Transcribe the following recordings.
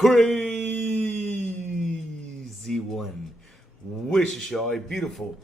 crazy one wishes y'all a beautiful,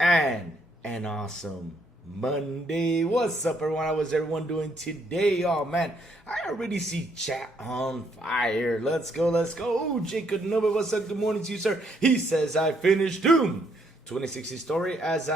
and an awesome Monday. What's up, everyone? How was everyone doing today? Oh, man, I already see chat on fire. Let's go. Oh, Jacob Nova, what's up? Good morning to you, sir. He says, I finished Doom 2060 story as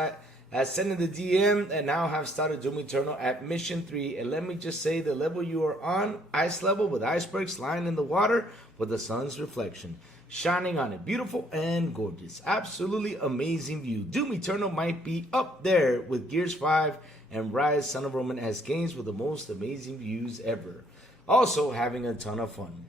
sent in the DM and now have started Doom Eternal at Mission 3. And let me just say, the level you are on, ice level with icebergs lying in the water with the sun's reflection shining on it. Beautiful and gorgeous. Absolutely amazing view. Doom Eternal might be up there with Gears 5 and Rise Son of Roman as games with the most amazing views ever. Also having a ton of fun.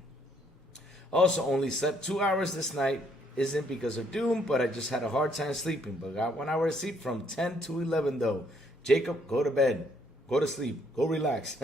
Also only slept 2 hours this night. Isn't because of Doom, but I just had a hard time sleeping. But got 1 hour of sleep from 10 to 11 though. Jacob, go to bed. Go to sleep. Go relax.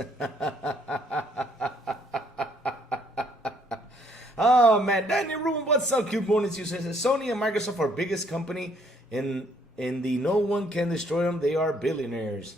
Oh man, Daniel Rubin, what's up? Good morning to you. Says Sony and Microsoft are biggest company in the no one can destroy them. They are billionaires.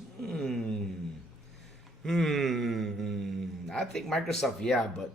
I think Microsoft, yeah, but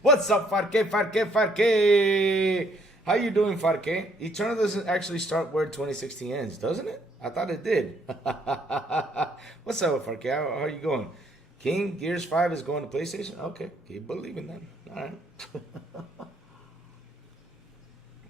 what's up, Farke? How you doing, Farke? Eternal doesn't actually start where 2016 ends, doesn't it? I thought it did. What's up, Farke? How are you going? King, Gears 5 is going to PlayStation? Okay, keep believing that. All right.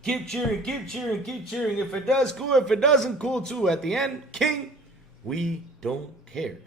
Keep cheering. If it does, cool. If it doesn't, cool too. At the end, King, we don't care.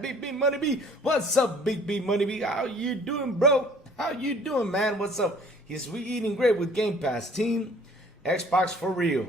Big B Money B, what's up, Big B Money B? How you doing, bro? How you doing, man? What's up? We eating great with Game Pass. Team Xbox for real.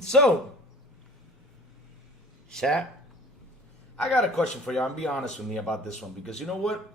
So, chat, I got a question for y'all. And be honest with me about this one, because you know what?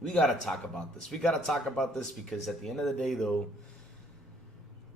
We got to talk about this. Because at the end of the day, though,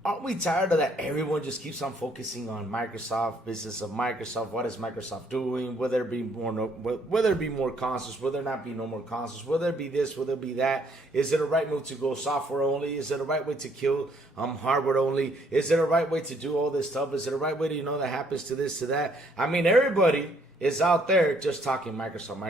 aren't we tired of that everyone just keeps on focusing on Microsoft, business of Microsoft, what is Microsoft doing, whether it be more consoles, whether it not be no more consoles, whether it be this, whether it be that. Is it a right move to go software only? Is it a right way to kill hardware only? Is it a right way to do all this stuff? Is it a right way to, that happens to this, to that? I mean, everybody is out there just talking Microsoft.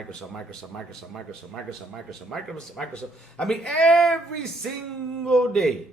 I mean, every single day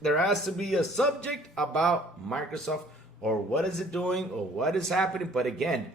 there has to be a subject about Microsoft or what is it doing or what is happening. But again,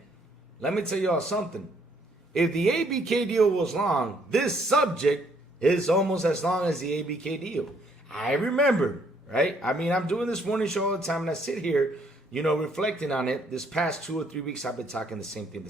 let me tell you all something. If the ABK deal was long, this subject is almost as long as the ABK deal. I remember, right? I mean, I'm doing this morning show all the time and I sit here, reflecting on it. This past 2 or 3 weeks, I've been talking the same thing.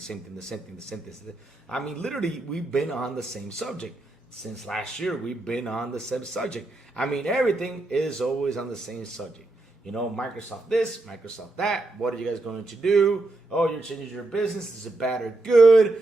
I mean, literally, we've been on the same subject. Since last year, we've been on the same subject. I mean, everything is always on the same subject. Microsoft this, Microsoft that. What are you guys going to do? Oh, you're changing your business. Is it bad or good?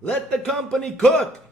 Let the company cook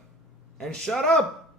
and shut up.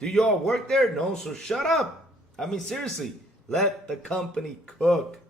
Do y'all work there? No, so shut up. I mean, seriously. Let the company cook.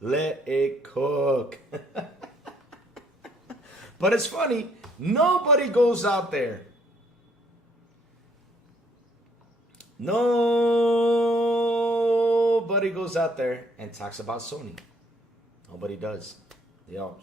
Let it cook. But it's funny. Nobody goes out there. Nobody goes out there and talks about Sony. Nobody does. They all,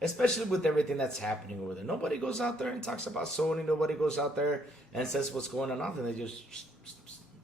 especially with everything that's happening over there. Nobody goes out there and talks about Sony. Nobody goes out there and says what's going on. Nothing. They just,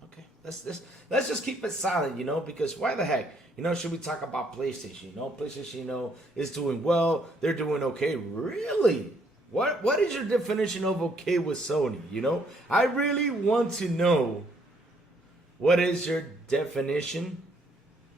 okay, let's just keep it silent, because why the heck? Should we talk about PlayStation? PlayStation, is doing well. They're doing okay. Really? What is your definition of okay with Sony? I really want to know what is your definition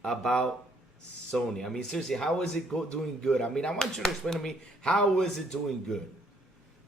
about Sony. I mean, seriously, how is it doing good? I mean, I want you to explain to me, how is it doing good?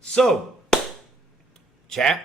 So, chat,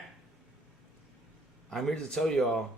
I'm here to tell y'all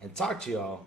and talk to y'all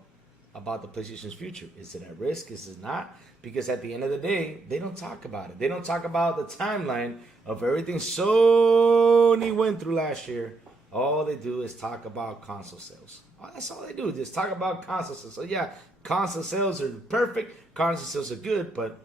about the PlayStation's future. Is it at risk? Is it not? Because at the end of the day, they don't talk about it. They don't talk about the timeline of everything Sony went through last year. All they do is talk about console sales. That's all they do. Just talk about console sales. So yeah, console sales are perfect. Console sales are good, but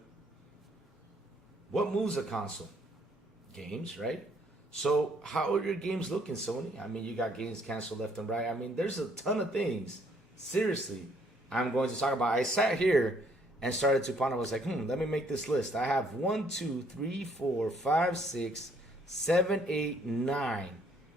what moves a console? Games, right? So how are your games looking, Sony? I mean, you got games canceled left and right. I mean, there's a ton of things. Seriously, I'm going to talk about. I sat here and started to ponder. I was like, let me make this list. I have 1, 2, 3, 4, 5, 6, 7, 8, 9.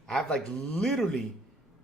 I have like literally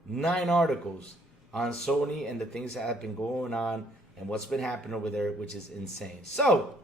9 articles on Sony and the things that have been going on and what's been happening over there, which is insane. So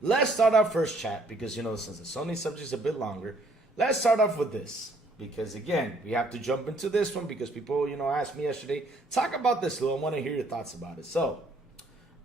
let's start our first chat because, since the Sony subject is a bit longer, let's start off with this. Because, again, we have to jump into this one because people, asked me yesterday, talk about this, Lou. I want to hear your thoughts about it. So,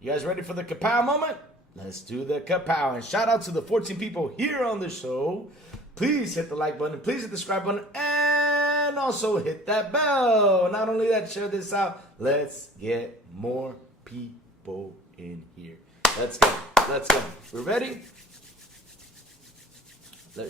you guys ready for the kapow moment? Let's do the kapow. And shout out to the 14 people here on the show. Please hit the like button. Please hit the subscribe button. And also hit that bell. Not only that, share this out. Let's get more people in here. Let's go. Let's go. We ready?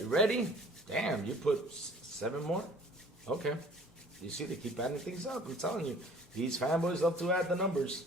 Ready? Damn, you put 7 more? Okay. You see, they keep adding things up. I'm telling you. These fanboys love to add the numbers.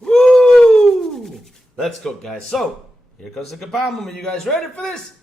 Woo! Let's go, guys. So, here comes the kapow moment. You guys ready for this?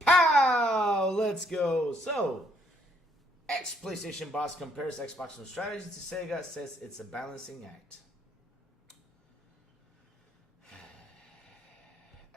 Pow! Let's go. So, ex-PlayStation boss compares Xbox new strategy to Sega, says it's a balancing act.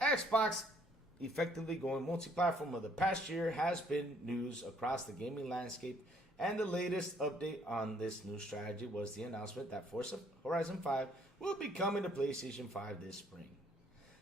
Xbox effectively going multi-platform of the past year has been news across the gaming landscape, and the latest update on this new strategy was the announcement that Forza Horizon 5 will be coming to PlayStation 5 this spring.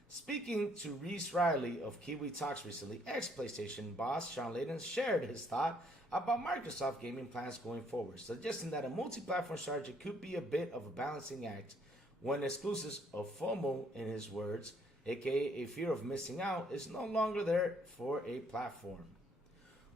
Speaking to Reese Riley of Kiwi Talks recently, ex-PlayStation boss Sean Layden shared his thought about Microsoft gaming plans going forward, suggesting that a multi-platform strategy could be a bit of a balancing act when exclusives of FOMO, in his words, aka a fear of missing out, is no longer there for a platform.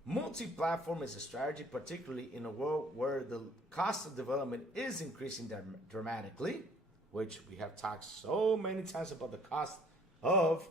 Multi-platform is a strategy, particularly in a world where the cost of development is increasing dramatically, which we have talked so many times about the cost of,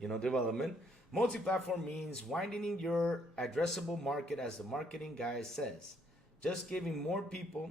development. Multi-platform means widening your addressable market, as the marketing guy says, just giving more people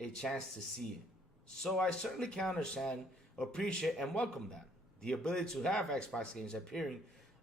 a chance to see it. So I certainly can understand, appreciate, and welcome that. The ability to have Xbox games appearing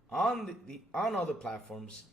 on on other platforms.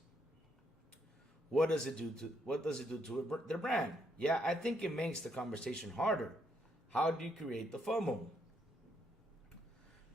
What does it do to their brand? Yeah, I think it makes the conversation harder. How do you create the FOMO?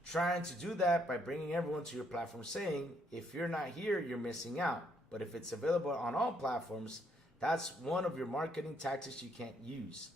Trying to do that by bringing everyone to your platform, saying if you're not here, you're missing out. But if it's available on all platforms, that's one of your marketing tactics you can't use.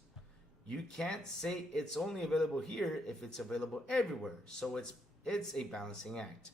You can't say it's only available here if it's available everywhere. So it's a balancing act.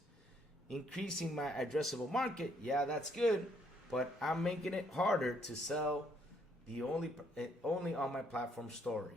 Increasing my addressable market, yeah, that's good, but I'm making it harder to sell the only on my platform story.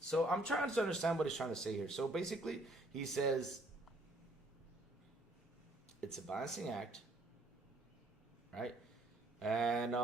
So I'm trying to understand what he's trying to say here. So basically, he says it's a balancing act, right? And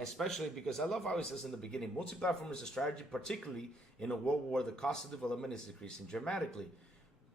especially because I love how he says in the beginning, multi-platform is a strategy, particularly in a world where the cost of development is decreasing dramatically.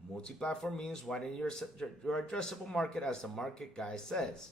Multi-platform means widening your addressable market, as the market guy says.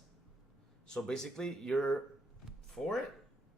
So basically, you're for it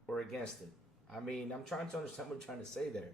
or against it. I mean, I'm trying to understand what you're trying to say there.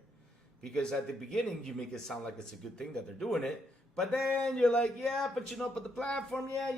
Because at the beginning, you make it sound like it's a good thing that they're doing it. But then you're like, yeah, but but the platform, yeah,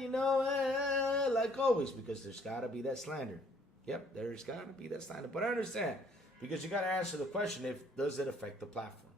like always, because there's got to be that slander. Yep, there's got to be that slander. But I understand, because you got to answer the question, does it affect the platform?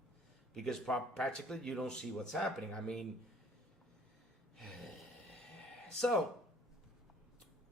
Because practically you don't see what's happening. I mean, so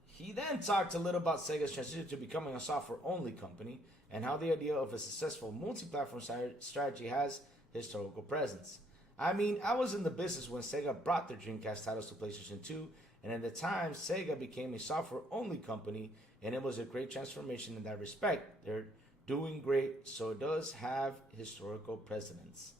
he then talked a little about Sega's transition to becoming a software-only company and how the idea of a successful multi-platform strategy has historical presence. I mean, I was in the business when Sega brought their Dreamcast titles to PlayStation 2, and at the time, Sega became a software-only company, and it was a great transformation in that respect. They're doing great, so it does have historical precedence.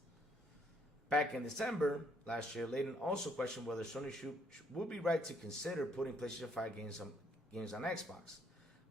Back in December last year, Layden also questioned whether Sony would be right to consider putting PlayStation 5 games on Xbox,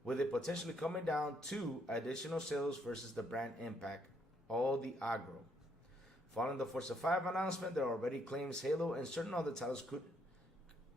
with it potentially coming down to additional sales versus the brand impact, all the aggro. Following the Forza 5 announcement, there are already claims Halo and certain other titles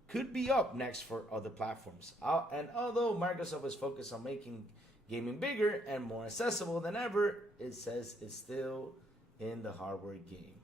could be up next for other platforms. And although Microsoft is focused on making gaming bigger and more accessible than ever, it says it's still in the hardware game.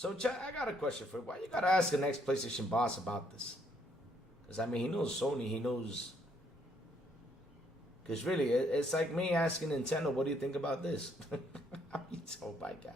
So, chat, I got a question for you. Why you gotta ask the next PlayStation boss about this? Because, I mean, he knows Sony. He knows... Because, really, it's like me asking Nintendo, what do you think about this? Oh, my God.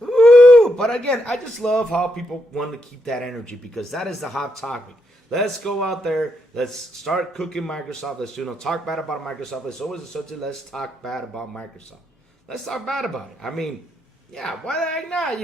Woo! But, again, I just love how people want to keep that energy because that is the hot topic. Let's go out there. Let's start cooking Microsoft. Let's, talk bad about Microsoft. It's always a subject. Let's talk bad about Microsoft. Let's talk bad about it. I mean, yeah, why the heck not,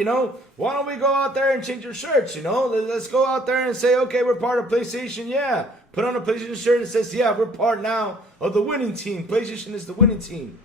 Why don't we go out there and change your shirts, Let's go out there and say, okay, we're part of PlayStation, yeah. Put on a PlayStation shirt that says, yeah, we're part now of the winning team. PlayStation is the winning team.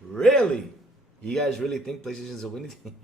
Really? You guys really think PlayStation is a winning team?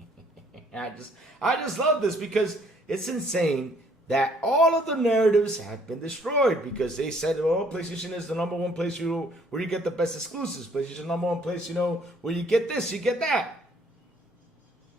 I just love this because it's insane that all of the narratives have been destroyed because they said, oh, PlayStation is the number one place where you get the best exclusives. PlayStation number one place, where you get this, you get that.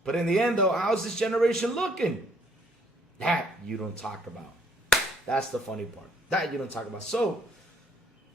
But in the end, though, how's this generation looking? That you don't talk about. That's the funny part. That you don't talk about. So,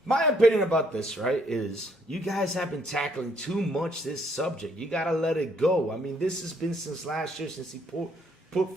my opinion about this, right, is you guys have been tackling too much this subject. You got to let it go. I mean, this has been since last year, since he put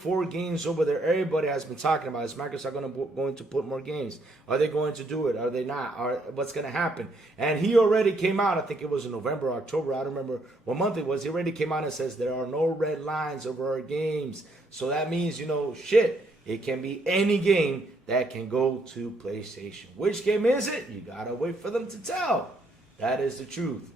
4 games over there. Everybody has been talking about it. Is Microsoft going to put more games? Are they going to do it? Are they not? What's going to happen? And he already came out, I think it was in November or October, I don't remember what month it was. He already came out and says there are no red lines over our games. So that means, it can be any game that can go to PlayStation. Which game is it? You got to wait for them to tell. That is the truth.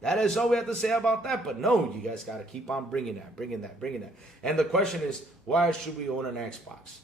That is all we have to say about that. But no, you guys got to keep on bringing that. And the question is, why should we own an Xbox?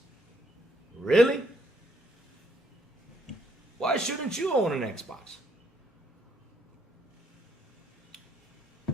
Really? Why shouldn't you own an Xbox?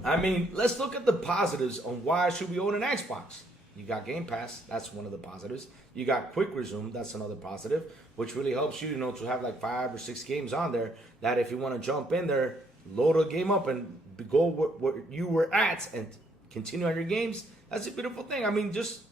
I mean, let's look at the positives on why should we own an Xbox. You got Game Pass. That's one of the positives. You got Quick Resume. That's another positive, which really helps you, to have like 5 or 6 games on there that if you want to jump in there, load a game up and go where you were at and continue on your games. That's a beautiful thing. I mean, just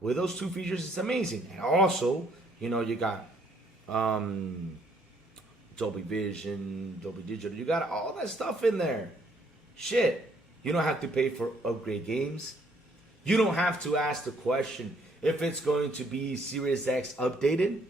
with those 2 features, it's amazing. And also, you got Dolby Vision, Dolby Digital. You got all that stuff in there. Shit. You don't have to pay for upgrade games. You don't have to ask the question if it's going to be Series X updated.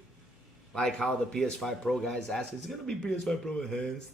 Like how the PS5 Pro guys ask, is it going to be PS5 Pro enhanced?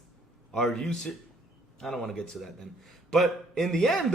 Are you I don't want to get to that then. But in the end,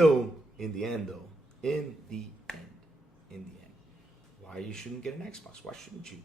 why you shouldn't get an Xbox? Why shouldn't you?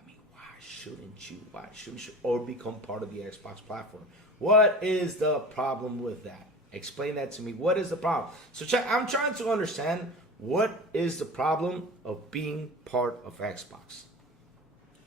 I mean, why shouldn't you? Why shouldn't you? Or become part of the Xbox platform? What is the problem with that? Explain that to me. What is the problem? So I'm trying to understand what is the problem of being part of Xbox.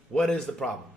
What is the problem?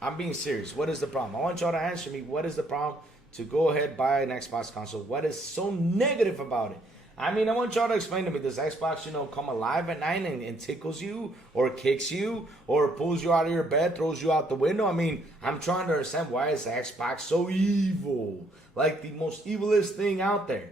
I'm being serious. What is the problem? I want y'all to answer me. What is the problem to go ahead buy an Xbox console? What is so negative about it? I mean, I want y'all to explain to me. Does Xbox, come alive at night and tickles you or kicks you or pulls you out of your bed, throws you out the window? I mean, I'm trying to understand why is Xbox so evil? Like the most evilest thing out there.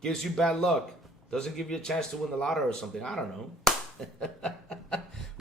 Gives you bad luck. Doesn't give you a chance to win the lottery or something. I don't know.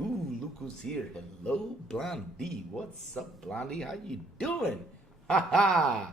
Ooh, look who's here. Hello, Blondie. What's up, Blondie? How you doing? Ha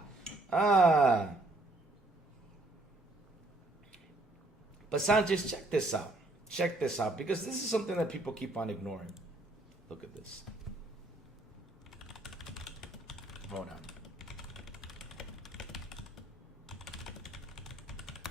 ha. But Sanchez, check this out. Check this out. Because this is something that people keep on ignoring. Look at this. Hold on.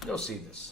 You'll see this.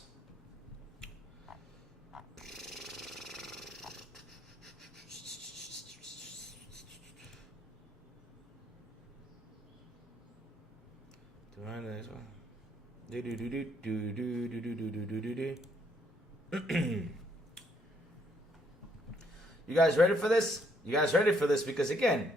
You guys ready for this? You guys ready for this? Because again,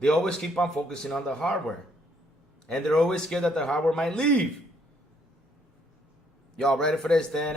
they always keep on focusing on the hardware. And they're always scared that the hardware might leave. Y'all ready for this? That's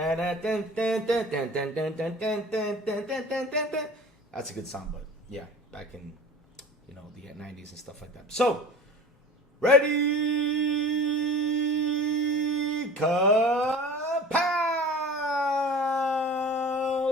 a good song, but yeah, back in the 90s and stuff like that. So, ready, kapow!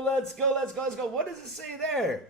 Let's go. What does it say there?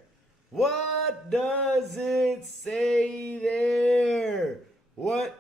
What does it say there? Look.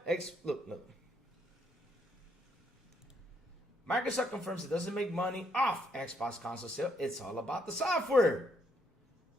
Microsoft confirms it doesn't make money off Xbox console sale. It's all about the software.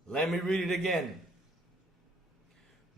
Let me read it again.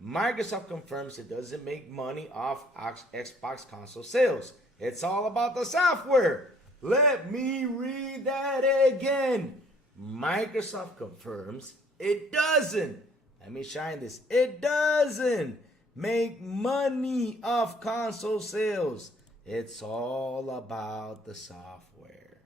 Microsoft confirms it doesn't make money off Xbox console sales. It's all about the software. Let me read that again. Microsoft confirms it doesn't. Let me shine this. It doesn't make money off console sales. It's all about the software.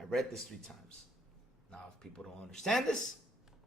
I read this 3 times. Now, if people don't understand this,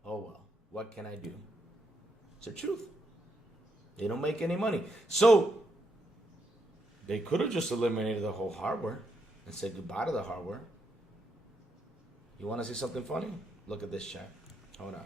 oh well, what can I do? It's the truth. They don't make any money. So, they could have just eliminated the whole hardware and said goodbye to the hardware. You want to see something funny? Look at this, chat. Hold on.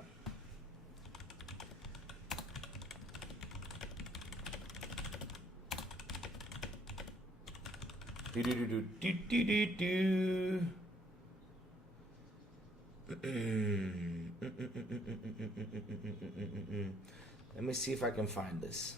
Let me see if I can find this.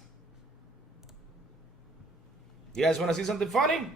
You guys want to see something funny?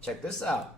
Check this out.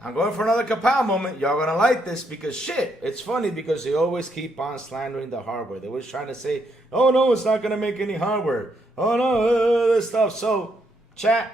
I'm going for another kapow moment. Y'all gonna like this because shit, it's funny because they always keep on slandering the hardware. They're always trying to say, oh no, it's not gonna make any hardware. Oh no, this stuff. So, chat,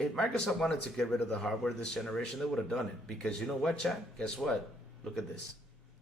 if Microsoft wanted to get rid of the hardware this generation, they would have done it. Because you know what, chat? Guess what? Look at this.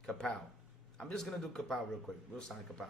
Kapow. I'm just gonna do kapow real quick. Real sound kapow.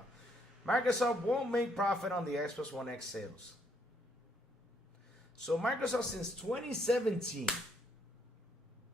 Microsoft won't make profit on the Xbox One X sales. So Microsoft since 2017,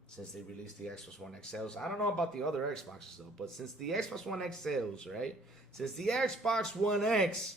since they released the Xbox One X sales, I don't know about the other Xboxes though, but since the Xbox One X sales, right? Since the Xbox One X,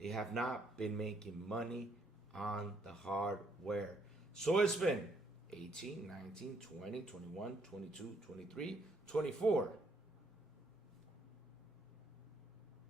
they have not been making money on the hardware. So it's been 18, 19, 20, 21, 22, 23, 24.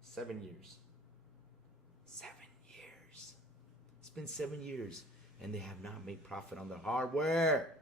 7 years. 7 years. It's been 7 years. And they have not made profit on the hardware.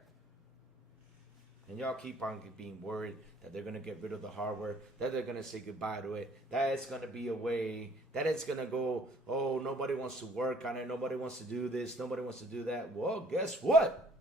And y'all keep on being worried that they're going to get rid of the hardware, that they're going to say goodbye to it, that it's going to be away, that it's going to go, oh, nobody wants to work on it, nobody wants to do this, nobody wants to do that. Well, guess what?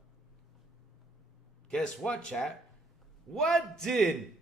Guess what, chat? What did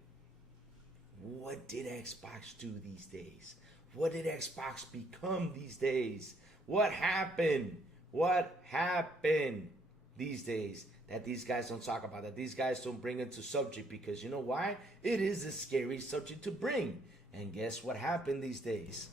Xbox do these days? What did Xbox become these days? What happened? What happened these days that these guys don't talk about, that these guys don't bring into subject? Because you know why? It is a scary subject to bring. And guess what happened these days?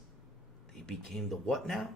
They became the what now?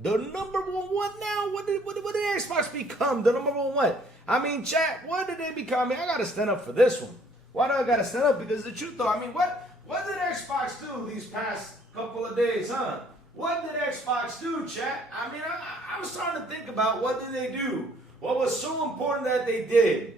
The number one what now? What did Xbox become? The number one what? I mean, chat, what did they become? I mean, I got to stand up for this one. Why do I got to stand up? Because the truth though, I mean, what did Xbox do these past couple of days, huh? What did Xbox do, chat? I mean, I was starting to think about what did they do? What was so important that they did?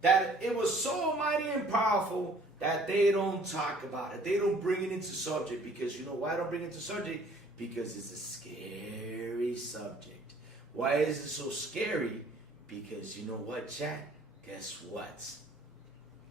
That it was so mighty and powerful that they don't talk about it. They don't bring it into subject. Because you know why I don't bring it into subject? Because it's a scary subject. Why is it so scary? Because you know what, chat? Guess what?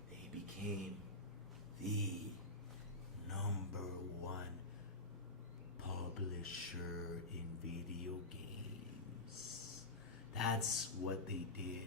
They became the number one publisher in video games. That's what they did.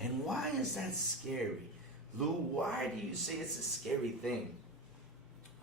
And why is that scary? Lou, why do you say it's a scary thing?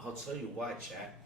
I'll tell you why, chat.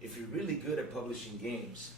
If you're really good at publishing games,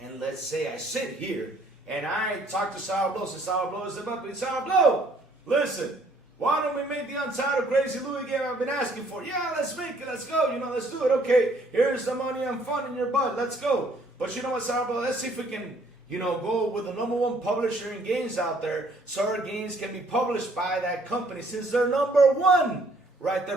and let's say I sit here and I talk to Sourblow, so Sourblow is about me. Sourblow, listen, why don't we make the Untitled Crazy Louie game I've been asking for? Yeah, let's make it, let's go, let's do it. Okay, here's the money I'm funding your butt, let's go. But you know what, Sourblow, let's see if we can, go with the number one publisher in games out there, so our games can be published by that company, since they're number one right there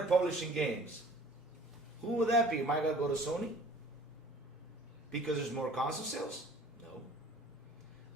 publishing games. Who would that be? Am I going to go to Sony? Because there's more console sales? No.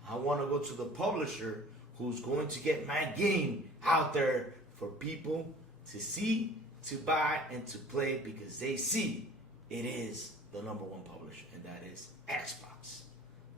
I want to go to the publisher who's going to get my game out there for people to see, to buy, and to play, because they see it is the number one publisher, and that is Xbox.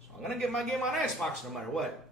So I'm going to get my game on Xbox no matter what.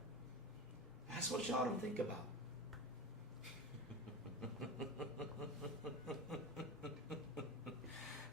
That's what y'all don't think about.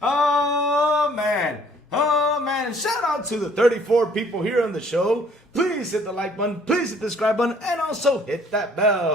Oh, man. Oh, man. Shout out to the 34 people here on the show. Please hit the like button. Please hit the subscribe button. And also hit that bell.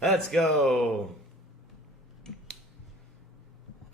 Let's go.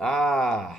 Oh,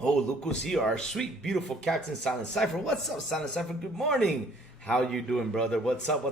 look who's here. Our sweet, beautiful Captain Silent Cypher. What's up, Silent Cypher? Good morning. How you doing, brother? What's up?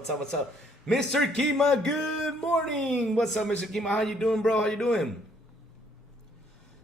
Mr. Kima, good morning. What's up, Mr. Kima? How you doing, bro? How you doing?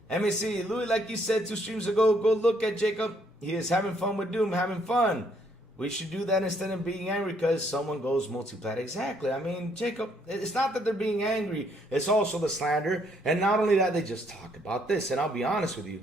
Let me see. Louis, like you said 2 streams ago, go look at Jacob. He is having fun with Doom, having fun. We should do that instead of being angry because someone goes multi-plat. Exactly. I mean, Jacob, it's not that they're being angry. It's also the slander. And not only that, they just talk about this. And I'll be honest with you.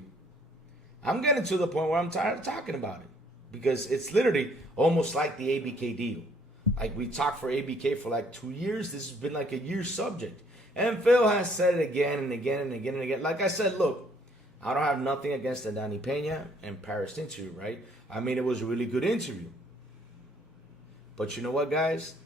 I'm getting to the point where I'm tired of talking about it. Because it's literally almost like the ABK deal. Like we talked for ABK for like 2 years. This has been like a year subject. And Phil has said it again and again and again and again. Like I said, look, I don't have nothing against the Danny Pena and Paris interview, right? I mean, it was a really good interview. But you know what, guys?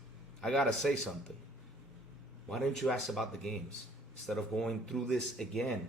I got to say something. Why didn't you ask about the games instead of going through this again?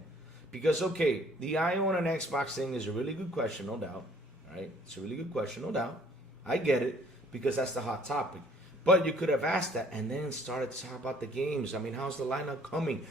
Because, okay, the I own an Xbox thing is a really good question, no doubt. Right? It's a really good question, no doubt. I get it because that's the hot topic. But you could have asked that and then started to talk about the games. I mean, how's the lineup coming?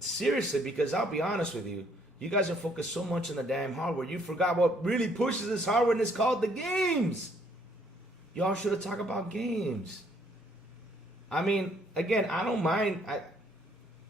Seriously, because I'll be honest with you. You guys are focused so much on the damn hardware. You forgot what really pushes this hardware, and it's called the games. Y'all should have talked about games. I mean, again, I don't mind.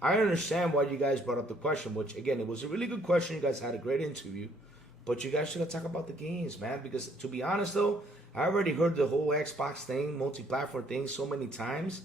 I understand why you guys brought up the question, which, again, it was a really good question. You guys had a great interview. But you guys should have talked about the games, man. Because, to be honest, though, I already heard the whole Xbox thing, multi-platform thing so many times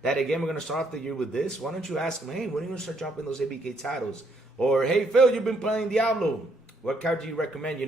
that, again, we're going to start off the year with this. Why don't you ask them, hey, when are you going to start dropping those ABK titles? Or, hey, Phil, you've been playing Diablo. What card do you recommend,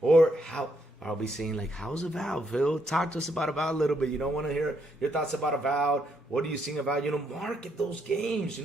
Or how... I'll be saying, like, how's Avowed, Phil? Talk to us about Avowed a little bit. Want to hear your thoughts about Avowed. What do you think about, market those games,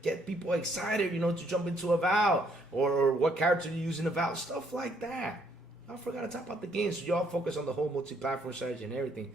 get people excited, to jump into Avowed. Or what character you use in Avowed, stuff like that. I forgot to talk about the games. So y'all focus on the whole multi-platform strategy and everything.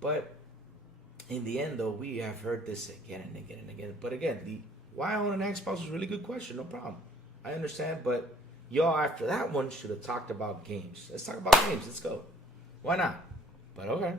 But in the end, though, we have heard this again and again and again. But again, the why on an Xbox was a really good question. No problem. I understand, but... y'all, after that one, should have talked about games. Let's talk about games. Let's go. Why not? But okay.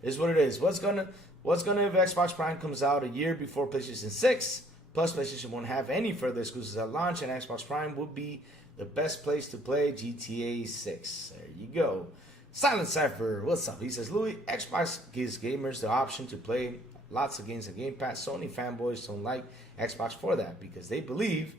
It's what it is. What's gonna if Xbox Prime comes out a year before PlayStation 6, plus PlayStation won't have any further exclusives at launch, and Xbox Prime would be the best place to play GTA 6. There you go. Silent Cypher, what's up? He says, Louis, Xbox gives gamers the option to play lots of games on Game Pass. Sony fanboys don't like Xbox for that because they believe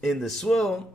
in the swill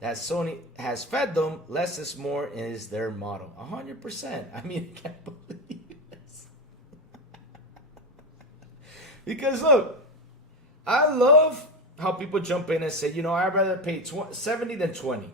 that Sony has fed them, less is more is their motto. 100%. I mean, I can't believe this. Because look, I love how people jump in and say, I'd rather pay 70 than 20.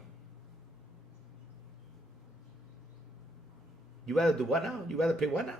You rather do what now? You rather pay what now?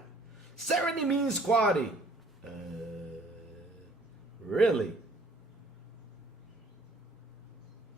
70 means quality. Really?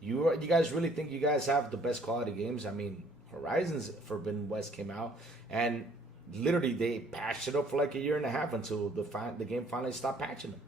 You guys really think you guys have the best quality games? I mean, Horizon's Forbidden West came out, and literally they patched it up for like a year and a half until the game finally stopped patching them.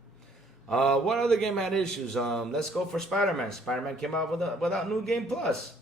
What other game had issues? Let's go for Spider-Man. Spider-Man came out without New Game Plus.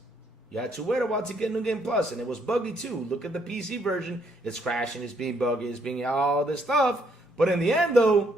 You had to wait a while to get New Game Plus, and it was buggy too. Look at the PC version. It's crashing, it's being buggy, it's being all this stuff. But in the end, though,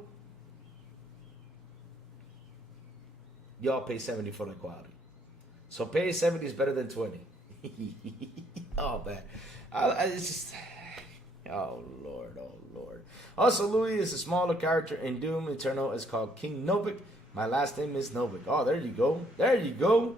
y'all pay 70 for the quality. So pay 70 is better than 20. Oh, man. It's just... Oh, Lord. Also, Louis is a smaller character in Doom Eternal. It's called King Novik. My last name is Novik. Oh, there you go.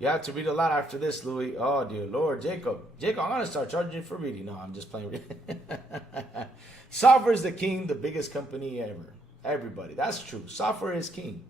You have to read a lot after this, Louis. Oh, dear Lord. Jacob, I'm going to start charging you for reading. No, I'm just playing. Software is the king, the biggest company ever. Everybody. That's true. Software is king.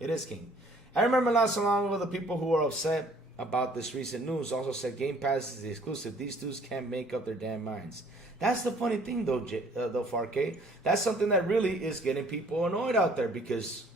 It is king. I remember not so long ago the people who were upset about this recent news also said Game Pass is the exclusive. These dudes can't make up their damn minds. That's the funny thing, though, Farke. That's something that really is getting people annoyed out there because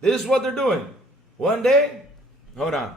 this is what they're doing. One day, hold on.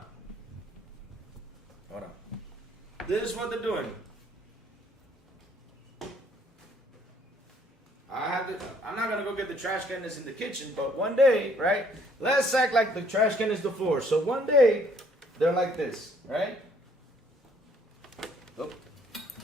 This is what they're doing. I'm not gonna go get the trash can that's in the kitchen, but one day, right? Let's act like the trash can is the floor. So one day, they're like this, right? Oh,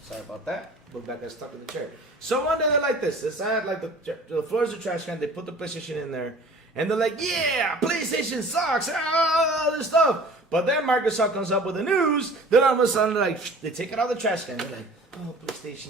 sorry about that. Look back, I stuck in the chair. So one day they're like this. Let's act like the floor is the trash can. They put the PlayStation in there, and they're like, "Yeah, PlayStation sucks." All this stuff. But then Microsoft comes up with the news. Then all of a sudden, like, they take it out of the trash can. They're like, "Oh, PlayStation,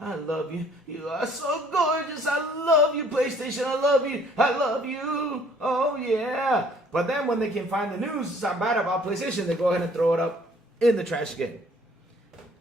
I love you. You are so gorgeous. I love you, PlayStation. I love you. I love you. Oh, yeah." But then when they can find the news, it's not bad about PlayStation, they go ahead and throw it up in the trash again.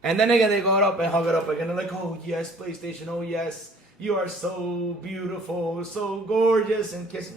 And then again, they go up and hug it up again. They're like, "Oh, yes, PlayStation. Oh, yes. You are so beautiful, so gorgeous." And kiss.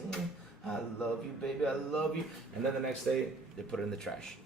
"I love you, baby. I love you." And then the next day, they put it in the trash.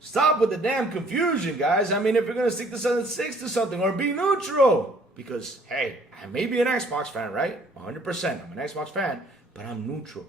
Stop with the damn confusion, guys. I mean, if you're going to stick to something, stick to something or be neutral. Because, hey, I may be an Xbox fan, right? 100%. I'm an Xbox fan, but I'm neutral.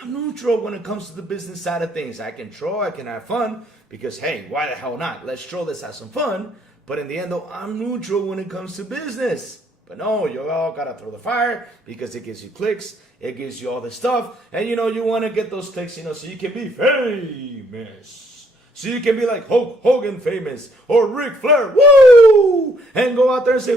I'm neutral when it comes to the business side of things. I can troll, I can have fun, because, hey, why the hell not? Let's troll, let's have some fun. But in the end, though, I'm neutral when it comes to business. But no, you all got to throw the fire because it gives you clicks. It gives you all this stuff. And, you want to get those clicks, so you can be famous. So you can be like Hulk Hogan famous or Ric Flair, woo! And go out there and say,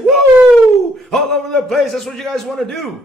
woo! All over the place. That's what you guys want to do.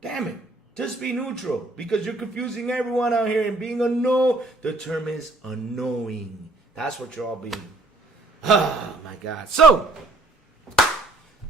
Damn it. Just be neutral because you're confusing everyone out here. And being the term is annoying. That's what you're all being. Oh, my God. So,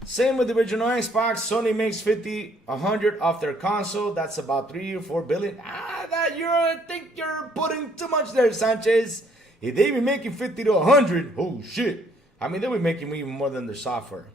same with the original Xbox. Sony makes 50, 100 off their console. That's about 3 or 4 billion. I think you're putting too much there, Sanchez. If they be making 50 to 100, oh shit. I mean, they'll be making even more than their software.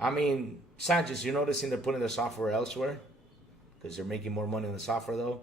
I mean, Sanchez, you're noticing they're putting their software elsewhere? Because they're making more money on the software, though.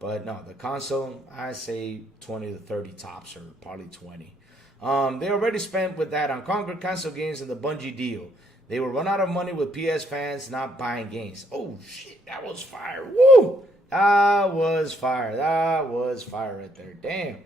But no, the console, I say 20 to 30 tops, or probably 20. They already spent with that on Conquer console games and the Bungie deal. They will run out of money with PS fans not buying games. Oh, shit, that was fire. Woo! That was fire. That was fire right there. Damn.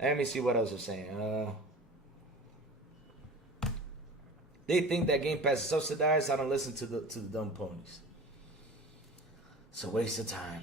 Let me see what else they're saying. They think that Game Pass is subsidized. I don't listen to the dumb ponies. It's a waste of time.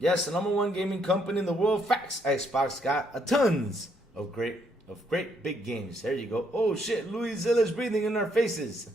Yes, the number one gaming company in the world. Facts. Xbox got a tons of great big games. There you go. Oh shit, Louis Zilla's breathing in our faces.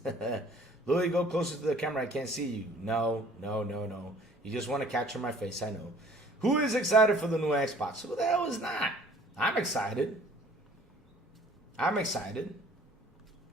Louis, go closer to the camera. I can't see you. No. You just want to capture my face. I know. Who is excited for the new Xbox? Who the hell is not? I'm excited.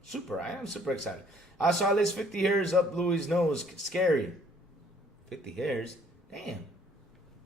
Super. I am super excited. I saw at least 50 hairs up Louis' nose. Scary. 50 hairs? Damn.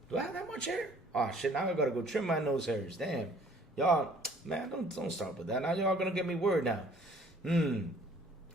Do I have that much hair? Oh shit, now I gotta go trim my nose hairs. Damn. Y'all, man, don't start with that. Now y'all gonna get me worried now.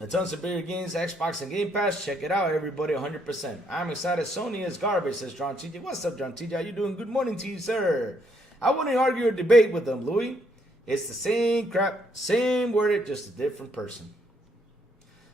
A tons of bigger games, Xbox and Game Pass. Check it out, everybody, 100%. I'm excited. Sony is garbage, says John TJ. What's up, John TJ? How you doing? Good morning to you, sir. I wouldn't argue or debate with them, Louis. It's the same crap, same worded, just a different person.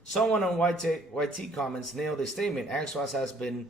Someone on YT comments nailed a statement. Xbox has been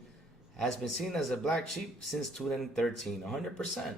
seen as a black sheep since 2013, 100%.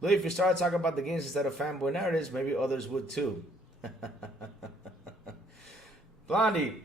Louis, if you start talking about the games instead of fanboy narratives, maybe others would too. Blondie,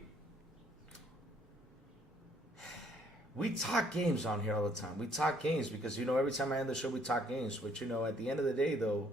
we talk games on here all the time. We talk games because, every time I end the show, we talk games. But, at the end of the day, though,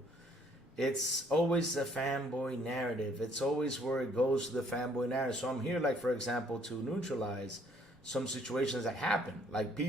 it's always the fanboy narrative. It's always where it goes to the fanboy narrative. So I'm here, like, for example, to neutralize some situations that happen. Like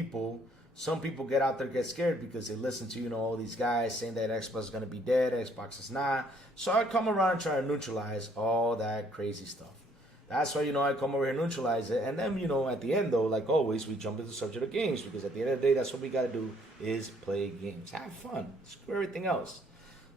some people get out there, get scared because they listen to, all these guys saying that Xbox is going to be dead, Xbox is not. So I come around and try to neutralize all that crazy stuff. That's why, I come over here and neutralize it. And then, at the end, though, like always, we jump into the subject of games. Because at the end of the day, that's what we got to do is play games. Have fun. Screw everything else.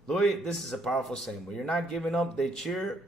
Louis, this is a powerful saying. When you're not giving up, they cheer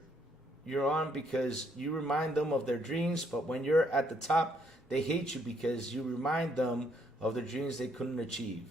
you're on because you remind them of their dreams. But when you're at the top, they hate you because you remind them of the dreams they couldn't achieve.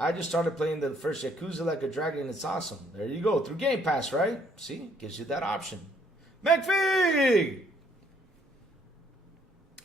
I just started playing the first Yakuza like a dragon. It's awesome. There you go. Through Game Pass, right? See? Gives you that option. McFig!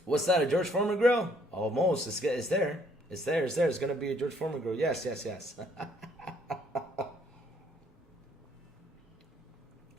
What's that, a George Foreman grill? Almost. It's there. It's there. It's going to be a George Foreman grill. Yes.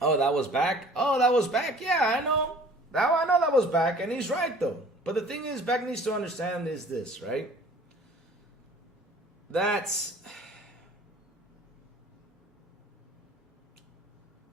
Oh, that was back? Oh, that was back? Yeah, I know. Now I know that was back, and he's right, though. But the thing is, Beck needs to understand is this, right? That's...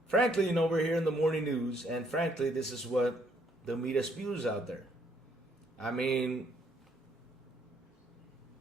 Frankly, we're here in the morning news, and frankly, this is what the media spews out there. I mean,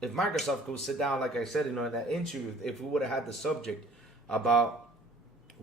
if Microsoft could sit down, like I said, in that interview, if we would have had the subject about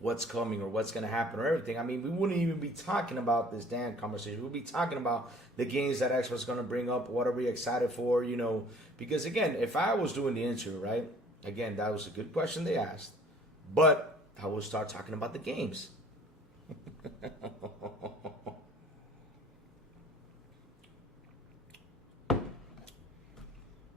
what's coming or what's going to happen or everything, I mean, we wouldn't even be talking about this damn conversation. We'd be talking about the games that Xbox is going to bring up, what are we excited for, because again, if I was doing the interview, right, again, that was a good question they asked, but I would start talking about the games.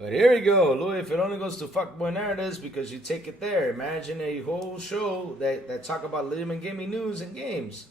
But here we go, Louis. If it only goes to fuckboy narratives because you take it there, imagine a whole show that talk about legitimate gaming news and games.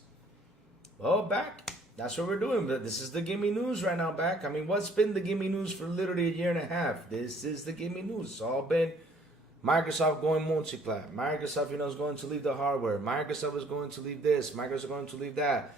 Well, back. That's what we're doing. But this is the gaming news right now, back. I mean, what's been the gaming news for literally a year and a half? This is the gaming news. It's all been Microsoft going multi-plat. Microsoft, is going to leave the hardware. Microsoft is going to leave this. Microsoft is going to leave that.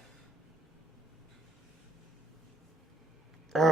All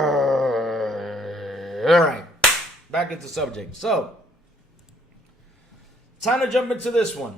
right. Back into subject. So, time to jump into this one.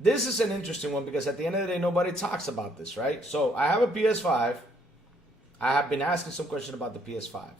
This is an interesting one because at the end of the day, nobody talks about this, right? So, I have a PS5. I have been asking some question about the PS5.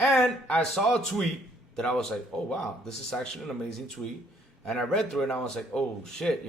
And I saw a tweet that I was like, oh, wow, this is actually an amazing tweet. And I read through it and I was like, oh, shit,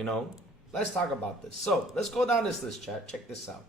let's talk about this. So, let's go down this list, chat. Check this out.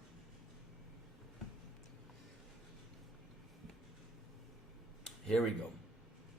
Here we go.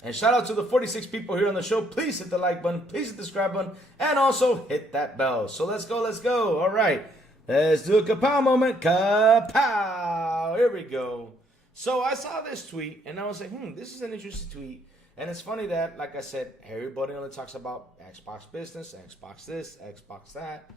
And shout out to the 46 people here on the show. Please hit the like button. Please hit the subscribe button. And also hit that bell. So let's go. Let's go. All right. Let's do a kapow moment. Kapow. Here we go. So I saw this tweet and I was like, this is an interesting tweet. And it's funny that, like I said, everybody only talks about Xbox business, Xbox this, Xbox that.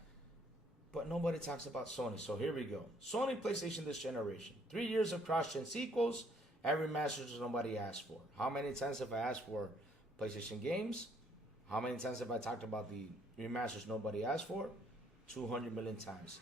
But nobody talks about Sony. So here we go. Sony PlayStation this generation. 3 years of cross-gen sequels. And remasters nobody asked for. How many times have I asked for PlayStation games? How many times have I talked about the remasters nobody asked for? 200 million times.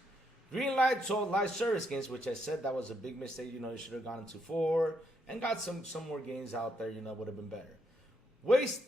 Greenlight sold live service games, which I said that was a big mistake. You should have gone into 4 and got some more games out there. Would have been better. Waste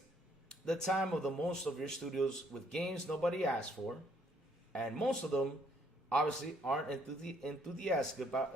the time of the most of your studios with games nobody asked for, and most of them obviously aren't enthusiastic about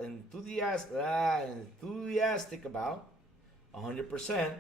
100%.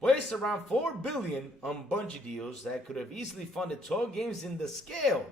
Waste around $4 billion on Bungie deals that could have easily funded 12 games in the scale,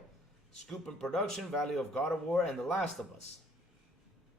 scoop and production value of God of War and The Last of Us.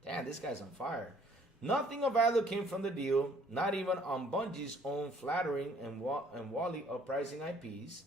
Damn, this guy's on fire. Nothing of value came from the deal, not even on Bungie's own flattering and Wally uprising IPs.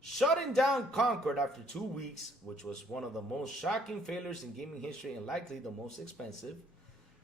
Shutting down Concord after 2 weeks, which was one of the most shocking failures in gaming history and likely the most expensive.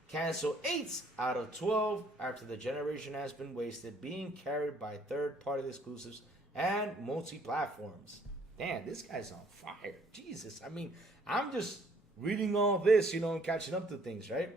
Cancel 8 out of 12 after the generation has been wasted, being carried by third-party exclusives and multi-platforms. Damn, this guy's on fire. Jesus, I mean, I'm just reading all this, and catching up to things, right?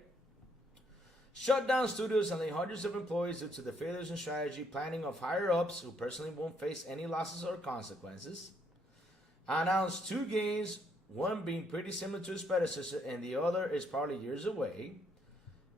Shut down studios and lay hundreds of employees due to the failures in strategy planning of higher-ups who personally won't face any losses or consequences. Announced 2 games, one being pretty similar to its predecessor and the other is probably years away.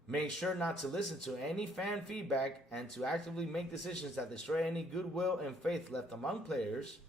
Make sure not to listen to any fan feedback and to actively make decisions that destroy any goodwill and faith left among players.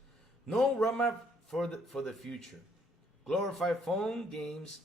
No roadmap for the future. Glorified phone games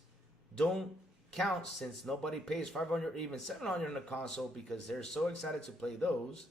don't count since nobody pays $500 or even $700 on a console because they're so excited to play those.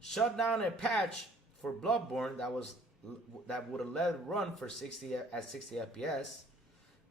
Shut down a patch for Bloodborne that would have let it run for 60 FPS.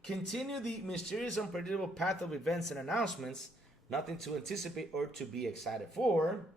Continue the mysterious, unpredictable path of events and announcements. Nothing to anticipate or to be excited for.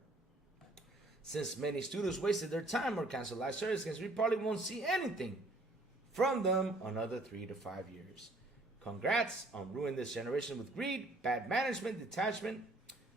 Since many studios wasted their time or canceled live service games, we probably won't see anything from them another 3 to 5 years. Congrats on ruining this generation with greed, bad management, detachment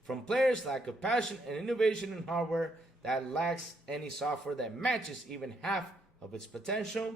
from players, lack of passion, and innovation in hardware that lacks any software that matches even half of its potential.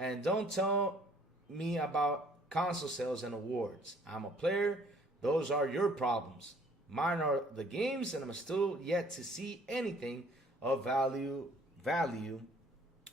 And don't tell me about console sales and awards. I'm a player. Those are your problems. Mine are the games, and I'm still yet to see anything of value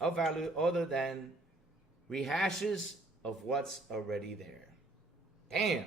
of value other than rehashes of what's already there. Damn,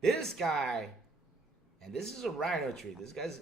this guy, and this is a rhino tree. This guy's,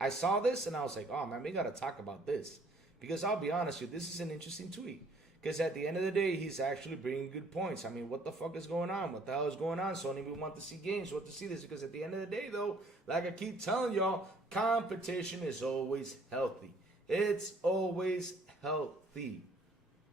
I saw this and I was like, oh man, we gotta talk about this. Because I'll be honest with you, this is an interesting tweet. Because at the end of the day, he's actually bringing good points. I mean, what the fuck is going on? What the hell is going on? Sony, we want to see games. We want to see this. Because at the end of the day, though, like I keep telling y'all, competition is always healthy. It's always healthy.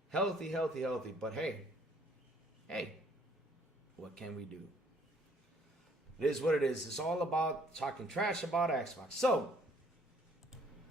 Healthy, healthy, healthy. But hey, what can we do? It is what it is. It's all about talking trash about Xbox. So,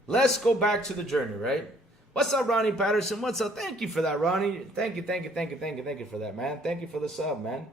let's go back to the journey, right? What's up, Ronnie Patterson? What's up? Thank you for that, Ronnie. Thank you for that, man. Thank you for the sub, man.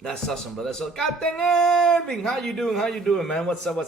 That's awesome, brother. So, God dang Irving, how you doing? How you doing, man? What's up?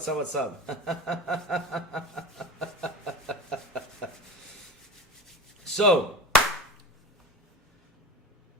So,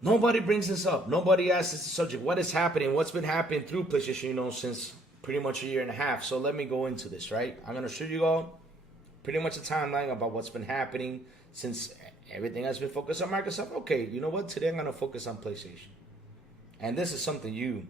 nobody brings this up. Nobody asks this subject. What is happening? What's been happening through PlayStation, since pretty much a year and a half. So let me go into this, right? I'm going to show you all pretty much a timeline about what's been happening since everything has been focused on Microsoft. Okay, you know what? Today I'm going to focus on PlayStation. And this is something you,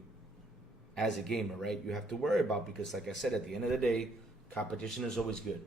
as a gamer, right, you have to worry about because, like I said, at the end of the day, competition is always good.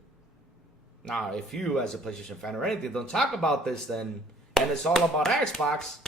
Now, if you, as a PlayStation fan or anything, don't talk about this, then, and it's all about Xbox,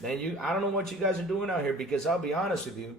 then I don't know what you guys are doing out here because I'll be honest with you,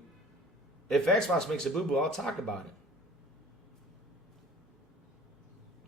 if Xbox makes a boo-boo, I'll talk about it.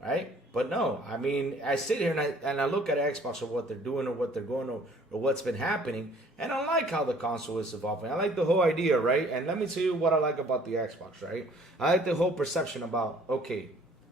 Right? But no, I mean, I sit here and I look at Xbox or what they're doing or what they're going or what's been happening, and I like how the console is evolving. I like the whole idea, right? And let me tell you what I like about the Xbox, right? I like the whole perception about, okay,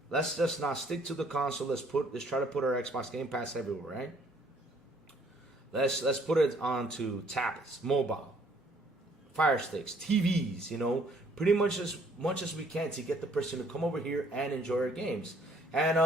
let's just not stick to the console. Let's try to put our Xbox Game Pass everywhere, right? Let's put it onto tablets, mobile, Fire Sticks, TVs, pretty much as much as we can to get the person to come over here and enjoy our games. And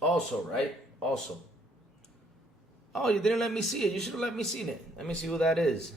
also, right? Also. Oh, you didn't let me see it. You should have let me see it. Let me see who that is.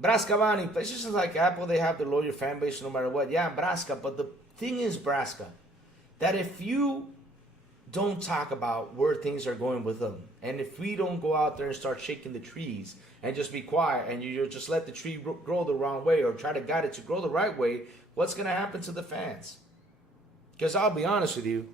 Brascavani, PlayStation's like Apple, they have to lower your fan base no matter what. Yeah, Brasca, but the thing is, Brasca, that if you don't talk about where things are going with them, and if we don't go out there and start shaking the trees and just be quiet and you just let the tree grow the wrong way or try to guide it to grow the right way, what's going to happen to the fans? Because I'll be honest with you,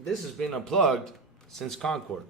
this has been unplugged since Concord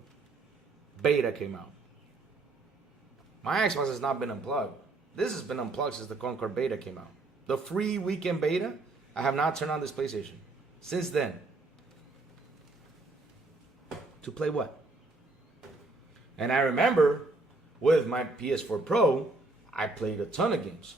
beta came out. My Xbox has not been unplugged. This has been unplugged since the Concord beta came out. The free weekend beta, I have not turned on this PlayStation since then. To play what? And I remember with my PS4 Pro, I played a ton of games.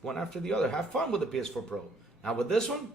One after the other. Have fun with the PS4 Pro. Now with this one,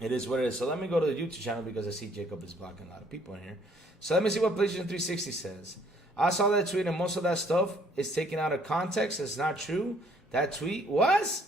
it is what it is. So let me go to the YouTube channel because I see Jacob is blocking a lot of people in here. So let me see what PlayStation 360 says. I saw that tweet and most of that stuff is taken out of context. It's not true. That tweet was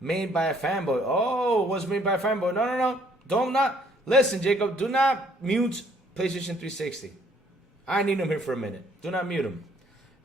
made by a fanboy. Oh, it was made by a fanboy. No. Don't not. Listen, Jacob, do not mute PlayStation 360. I need him here for a minute. Do not mute him.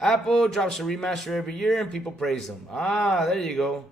Apple drops a remaster every year and people praise them. Ah, there you go.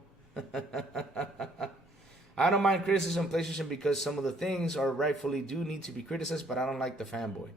I don't mind criticism of PlayStation because some of the things are rightfully do need to be criticized, but I don't like the fanboy.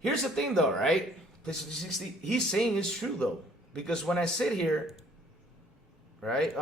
Here's the thing though, right? PlayStation 360, he's saying it's true though. Because when I sit here, right?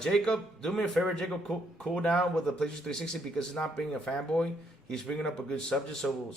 Jacob, do me a favor, Jacob, cool down with the PlayStation 360 because he's not being a fanboy. He's bringing up a good subject, so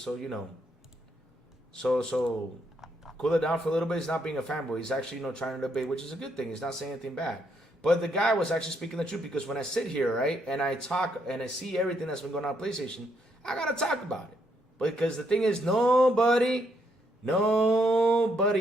cool it down for a little bit. He's not being a fanboy. He's actually, trying to debate, which is a good thing. He's not saying anything bad. But the guy was actually speaking the truth because when I sit here, right, and I talk and I see everything that's been going on PlayStation, I gotta talk about it. Because the thing is, nobody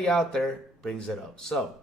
out there brings it up. So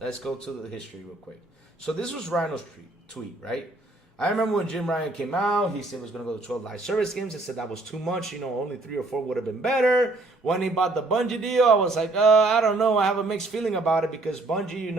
let's go to the history real quick. So this was Rhino's tweet, right? I remember when Jim Ryan came out, he said he was going to go to 12 live service games. I said that was too much. Only 3 or 4 would have been better. When he bought the Bungie deal, I was like, I don't know. I have a mixed feeling about it because Bungie,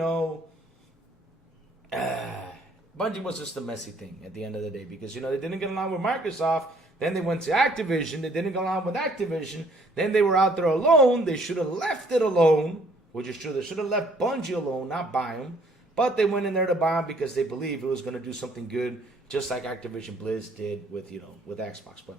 Bungie was just a messy thing at the end of the day because, they didn't get along with Microsoft. Then they went to Activision. They didn't go along with Activision. Then they were out there alone. They should have left it alone, which is true. They should have left Bungie alone, not buy them. But they went in there to buy them because they believed it was going to do something good, just like Activision Blizz did with, with Xbox. But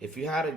if you had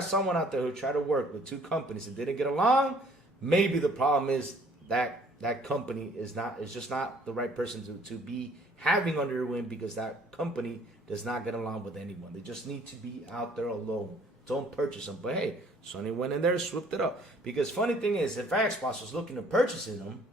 someone out there who tried to work with two companies and didn't get along, maybe the problem is that company is just not the right person to be having under your wing, because that company does not get along with anyone. They just need to be out there alone. Don't purchase them. But hey, Sony went in there, swooped it up. Because funny thing is, if Xbox was looking to purchasing them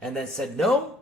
and then said no,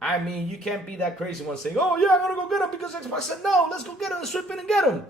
I mean, you can't be that crazy one saying, oh yeah, I'm going to go get them because Xbox said no, let's go get them and swoop in and get them.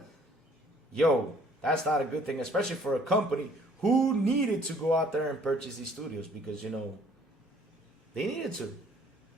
Yo, that's not a good thing, especially for a company who needed to go out there and purchase these studios because, they needed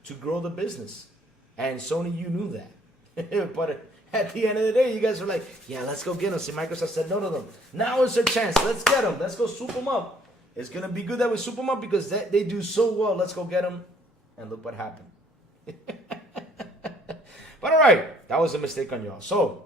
to grow the business. And Sony, you knew that. But at the end of the day, you guys were like, yeah, let's go get them. See, Microsoft said no to them. Now is their chance. Let's get them. Let's go swoop them up. It's going to be good that we swoop them up because they do so well. Let's go get them. And look what happened. But all right, that was a mistake on y'all. So,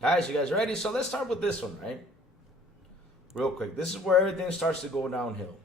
guys, you guys ready? So let's start with this one, right? Real quick. This is where everything starts to go downhill.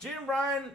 Jim Ryan,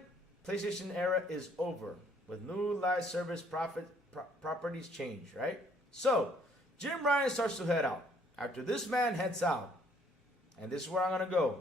PlayStation era is over with new live service properties change, right? So, Jim Ryan starts to head out. After this man heads out, and this is where I'm going to go.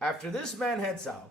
After this man heads out,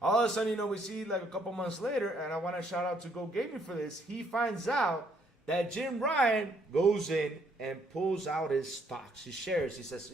all of a sudden, we see like a couple months later, and I want to shout out to Go Gaming for this. He finds out that Jim Ryan goes in and pulls out his stocks, his shares. He says,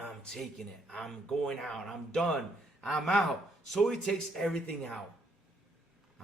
I'm taking it. I'm going out. I'm done. I'm out. So he takes everything out.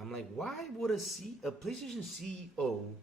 I'm like, why would a PlayStation CEO,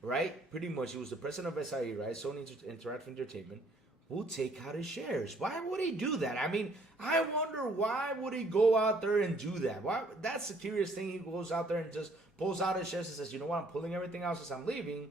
right? Pretty much, he was the president of SIE, right? Sony Interactive Entertainment, will take out his shares. Why would he do that? I mean, I wonder why would he go out there and do that? Why? That's the curious thing. He goes out there and just pulls out his shares and says, you know what? I'm pulling everything out since I'm leaving.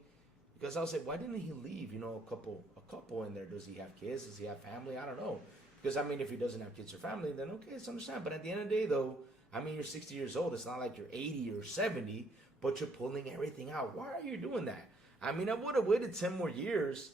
Because I was like, why didn't he leave? A couple in there. Does he have kids? Does he have family? I don't know. Because I mean, if he doesn't have kids or family, then okay, it's understandable. But at the end of the day, though, I mean, you're 60 years old. It's not like you're 80 or 70, but you're pulling everything out. Why are you doing that? I mean, I would have waited 10 more years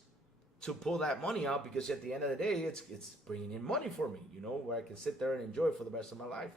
to pull that money out, because at the end of the day, it's bringing in money for me, where I can sit there and enjoy it for the rest of my life,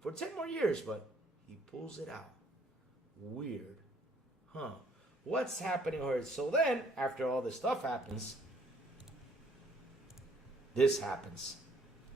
for 10 more years. But he pulls it out. Weird. Huh. What's happening here? So then, after all this stuff happens, this happens.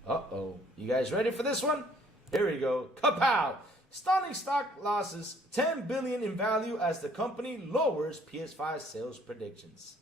Uh-oh. You guys ready for this one? Here we go. Kapow! Stunning stock losses, $10 billion in value as the company lowers PS5 sales predictions.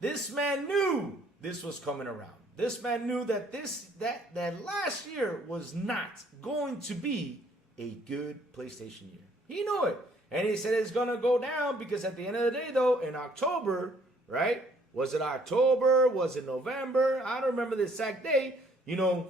This man knew this was coming around. This man knew that that last year was not going to be a good PlayStation year. He knew it. And he said it's going to go down because at the end of the day, though, in October, right? Was it October? Was it November? I don't remember the exact date.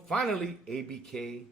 Finally, ABK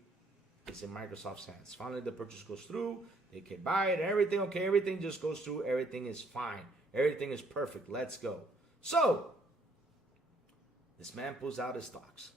is in Microsoft's hands. Finally, the purchase goes through. They can buy it and everything. Okay, everything just goes through. Everything is fine. Everything is perfect. Let's go. So, this man pulls out his stocks.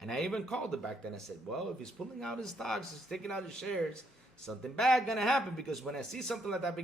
And I even called it back then. I said, well, if he's pulling out his stocks, he's taking out his shares, something bad going to happen. Because when I see something like that,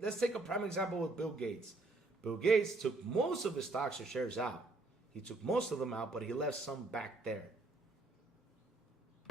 let's take a prime example with Bill Gates. Bill Gates took most of his stocks or shares out. He took most of them out, but he left some back there.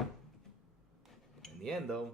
In the end, though,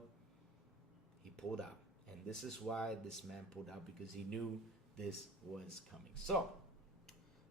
he pulled out. And this is why this man pulled out, because he knew this was coming. So,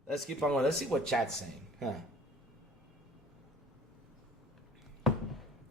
let's keep on going. Let's see what chat's saying.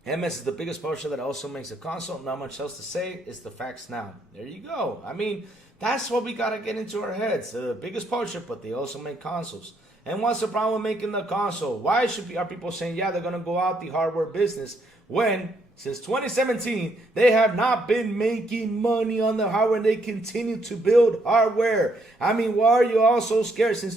MS is the biggest publisher that also makes a console. Not much else to say. It's the facts now. There you go. I mean, that's what we got to get into our heads. They're the biggest publisher, but they also make consoles. And what's the problem with making the console? Why are people saying, yeah, they're going to go out the hardware business when, since 2017, they have not been making money on the hardware and they continue to build hardware? I mean, why are you all so scared? Since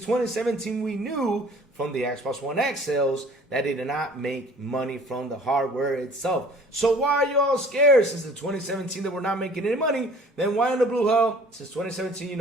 2017, we knew from the Xbox One X sales that they did not make money from the hardware itself. So why are you all scared? Since in 2017 they were not making any money, then why in the blue hell, since 2017,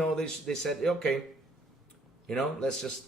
they said, okay, let's just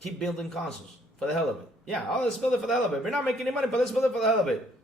keep building consoles for the hell of it. Yeah, let's build it for the hell of it. We're not making any money, but let's build it for the hell of it.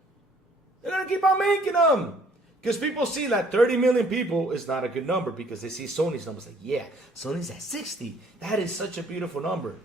They're going to keep on making them. Because people see that 30 million people is not a good number because they see Sony's numbers. Like, yeah, Sony's at 60. That is such a beautiful number.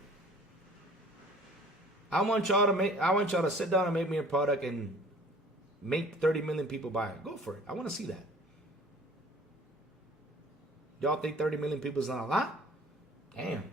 I want y'all to sit down and make me a product and make 30 million people buy it. Go for it. I want to see that. Y'all think 30 million people is not a lot? Damn.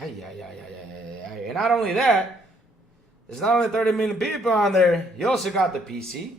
And not only that, there's not only 30 million people on there, you also got the PC,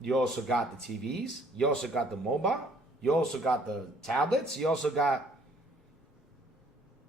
you also got the TVs, you also got the mobile, you also got the tablets, you also got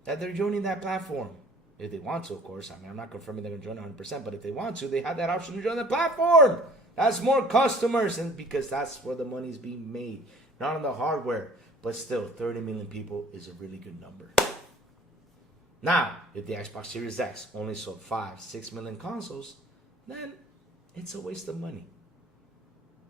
that they're joining that platform. If they want to, of course. I mean, I'm not confirming they're going to join 100%, but if they want to, they have that option to join the platform. That's more customers, and because that's where the money's being made. Not on the hardware, but still, 30 million people is a really good number. Now, if the Xbox Series X only sold 5-6 million consoles, then it's a waste of money.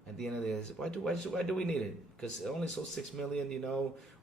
At the end of the day, why do we need it? Because it only sold 6 million,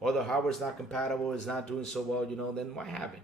or the hardware's not compatible, it's not doing so well, then why have it?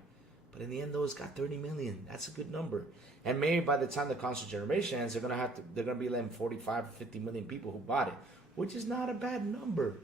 But in the end, though, it's got 30 million. That's a good number. And maybe by the time the console generation ends, they're gonna be letting 45 or 50 million people who bought it, which is not a bad number.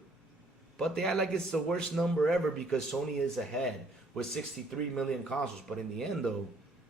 But they act like it's the worst number ever because Sony is ahead with 63 million consoles. But in the end, though,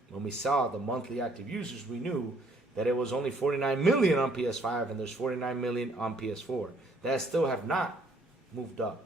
when we saw the monthly active users, we knew that it was only 49 million on PS5 and there's 49 million on PS4 that still have not moved up.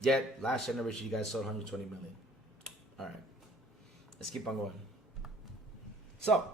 Yet, last generation, you guys sold 120 million. All right. Let's keep on going. So,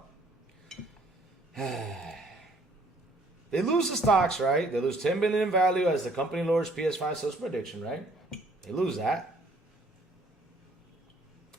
they lose the stocks, right? They lose 10 billion in value as the company lowers PS5 sales prediction, right? They lose that.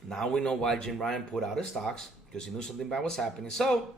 Now we know why Jim Ryan put out his stocks, because he knew something bad was happening. So,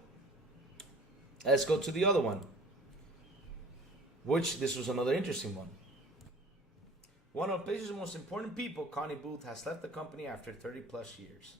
let's go to the other one, which this was another interesting one. One of PlayStation's most important people, Connie Booth, has left the company after 30 plus years.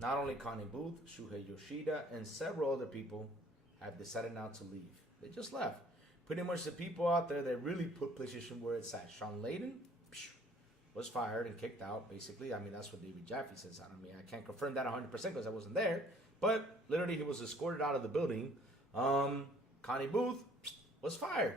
Not only Connie Booth, Shuhei Yoshida, and several other people have decided now to leave. They just left. Pretty much the people out there that really put PlayStation where it's at. Sean Layden was fired and kicked out, basically. I mean, that's what David Jaffe says. I can't confirm that 100% because I wasn't there. But literally, he was escorted out of the building. Connie Booth was fired.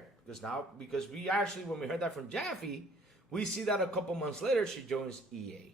Because we actually, when we heard that from Jaffe, we see that a couple months later, she joins EA.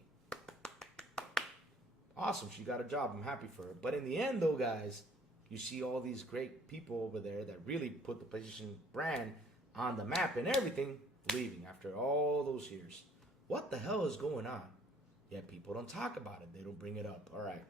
Awesome, she got a job. I'm happy for her. But in the end, though, guys, you see all these great people over there that really put the PlayStation brand on the map and everything, leaving after all those years. What the hell is going on? Yet people don't talk about it. They don't bring it up. All right.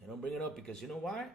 They don't bring it up because you know why?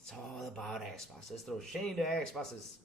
It's all about Xbox. Let's throw shame to Xbox. Let's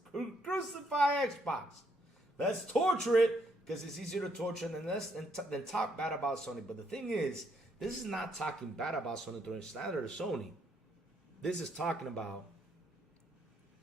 crucify Xbox. Let's torture it because it's easier to torture than talk bad about Sony. But the thing is, this is not talking bad about Sony, throwing slander to Sony. This is talking about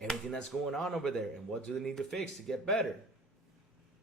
everything that's going on over there and what do they need to fix to get better.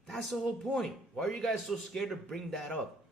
That's the whole point. Why are you guys so scared to bring that up?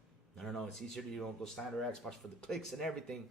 No, it's easier to go slander Xbox for the clicks and everything.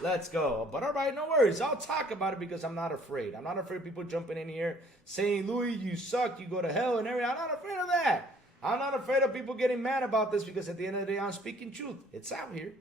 Let's go. But all right, no worries. I'll talk about it because I'm not afraid. I'm not afraid of people jumping in here saying, Louis, you suck, you go to hell and everything. I'm not afraid of that. I'm not afraid of people getting mad about this because at the end of the day, I'm speaking truth. It's out here.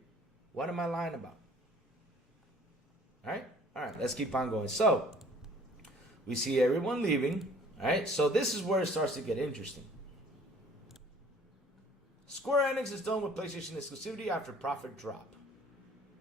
What am I lying about? All right, let's keep on going. So, we see everyone leaving. All right, so this is where it starts to get interesting. Square Enix is done with PlayStation exclusivity after profit drop.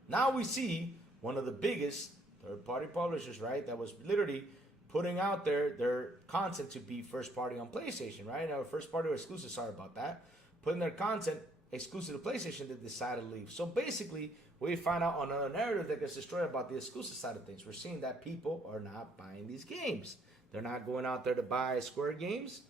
Now we see one of the biggest third-party publishers, right, that was literally putting out their content to be first-party on PlayStation, right? Now, first-party or exclusive, sorry about that. Putting their content exclusive to PlayStation, they decided to leave. So basically, we find out on another narrative that gets destroyed about the exclusive side of things. We're seeing that people are not buying these games. They're not going out there to buy Square games.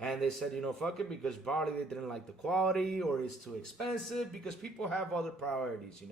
And they said, fuck it, because probably they didn't like the quality or it's too expensive because people have other priorities,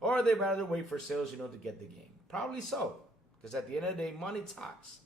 Or they'd rather wait for sales, to get the game. Probably so. Because at the end of the day, money talks.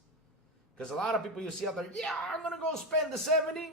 Because a lot of people you see out there, yeah, I'm going to go spend the 70.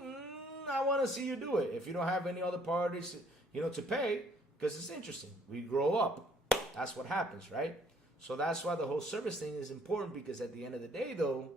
I want to see you do it. If you don't have any other parties, to pay, because it's interesting. We grow up. That's what happens, right? So that's why the whole service thing is important because at the end of the day, though,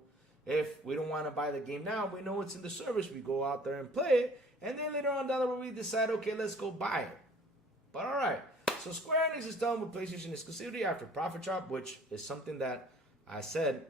If we don't want to buy the game now, we know it's in the service. We go out there and play it, and then later on down the road we decide, okay, let's go buy it. But all right, so Square Enix is done with PlayStation exclusivity after profit drop, which is something that I said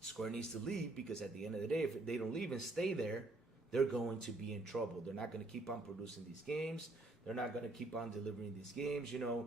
Square needs to leave, because at the end of the day, if they don't leave and stay there, they're going to be in trouble. They're not going to keep on producing these games. They're not going to keep on delivering these games, you know,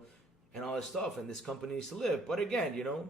and all this stuff. And this company needs to live. But again, you know,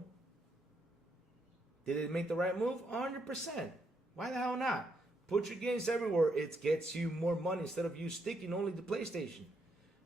did it make the right move? 100%. Why the hell not? Put your games everywhere. It gets you more money instead of you sticking only to PlayStation.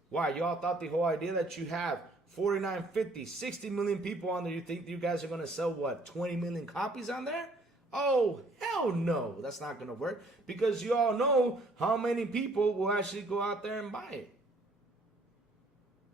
Why? Y'all thought the whole idea that you have 49, 50, 60 million people on there, you think you guys are going to sell, what, 20 million copies on there? Oh, hell no. That's not going to work, because you all know how many people will actually go out there and buy it.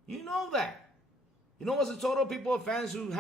You know that. You know what's the total people of fans who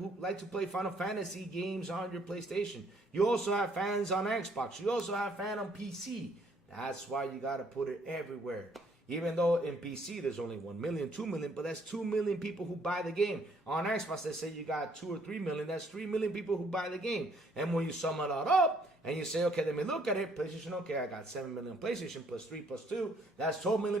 like to play Final Fantasy games on your PlayStation? You also have fans on Xbox. You also have fans on PC. That's why you got to put it everywhere. Even though in PC there's only 1 million, 2 million, but that's 2 million people who buy the game. On Xbox, they say you got 2 or 3 million. That's 3 million people who buy the game. And when you sum it all up and you say, okay, let me look at it. PlayStation, okay, I got 7 million PlayStation plus 3 plus 2. That's 12 million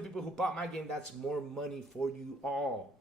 people who bought my game. That's more money for you all.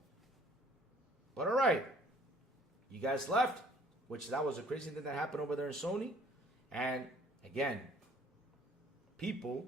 But all right, you guys left, which that was a crazy thing that happened over there in Sony. And again, people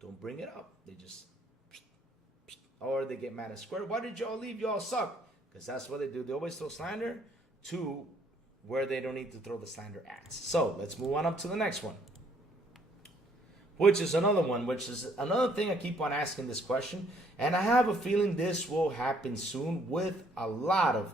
don't bring it up. They just, or they get mad at Square. Why did y'all leave? Y'all suck. Because that's what they do. They always throw slander to where they don't need to throw the slander at. So let's move on up to the next one. Which is another one, which is another thing I keep on asking this question. And I have a feeling this will happen soon with a lot of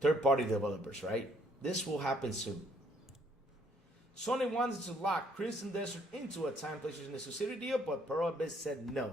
third-party developers, right? This will happen soon. Sony wanted to lock Crimson Desert into a time PlayStation exclusivity deal, but Pearl Abyss said no.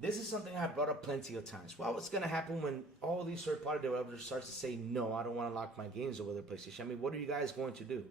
This is something I brought up plenty of times. Well, what's going to happen when all these third-party developers start to say, no, I don't want to lock my games over the PlayStation? I mean, what are you guys going to do?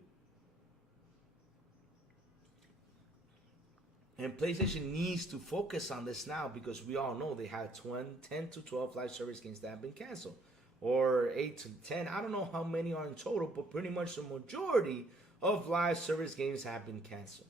And PlayStation needs to focus on this now, because we all know they have 10 to 12 live service games that have been canceled. Or 8 to 10. I don't know how many are in total, but pretty much the majority of live service games have been canceled.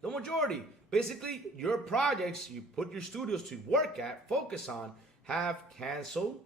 The majority. Basically, your projects you put your studios to work at, focus on, have canceled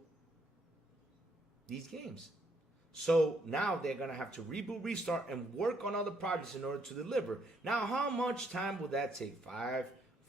these games. So now they're going to have to reboot, restart, and work on other projects in order to deliver. Now, how much time will that take?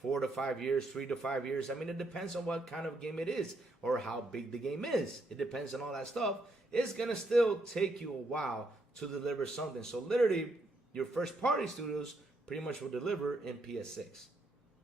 4 to 5 years, 3 to 5 years? I mean, it depends on what kind of game it is or how big the game is. It depends on all that stuff. It's going to still take you a while to deliver something. So literally, your first party studios pretty much will deliver in PS6.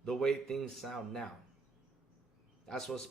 The way things sound now. That's what's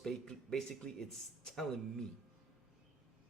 basically it's telling me.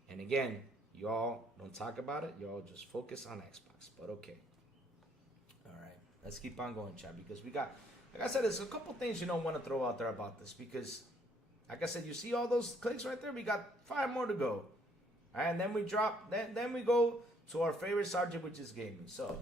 And again, y'all don't talk about it. Y'all just focus on Xbox. But okay. All right. Let's keep on going, chat. Because we got, like I said, there's a couple things you don't want to throw out there about this. Because, like I said, you see all those clicks right there? We got 5 more to go. All right, and then we drop, then we go to our favorite subject, which is gaming. So,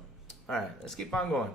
all right. Let's keep on going.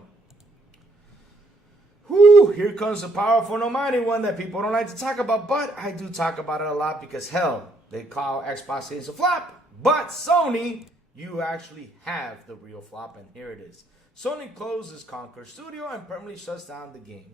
Whew, here comes the powerful and almighty one that people don't like to talk about. But I do talk about it a lot because, hell, they call Xbox games a flop. But Sony, you actually have the real flop, and here it is. Sony closes Conquer Studio and permanently shuts down the game.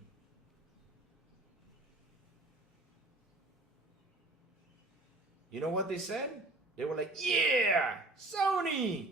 You know what they said? They were like, yeah, Sony!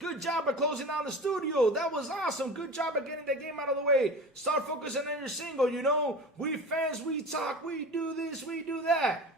Good job at closing down the studio. That was awesome. Good job at getting that game out of the way. Start focusing on your single, you know. We fans, we talk, we do this, we do that.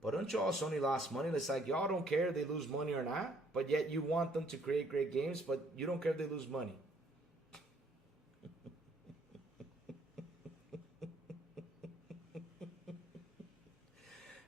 But don't y'all Sony lost money? It's like y'all don't care if they lose money or not, but yet you want them to create great games, but you don't care if they lose money.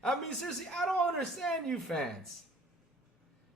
I mean, seriously, I don't understand you fans.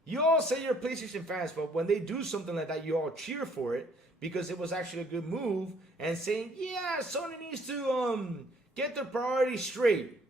You all say you're PlayStation fans, but when they do something like that, you all cheer for it because it was actually a good move and saying, yeah, Sony needs to get their priorities straight.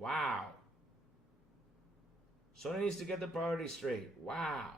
Wow. Sony needs to get the priorities straight. Wow.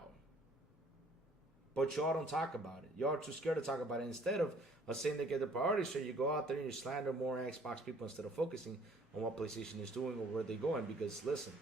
But y'all don't talk about it. Y'all are too scared to talk about it. Instead of saying they get the priorities straight, you go out there and you slander more Xbox people instead of focusing on what PlayStation is doing or where they're going. Because listen,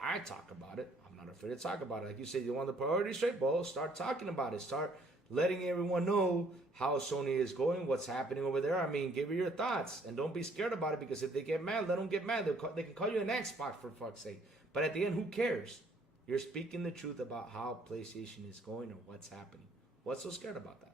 I talk about it. I'm not afraid to talk about it. Like you said, you want the priority straight? Well, start talking about it. Start letting everyone know how Sony is going, what's happening over there. I mean, give me your thoughts. And don't be scared about it, because if they get mad, let them get mad. They can call you an Xbox, for fuck's sake. But at the end, who cares? You're speaking the truth about how PlayStation is going or what's happening. What's so scared about that?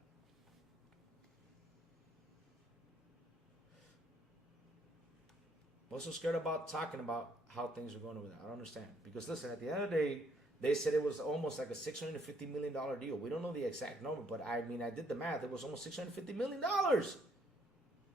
What's so scared about talking about how things are going over there? I don't understand. Because listen, at the end of the day, they said it was almost like a $650 million deal. We don't know the exact number, but I mean, I did the math. It was almost $650 million.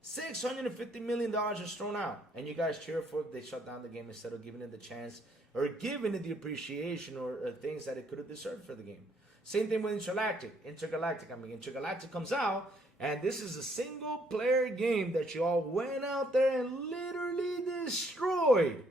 $650 million is thrown out. And you guys cheer for it. They shut down the game instead of giving it the chance or giving it the appreciation or things that it could have deserved for the game. Same thing with Intergalactic. Intergalactic comes out, and this is a single-player game that you all went out there and literally destroyed,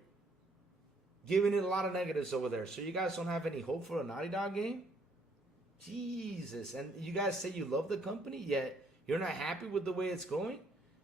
giving it a lot of negatives over there. So you guys don't have any hope for a Naughty Dog game? Jesus. And you guys say you love the company, yet you're not happy with the way it's going?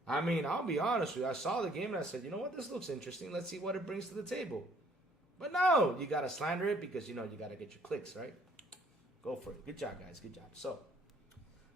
I mean, I'll be honest with you. I saw the game and I said, you know what? This looks interesting. Let's see what it brings to the table. But no, you got to slander it because, you know, you got to get your clicks, right? Go for it. Good job, guys. Good job. So,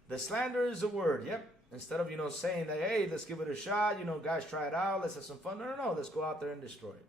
the slander is a word. Yep. Instead of, you know, saying that, hey, let's give it a shot. You know, guys, try it out. Let's have some fun. No. Let's go out there and destroy it.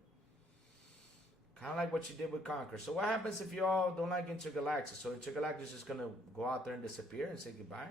Kind of like what you did with Conquer. So what happens if you all don't like Intergalactic? So Intergalactic is just going to go out there and disappear and say goodbye?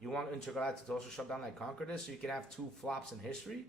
You want Intergalactic to also shut down like Conquer this so you can have two flops in history?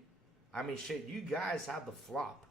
I mean, shit, you guys have the flop.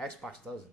Xbox doesn't.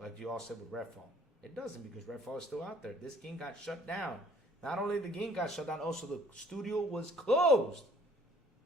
Like you all said with Redfall. It doesn't because Redfall is still out there. This game got shut down. Not only the game got shut down, also the studio was closed.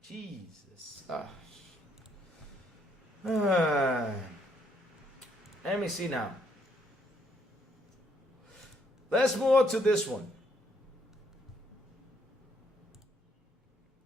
Jesus. Let me see now. Let's move on to this one.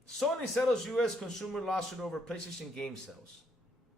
Sony settles U.S. consumer lawsuit over PlayStation game sales.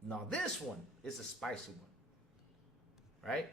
Now this one is a spicy one, right?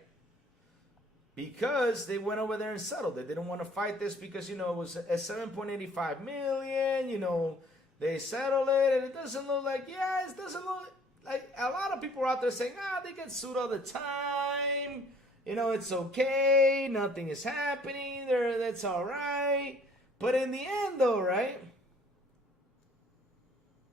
Because they went over there and settled. They didn't want to fight this because, you know, it was at 7.85 million. You know, they settled it, and it doesn't look like, yeah, it doesn't look like a lot of people are out there saying, they get sued all the time. You know, it's okay. Nothing is happening. That's all right. But in the end, though, right?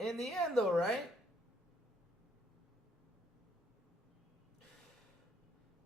In the end, though, right?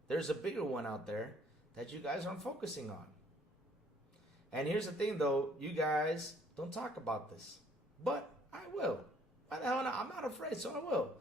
There's a bigger one out there that you guys aren't focusing on. And here's the thing, though. You guys don't talk about this. But I will. Why the hell not? I'm not afraid, so I will.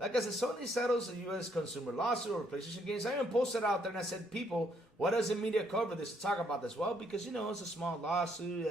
Like I said, Sony settles a U.S. consumer lawsuit over PlayStation games. I even posted out there and I said, people, why doesn't media cover this to talk about this? Well, because, you know, it's a small lawsuit.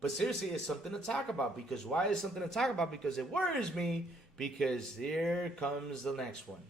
But seriously, it's something to talk about. Because why is something to talk about? Because it worries me. Because here comes the next one.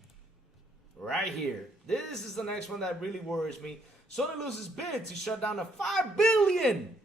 Right here. This is the next one that really worries me. Sony loses bid to shut down a $5 billion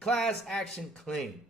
class action claim.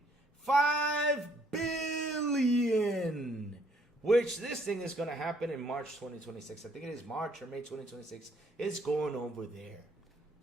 $5 billion. Which this thing is going to happen in March 2026. I think it is March or May 2026. It's going over there.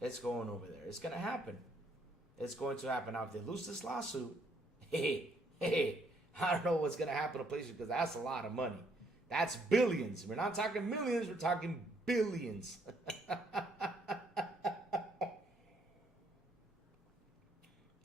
It's going over there. It's going to happen. It's going to happen. Now, if they lose this lawsuit, I don't know what's going to happen to PlayStation because that's a lot of money. That's billions. We're not talking millions. We're talking billions.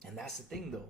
And that's the thing, though.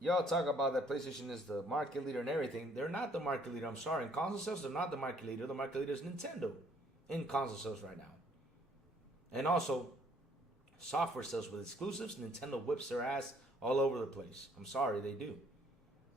Y'all talk about that PlayStation is the market leader and everything. They're not the market leader. I'm sorry. In console sales, they're not the market leader. The market leader is Nintendo in console sales right now. And also, software sales with exclusives, Nintendo whips their ass all over the place. I'm sorry, they do.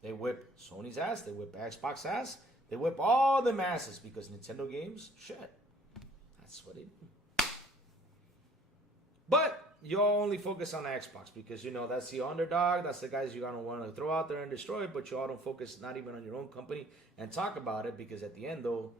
They whip Sony's ass. They whip Xbox ass. They whip all the masses because Nintendo games, shit. That's what they do. But y'all only focus on the Xbox because, you know, that's the underdog. That's the guys you're going to want to throw out there and destroy. But you all don't focus not even on your own company and talk about it because at the end, though,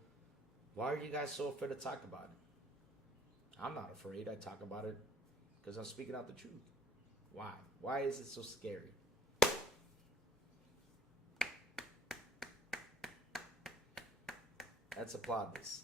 why are you guys so afraid to talk about it? I'm not afraid. I talk about it because I'm speaking out the truth. Why? Why is it so scary? Let's applaud this.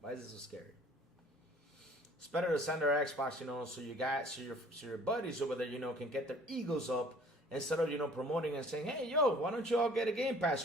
Why is it so scary? It's better to send their Xbox, so you guys, so your buddies over there, can get their egos up instead of, promoting and saying, hey, yo, why don't you all get a Game Pass,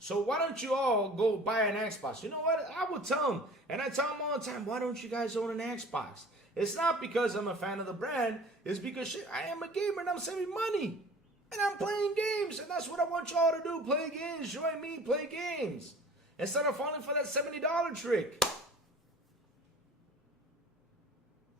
so why don't you all go buy an Xbox? You know what? I would tell them, and I tell them all the time, why don't you guys own an Xbox? It's not because I'm a fan of the brand. It's because shit, I am a gamer and I'm saving money. And I'm playing games. And that's what I want y'all to do. Play games. Join me. Play games. Instead of falling for that $70 trick.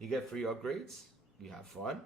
You get free upgrades. You have fun.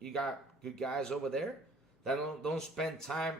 You got good guys over there that don't spend time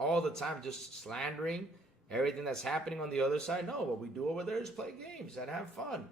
all the time just slandering everything that's happening on the other side. No, what we do over there is play games and have fun.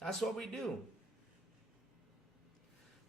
That's what we do.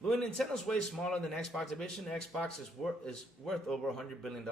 Louis, Nintendo's way smaller than Xbox division. Xbox is worth over $100 billion.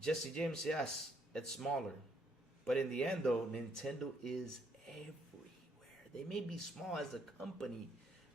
Jesse James, yes, it's smaller. But in the end, though, Nintendo is everywhere. They may be small as a company,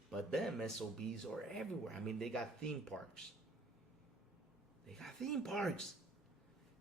but them SOBs are everywhere. I mean, they got theme parks.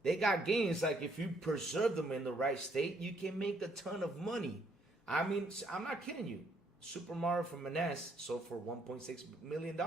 They got games like if you preserve them in the right state, you can make a ton of money. I mean, I'm not kidding you. Super Mario for NES sold for $1.6 million.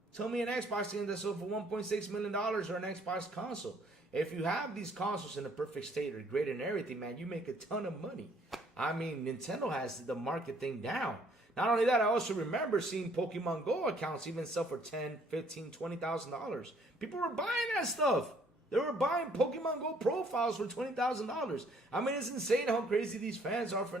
Tell me an Xbox game that sold for $1.6 million or an Xbox console. If you have these consoles in a perfect state or great and everything, man, you make a ton of money. I mean, Nintendo has the market thing down. Not only that, I also remember seeing Pokemon Go accounts even sell for $10,000, $15,000, $20,000. People were buying that stuff. They were buying Pokemon Go profiles for $20,000. I mean, it's insane how crazy these fans are for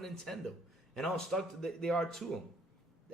Nintendo and how stuck they are to them.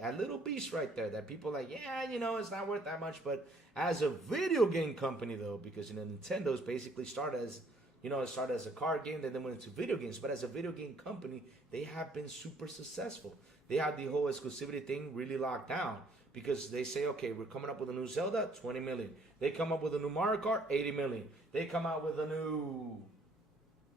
That little beast right there that people are like, yeah, it's not worth that much. But as a video game company, though, because Nintendo's basically started as, it started as a card game, then they went into video games. But as a video game company, they have been super successful. They have the whole exclusivity thing really locked down. Because they say, okay, we're coming up with a new Zelda, 20 million. They come up with a new Mario Kart, 80 million. They come out with a new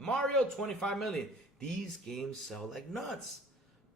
Mario, 25 million. These games sell like nuts.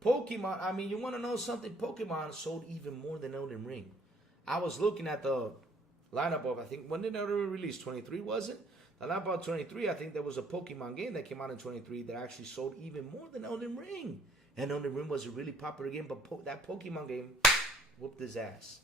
Pokemon, I mean, you want to know something? Pokemon sold even more than Elden Ring. I was looking at the lineup of, I think, when did Elden Ring release? 23, was it? The lineup of 23, I think there was a Pokemon game that came out in 23 that actually sold even more than Elden Ring. And Elden Ring was a really popular game, but that Pokemon game whooped his ass.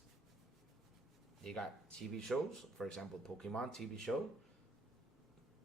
You got TV shows, for example, Pokemon TV show.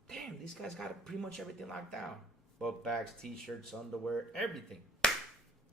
Damn, these guys got pretty much everything locked down. Book bags, t-shirts, underwear, everything.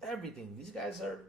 Everything. These guys are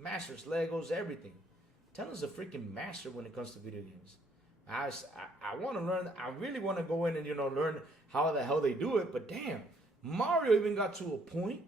masters, Legos, everything. Nintendo's a freaking master when it comes to video games. I want to learn. I really want to go in and learn how the hell they do it. But damn, Mario even got to a point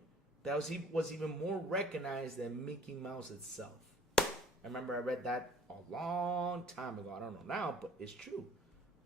that was even more recognized than Mickey Mouse itself. I remember I read that a long time ago. I don't know now, but it's true.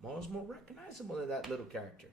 Mario's more recognizable than that little character.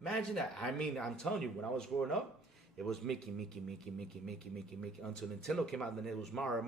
Imagine that. I mean, I'm telling you, when I was growing up, it was Mickey, until Nintendo came out, and then it was Mario.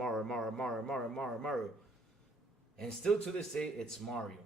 And still to this day, it's Mario.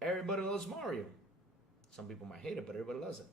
Everybody loves Mario. Some people might hate it, but everybody loves it.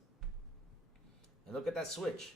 And look at that Switch.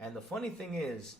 And the funny thing is,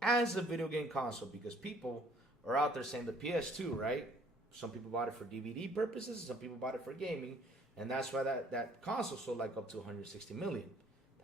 as a video game console, because people are out there saying the PS2, right? Some people bought it for DVD purposes, some people bought it for gaming, and that's why that console sold like up to 160 million.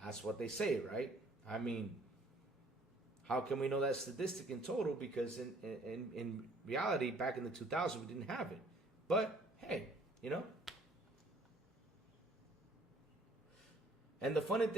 That's what they say, right? I mean, how can we know that statistic in total? Because in reality, back in the 2000s, we didn't have it. But hey, And the funny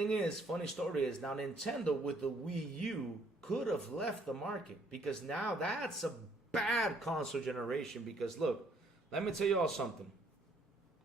story is, now Nintendo with the Wii U could have left the market, because now that's a bad console generation. Because look, let me tell you all something.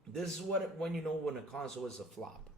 This is when you know when a console is a flop.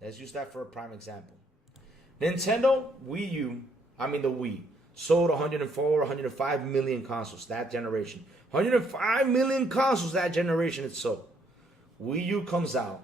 Let's use that for a prime example. Nintendo Wii U, the Wii, sold 105 million consoles that generation. 105 million consoles that generation it sold. Wii U comes out.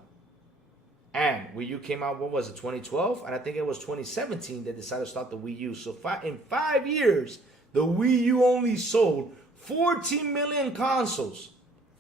And Wii U came out, what was it, 2012? And I think it was 2017 they decided to start the Wii U. So in 5 years, the Wii U only sold 14 million consoles.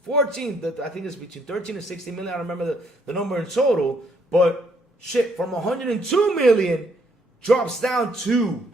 14, I think it's between 13 and 16 million. I don't remember the number in total. But shit, from 102 million drops down to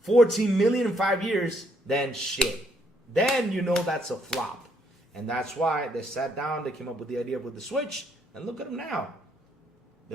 14 million in 5 years. Then shit. Then that's a flop. And that's why they sat down, they came up with the idea with the Switch. And look at them now.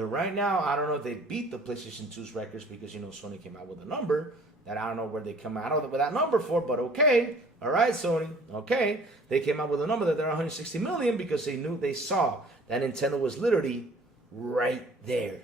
right now, I don't know if they beat the PlayStation 2's records because, Sony came out with a number that I don't know where they come out with that number for, but okay. All right, Sony. Okay. They came out with a number that they're 160 million because they saw that Nintendo was literally right there.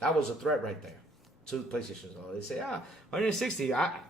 That was a threat right there to the PlayStation. So they say, 160. I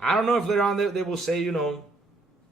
don't know if they're on there. They will say,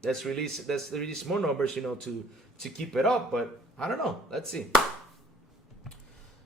let's release more numbers, to keep it up. But I don't know. Let's see.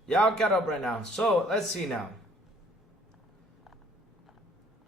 Y'all got up right now. So let's see now.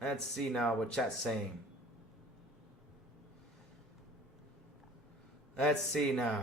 Let's see now what chat's saying. Let's see now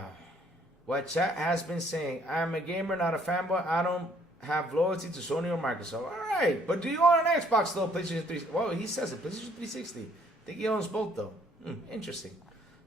what chat has been saying. I'm a gamer, not a fanboy. I don't have loyalty to Sony or Microsoft. All right, but do you own an Xbox though? PlayStation 3. Well, he says it. PlayStation 360. I think he owns both though. Interesting.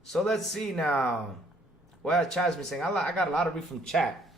So let's see now. Well, chat's been saying. I got a lot of read from chat.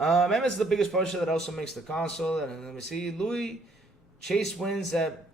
MS is the biggest publisher that also makes the console. And let me see. Louis Chase wins at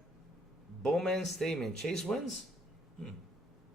Bowman Stadium. Chase wins?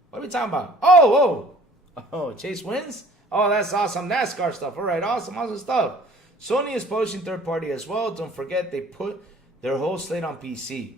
What are we talking about? Oh, Chase wins? Oh, that's awesome. NASCAR stuff. All right, awesome stuff. Sony is publishing third party as well. Don't forget they put their whole slate on PC.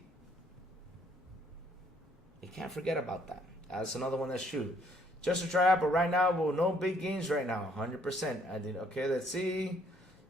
You can't forget about that. That's another one that's true. Just to try out, but right now, no big games right now. 100%. Okay, let's see.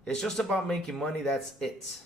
It's just about making money. That's it.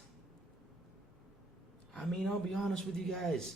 I mean, I'll be honest with you guys.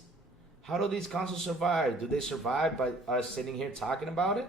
How do these consoles survive? Do they survive by us sitting here talking about it?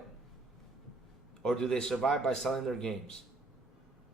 Or do they survive by selling their games?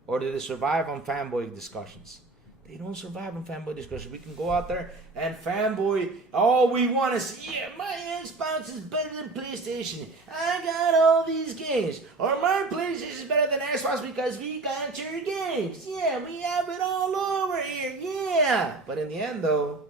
Or do they survive on fanboy discussions? They don't survive on fanboy discussions. We can go out there and fanboy. All we want is, my Xbox is better than PlayStation. I got all these games. Or my PlayStation is better than Xbox because we got your games. Yeah, we have it all over here. Yeah. But in the end, though,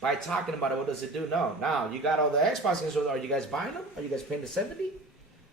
by talking about it, what does it do? No. Now, you got all the Xbox games. Are you guys buying them? Are you guys paying the $70?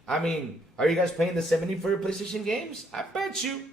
I mean, are you guys paying the $70 for your PlayStation games? I bet you.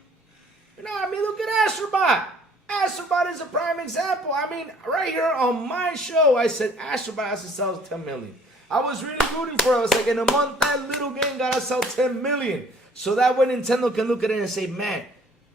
Look at Astrobot. Astrobot is a prime example. I mean, right here on my show, I said Astrobot has to sell 10 million. I was really rooting for it. I was like, in a month, that little game got to sell 10 million. So that way Nintendo can look at it and say, man,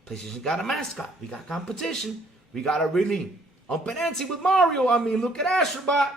PlayStation got a mascot. We got competition. We got to really up and ante with Mario. I mean, look at Astrobot.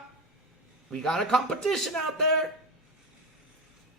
We got a competition out there.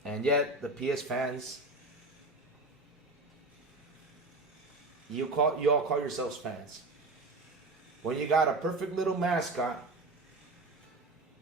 And yet, the PS fans, you all call yourselves fans. When you got a perfect little mascot,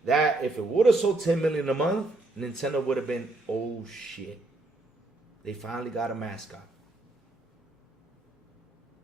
that if it would have sold 10 million a month, Nintendo would have been, oh shit. They finally got a mascot.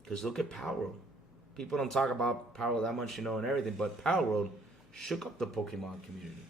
Because look at Power World. People don't talk about Power World that much, and everything, but Power World shook up the Pokemon community.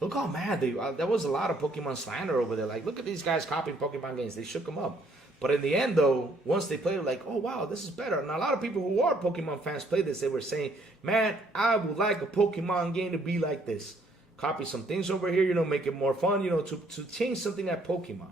Look how mad they there was a lot of Pokemon slander over there. Like, look at these guys copying Pokemon games. They shook them up. But in the end, though, once they played it, like, oh, wow, this is better. And a lot of people who are Pokemon fans played this. They were saying, man, I would like a Pokemon game to be like this. Copy some things over here, make it more fun, to change something at Pokemon.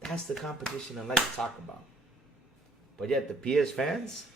That's the competition I like to talk about. But yet the PS fans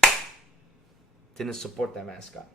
didn't support that mascot.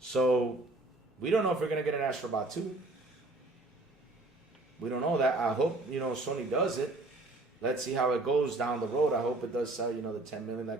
So we don't know if we're going to get an Astrobot 2. We don't know that. I hope, Sony does it. Let's see how it goes down the road. I hope it does sell, the 10 million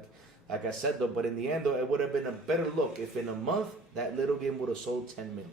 like I said, though. But in the end, though, it would have been a better look if in a month that little game would have sold 10 million.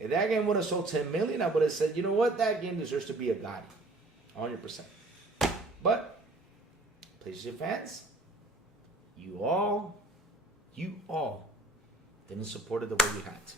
If that game would have sold 10 million, I would have said, you know what? That game deserves to be a Gotti. 100%. But, PlayStation fans, you all didn't support it the way you had to.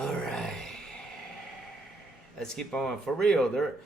All right. Let's keep on. For real, there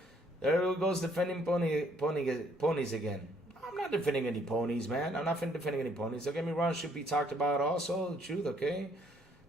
goes defending ponies again. I'm not defending any ponies, man. I'm not defending any ponies. Don't get me wrong. Should be talked about also. The truth, okay?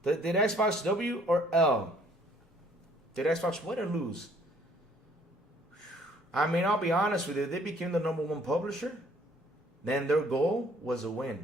Did Xbox W or L? Did Xbox win or lose? I mean, I'll be honest with you. They became the #1 publisher. Then their goal was a win.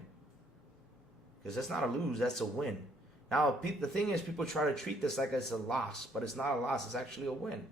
Because that's not a lose. That's a win. Now, the thing is, people try to treat this like it's a loss, but it's not a loss. It's actually a win.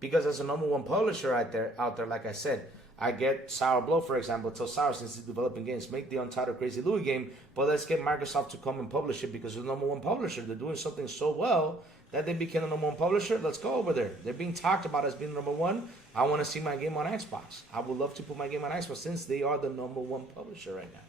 Because as a #1 publisher out there, like I said, I get Sourblow, for example. Tell Sour, since he's developing games, make the Untitled Crazy Louie game, but let's get Microsoft to come and publish it because they're the #1 publisher. They're doing something so well that they became the number one publisher, let's go over there. They're being talked about as being number one. I want to see my game on Xbox. I would love to put my game on Xbox since they are the number one publisher right now.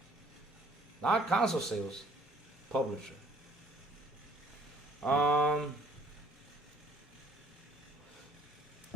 Not console sales, publisher.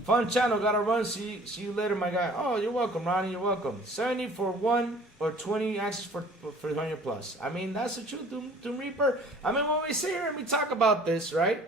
Fun channel, gotta run. See you later, my guy. Oh, you're welcome, Ronnie. You're welcome. 70 for 1 or 20 access for 100 plus. I mean, that's the truth, Doom Reaper. I mean, when we sit here and we talk about this, right?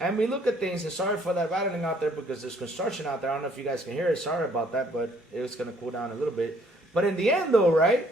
And we look at things, and sorry for that rattling out there because there's construction out there. I don't know if you guys can hear it. Sorry about that, but it's gonna cool down a little bit. But in the end, though, right?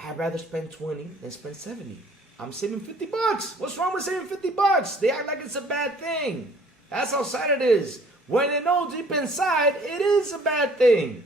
I'd rather spend 20 than spend 70. I'm saving $50. What's wrong with saving $50? They act like it's a bad thing. That's how sad it is. When they know deep inside, it is a bad thing.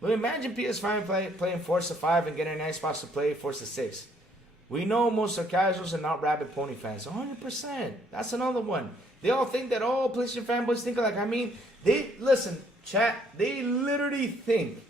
Well, imagine PS5 playing Forza 5 and getting an Xbox to play Forza 6. We know most are casuals and not rabid pony fans. 100%. That's another one. They all think that all PlayStation fanboys think alike. I mean, listen, chat, they literally think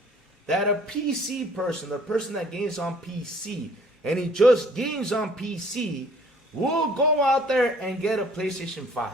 that a PC person, the person that games on PC, and he just games on PC, will go out there and get a PlayStation 5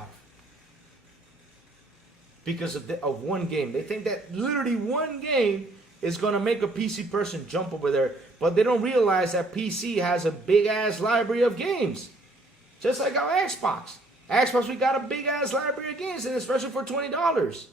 because of one game. They think that literally one game is going to make a PC person jump over there, but they don't realize that PC has a big-ass library of games, just like our Xbox. Xbox, we got a big-ass library of games, and especially for $20.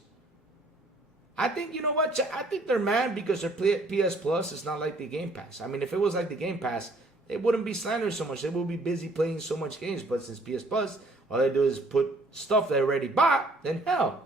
I think, you know what? I think they're mad because their PS Plus is not like the Game Pass. I mean, if it was like the Game Pass, they wouldn't be slandering so much. They would be busy playing so much games. But since PS Plus, all they do is put stuff they already bought, then hell.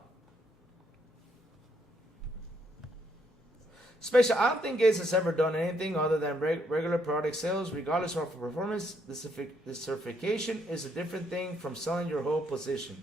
Especially, I don't think Gates has ever done anything other than regular product sales, regardless of performance. The certification is a different thing from selling your whole position.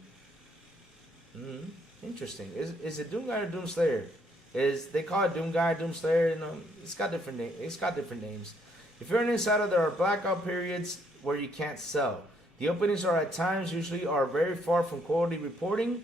Interesting. Is it Doom Guy or Doom Slayer? They call it Doom Guy, Doom Slayer? You know, it's got different names. If you're an insider, there are blackout periods where you can't sell. The openings are at times usually are very far from quality reporting,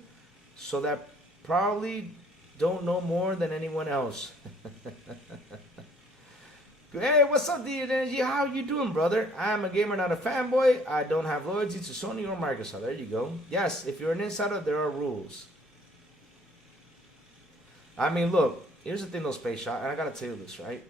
so that probably don't know more than anyone else. Hey, what's up, D Energy? How you doing, brother? I'm a gamer, not a fanboy. I don't have loyalty to Sony or Microsoft. There you go. Yes, if you're an insider, there are rules. I mean, look, here's the thing, though, Space Shot, and I gotta tell you this, right?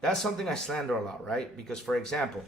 That's something I slander a lot, right? Because, for example,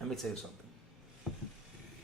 let me tell you something.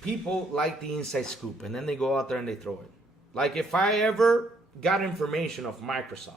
People like the inside scoop, and then they go out there and they throw it. Like, if I ever got information of Microsoft,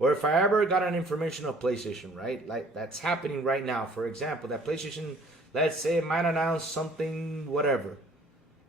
or if I ever got an information of PlayStation, right? Like, that's happening right now. For example, that PlayStation, let's say, it might announce something, whatever.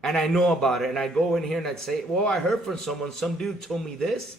And I know about it, and I go in here and I'd say, well, I heard from someone, some dude told me this.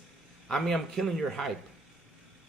I mean, I'm killing your hype.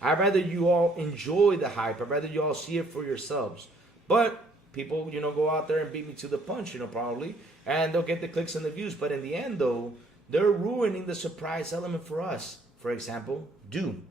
I'd rather you all enjoy the hype. I'd rather you all see it for yourselves. But people, you know, go out there and beat me to the punch, you know, probably. And they'll get the clicks and the views. But in the end, though, they're ruining the surprise element for us. For example, Doom.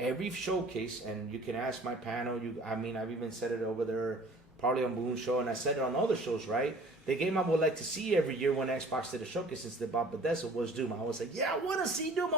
Every showcase, and you can ask my panel, I've even said it over there, probably on Boom Show, and I said it on other shows, right? The game I would like to see every year when Xbox did a showcase since they bought Bethesda was Doom. I was like, yeah, I want to see Doom.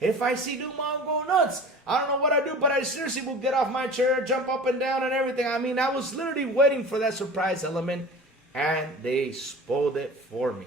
If I see Doom, I'll go nuts. I don't know what I do, but I seriously will get off my chair, jump up and down and everything. I mean, I was literally waiting for that surprise element, and they spoiled it for me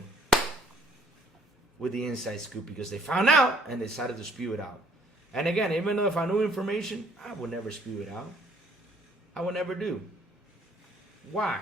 with the inside scoop because they found out and decided to spew it out. And again, even though if I knew information, I would never spew it out. I would never do. Why?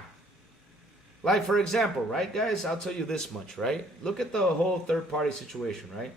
Like, for example, right, guys? I'll tell you this much, right? Look at the whole third-party situation, right?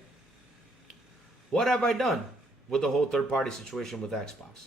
What have I done with the whole third-party situation with Xbox?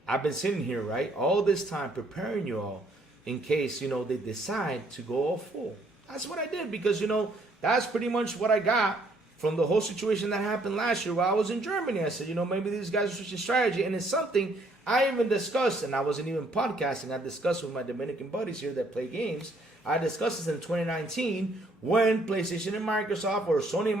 I've been sitting here, right, all this time preparing you all in case, you know, they decide to go all full. That's what I did because, you know, that's pretty much what I got from the whole situation that happened last year while I was in Germany. I said, you know, maybe these guys are switching strategy, and it's something I even discussed, and I wasn't even podcasting. I discussed with my Dominican buddies here that play games. I discussed this in 2019 when PlayStation and Microsoft, or Sony and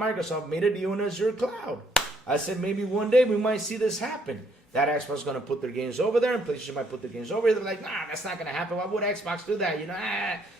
Microsoft, made a deal in Azure Cloud. I said maybe one day we might see this happen. That Xbox is going to put their games over there, and PlayStation might put their games over there. They're like, nah, that's not going to happen. Why would Xbox do that? You know,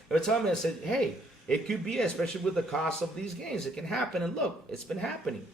They were telling me, I said, hey, it could be, especially with the cost of these games. It can happen, and look, it's been happening.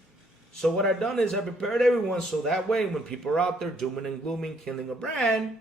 So what I've done is I prepared everyone so that way when people are out there dooming and glooming, killing a brand,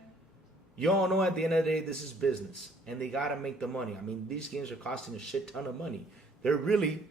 You all know at the end of the day, this is business. And they got to make the money. I mean, these games are costing a shit ton of money. They're really,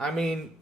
I mean,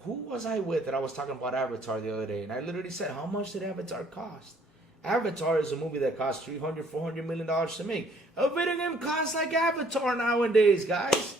who was I with that I was talking about Avatar the other day? And I literally said, how much did Avatar cost? Avatar is a movie that costs $300, $400 million to make. A video game costs like Avatar nowadays, guys.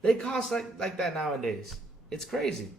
They cost like that nowadays. It's crazy.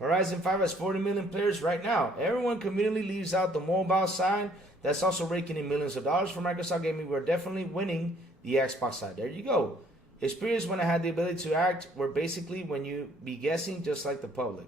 Horizon 5 has 40 million players right now. Everyone conveniently leaves out the mobile side. That's also raking in millions of dollars for Microsoft Gaming. We're definitely winning the Xbox side. There you go. Experience when I had the ability to act were basically when you be guessing just like the public.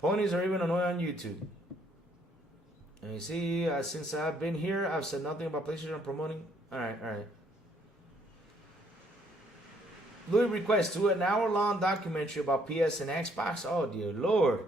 Ponies are even annoying on YouTube. Let me see. Since I've been here, I've said nothing about PlayStation promoting. All right. Louis requests to an hour-long documentary about PS and Xbox. Oh, dear Lord.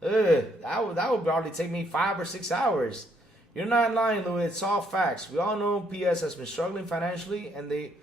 That would probably take me 5 or 6 hours. You're not lying, Louis. It's all facts. We all know PS has been struggling financially, and they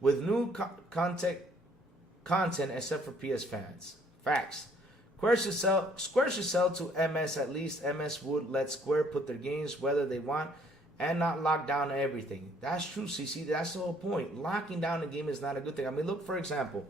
with new content except for PS fans. Facts. Square should sell to MS at least. MS would let Square put their games whether they want and not lock down everything. That's true, CC. That's the whole point. Locking down a game is not a good thing. I mean, look, for example,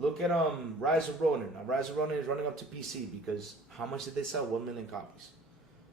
look at Rise of Ronin. Now, Rise of Ronin is running up to PC because how much did they sell? 1 million copies.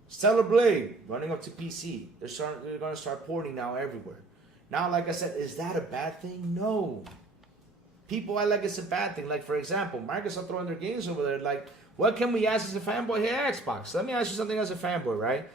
Stellar Blade running up to PC. They're going to start porting now everywhere. Now, like I said, is that a bad thing? No. People act like it's a bad thing. Like, for example, Microsoft throwing their games over there. Like, what can we ask as a fanboy? Hey, Xbox, let me ask you something as a fanboy, right?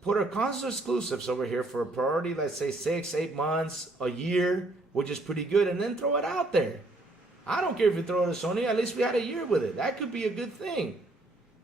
Put our console exclusives over here for a priority, let's say 6, 8 months, a year, which is pretty good, and then throw it out there. I don't care if you throw it to Sony. At least we had a year with it. That could be a good thing.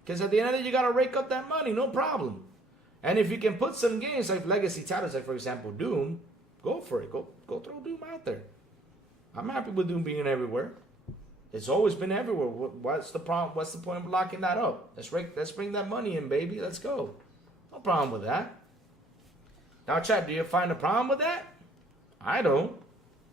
Because at the end of the day, you got to rake up that money. No problem. And if you can put some games like legacy titles, like, for example, Doom, go for it. Go throw Doom out there. I'm happy with Doom being everywhere. It's always been everywhere. What's the problem? What's the point of locking that up? Let's bring that money in, baby. Let's go. No problem with that. Now, chat, do you find a problem with that? I don't.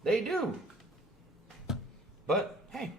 They do. But, hey,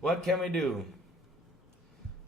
what can we do?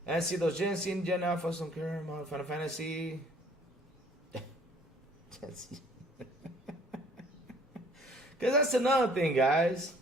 And see those Gen C and Gen Alpha, don't care about Final Fantasy. Because that's another thing, guys.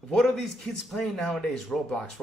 What are these kids playing nowadays? Roblox,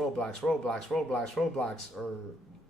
or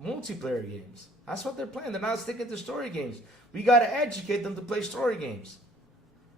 multiplayer games. That's what they're playing. They're not sticking to story games. We got to educate them to play story games.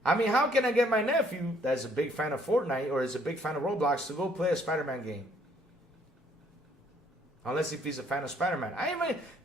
I mean, how can I get my nephew, that's a big fan of Fortnite or is a big fan of Roblox, to go play a Spider-Man game? Unless if he's a fan of Spider-Man.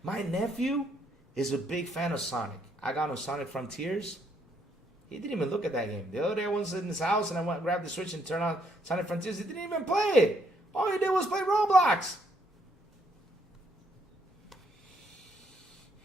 My nephew is a big fan of Sonic. I got him Sonic Frontiers. He didn't even look at that game. The other day I was in his house and I went and grabbed the Switch and turned on Sonic Frontiers. He didn't even play it. All he did was play Roblox.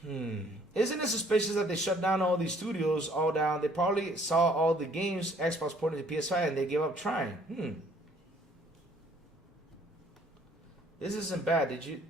Isn't it suspicious that they shut down all these studios all down? They probably saw all the games Xbox ported to PS5 and they gave up trying. This isn't bad. Did you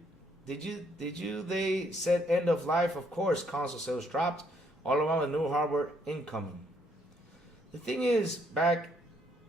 they said end of life? Of course, console sales dropped all around with new hardware incoming. The thing is,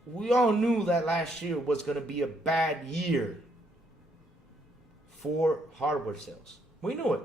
we all knew that last year was going to be a bad year for hardware sales. We knew it.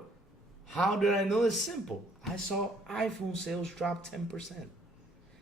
How did I know? It's simple. I saw iPhone sales drop 10%.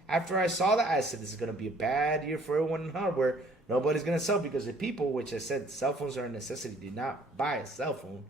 After I saw that, I said, this is going to be a bad year for everyone in hardware. Nobody's going to sell because the people, which I said cell phones are a necessity, did not buy a cell phone.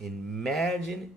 Imagine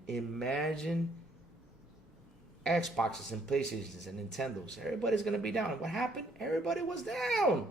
Xboxes and PlayStations and Nintendos. Everybody's going to be down. What happened? Everybody was down.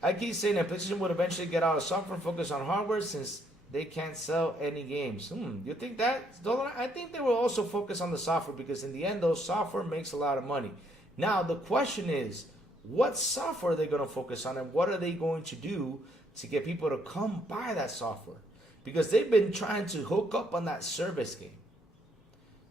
I keep saying that PlayStation would eventually get out of software and focus on hardware since they can't sell any games. You think that? I think they will also focus on the software because in the end, though, software makes a lot of money. Now, the question is, what software are they going to focus on and what are they going to do to get people to come buy that software? Because they've been trying to hook up on that service game.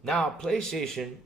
Now, PlayStation,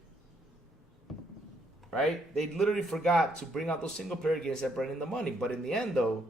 right? They literally forgot to bring out those single-player games that bring in the money. But in the end, though,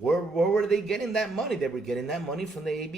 where were they getting that money? They were getting that money from the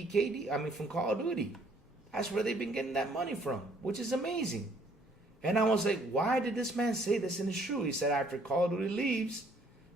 from Call of Duty. That's where they've been getting that money from, which is amazing. And I was like, why did this man say this in his shoe? He said after Call of Duty leaves,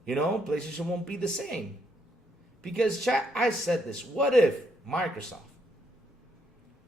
You know, PlayStation won't be the same. Because, chat, I said this. What if Microsoft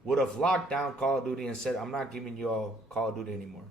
would have locked down Call of Duty and said, I'm not giving you all Call of Duty anymore?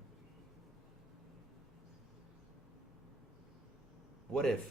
What if?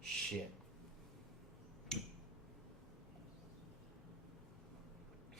Shit.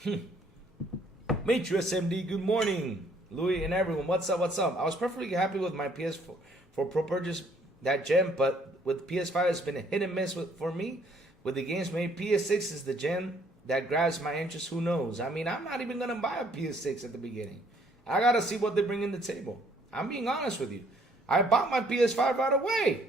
Meet you, SMD. Good morning, Louis and everyone. What's up? What's up? I was perfectly happy with my PS4 for Pro purchase that gen, but with PS5, it's been a hit and miss for me. With the games made, PS6 is the gen that grabs my interest. Who knows? I mean, I'm not even gonna buy a PS6 at the beginning. I gotta see what they bring in the table. I'm being honest with you. I bought my PS5 right away.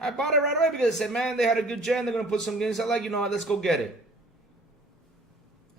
I bought it right away because I said, man, they had a good gen. They're gonna put some games I like. You know what? Let's go get it.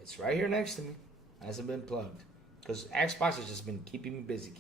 It's right here next to me. Hasn't been plugged. Because Xbox has just been keeping me busy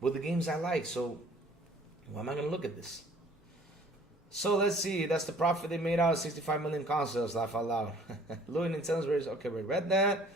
with the games I like. So, why am I going to look at this? So, let's see. That's the profit they made out of 65 million consoles. Laugh out loud. Louis Nintendo's raised. Okay, we read that.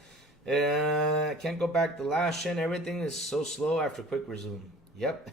Can't go back to last gen. Everything is so slow after quick resume. Yep.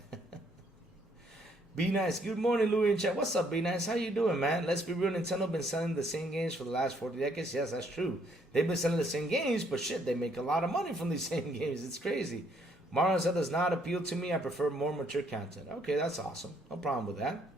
Be nice. Good morning, Louis in chat. What's up, Be nice? How you doing, man? Let's be real. Nintendo been selling the same games for the last 40 decades. Yes, that's true. They've been selling the same games, but shit, they make a lot of money from these same games. It's crazy. Mario Zelda does not appeal to me. I prefer more mature content. Okay, that's awesome. No problem with that.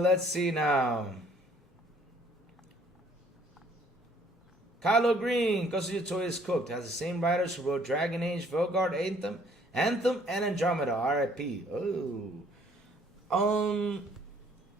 Let's see now. Kylo Green, Kosuya Toy is cooked. Has the same writers who wrote Dragon Age, Vanguard, Anthem, and Andromeda. R.I.P. Oh.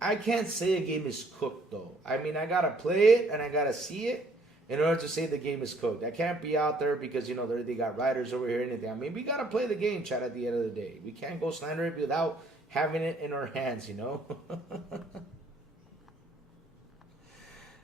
I can't say a game is cooked though. I mean, I gotta play it and I gotta see it in order to say the game is cooked. I can't be out there because, you know, they got writers over here and anything. I mean, we gotta play the game, chat, at the end of the day. We can't go slander it without having it in our hands, you know?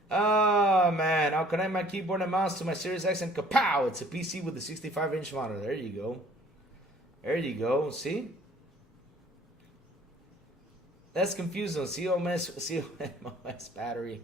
Oh, man. I'll connect my keyboard and mouse to my Series X and kapow! It's a PC with a 65-inch monitor. There you go. There you go. See? That's confusing. COMS battery.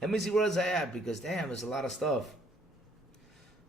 Let me see where else I at, because damn, there's a lot of stuff.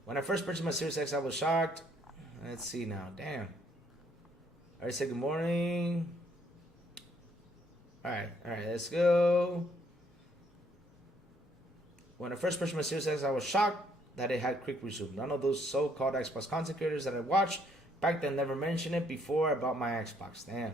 When I first purchased my Series X, I was shocked. Let's see now. Damn. I already said good morning. Alright, let's go. When I first purchased my Series X, I was shocked that it had quick resume. None of those so-called Xbox content creators that I watched back then never mentioned it before I bought my Xbox. Damn.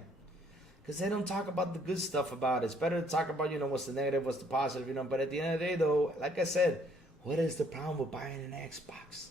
Because they don't talk about the good stuff about it. It's better to talk about, you know, what's the negative, what's the positive, you know. But at the end of the day, though, like I said, what is the problem with buying an Xbox?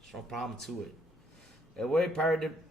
There's no problem to it. Away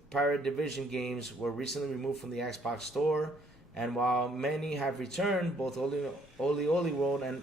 Pirate Division games were recently removed from the Xbox store. And while many have returned, both Oli World and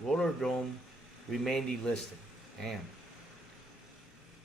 Roller Dome remain delisted. Damn.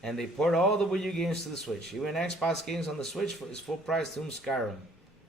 And they port all the Wii U games to the Switch. Even Xbox games on the Switch is full price. Doom, Skyrim.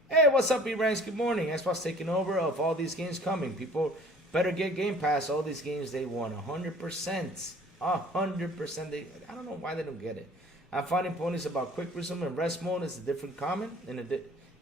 Hey, what's up, E-Ranks? Good morning. Xbox taking over of all these games coming. People better get Game Pass. All these games they want. 100%. 100%. I don't know why they don't get it. I'm finding ponies about quick resume and rest mode is a different comment.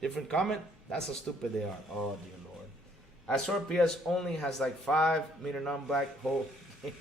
Different comment. That's how stupid they are. Oh, dear Lord. I saw PS only has like 5-meter non-black hole game.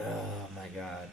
Oh my God.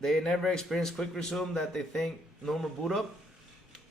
They never experience quick resume that they think normal boot up.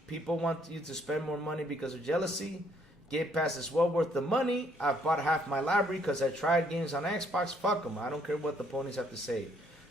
People want you to spend more money because of jealousy. Game Pass is well worth the money. I bought half my library because I tried games on Xbox. Fuck them. I don't care what the ponies have to say.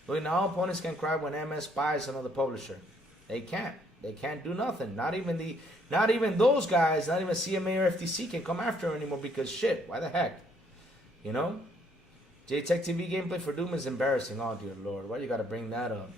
Look, now all ponies can cry when MS buys another publisher. They can't. They can't do nothing. Not even those guys, not even CMA or FTC can come after them anymore because shit. Why the heck? You know? JTech TV gameplay for Doom is embarrassing. Oh, dear Lord. Why you got to bring that up?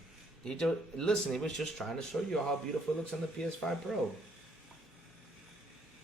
Listen, he was just trying to show you how beautiful it looks on the PS5 Pro.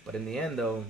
But in the end, though,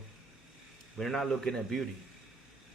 we're not looking at beauty.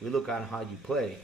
We look at how you play.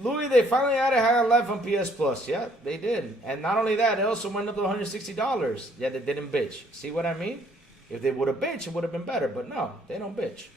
Louis, they finally added High on Life on PS Plus. Yeah, they did. And not only that, they also went up to $160. Yeah, they didn't bitch. See what I mean? If they would have bitched, it would have been better. But no, they don't bitch.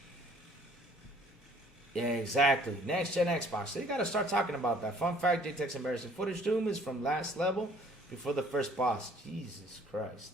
Yeah, exactly. Next gen Xbox. So you got to start talking about that. Fun fact, JTech's embarrassing footage Doom is from last level before the first boss. Jesus Christ.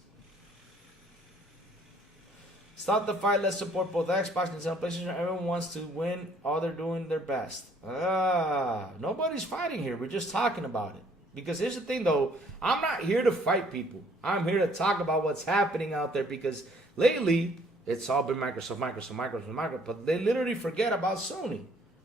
Stop the fight. Let's support both Xbox and Nintendo, PlayStation. Everyone wants to win. All they're doing their best. Nobody's fighting here. We're just talking about it. Because here's the thing, though. I'm not here to fight people. I'm here to talk about what's happening out there. Because lately, it's all been Microsoft. But they literally forget about Sony.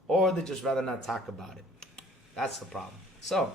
Or they just rather not talk about it. That's the problem. So,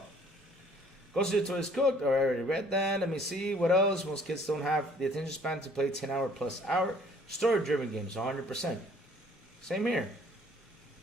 Ghost of Toys cooked. Or I already read that. Let me see. What else? Most kids don't have the attention span to play 10-hour plus hour story-driven games. 100%. Same here.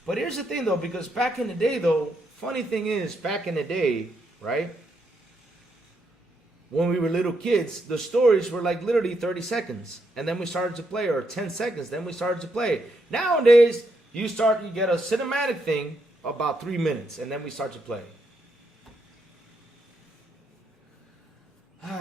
But here's the thing, though. Because back in the day, though, funny thing is, back in the day, right? When we were little kids, the stories were like literally 30 seconds. And then we started to play. Or 10 seconds. Then we started to play. Nowadays, you get a cinematic thing about 3 minutes. And then we start to play.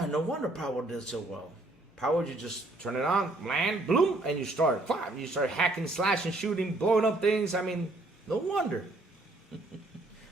No wonder Power did so well. Power, you just turn it on, land, bloom, and you start. You start hacking, slashing, shooting, blowing up things. I mean, no wonder.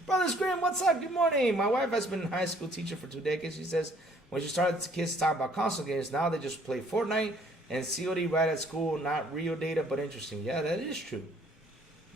Brother Scream, what's up? Good morning. My wife has been a high school teacher for 2 decades. She says when she started the kids to talk about console games, now they just play Fortnite and COD right at school. Not real data, but interesting. Yeah, that is true.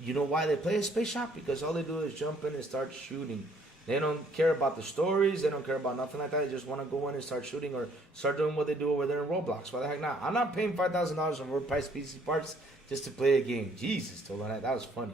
You know why they play a Space Shop? Because all they do is jump in and start shooting. They don't care about the stories. They don't care about nothing like that. They just want to go in and start shooting or start doing what they do over there in Roblox. Why the heck not? I'm not paying $5,000 on overpriced PC parts just to play a game. Jesus, Tolan, that was funny.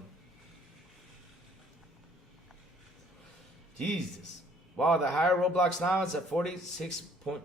Jesus. Wow, the higher Roblox now is at 46.4.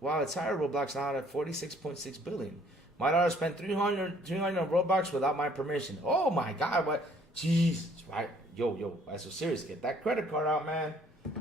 Wow, it's higher Roblox now at 46.6 billion. My daughter spent 300 on Roblox without my permission. Oh my God, what? Jesus, right? Yo, that's so serious. Get that credit card out, man.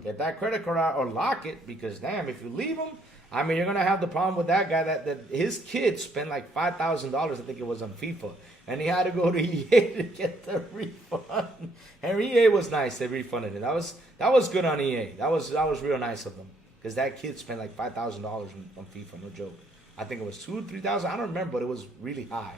Get that credit card out or lock it because, damn, if you leave them, I mean, you're going to have the problem with that guy that his kid spent like $5,000, I think it was, on FIFA. And he had to go to EA to get the refund. And EA was nice. They refunded it. That was good on EA. That was real nice of them. Because that kid spent like $5,000 on FIFA, no joke. I think it was $2,000, $3,000. I don't remember, but it was really high.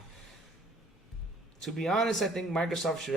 To be honest, I think Microsoft should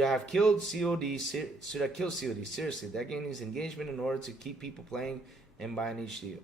have killed COD. Seriously, that game needs engagement in order to keep people playing and buying each year.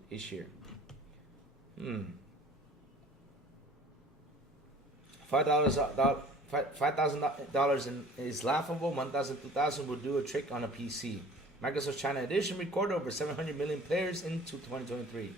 $5,000 is laughable. 1,000, 2,000 will do a trick on a PC. Microsoft China Edition recorded over 700 million players into 2023.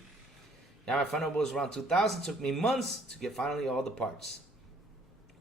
Yeah, my final was around 2,000. Took me months to get finally all the parts.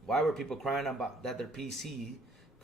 Why were people crying about that their PC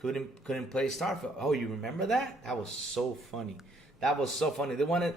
couldn't play Starfield? Oh, you remember that? That was so funny. They wanted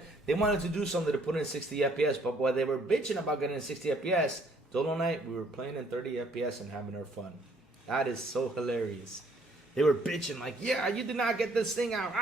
to do something to put in 60 FPS, but while they were bitching about getting 60 FPS, Dolo Night, we were playing in 30 FPS and having our fun. That is so hilarious. They were bitching like, yeah, you did not get this thing out.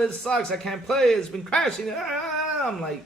It sucks. I can't play. It's been crashing. I'm like,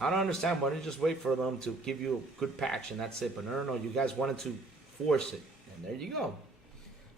I don't understand. Why don't you just wait for them to give you a good patch and that's it? But no. You guys wanted to force it. And there you go.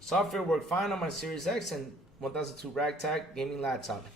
Software worked fine on my Series X and 1002 Ragtag gaming laptop.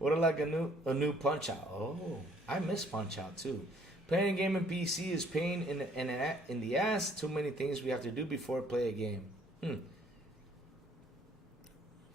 What like a new Punch-Out? Oh, I miss Punch-Out too. Playing a game in PC is pain in the ass. Too many things we have to do before I play a game.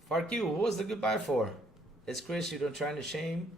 Fuck you. What was the goodbye for? It's Chris. You don't trying to shame.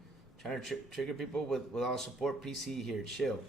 Trying to trigger people with all support PC here. Chill.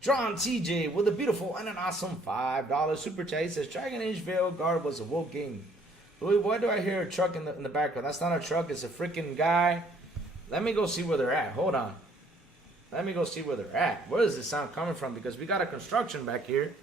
John TJ with a beautiful and an awesome $5 super chat. He says, Dragon Age Veil Guard was a woke game. Louis, why do I hear a truck in the background? That's not a truck. It's a freaking guy. Let me go see where they're at. Hold on. Let me go see where they're at. Where is this sound coming from? Because we got a construction back here.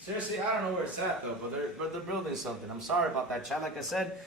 Seriously, I don't know where it's at though, but they're building something. I'm sorry about that, chat. Like I said,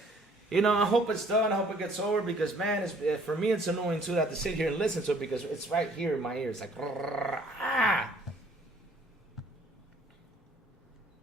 I hope it's done. I hope it gets over because, man, for me it's annoying too to have to sit here and listen to it because it's right here in my ear. It's like,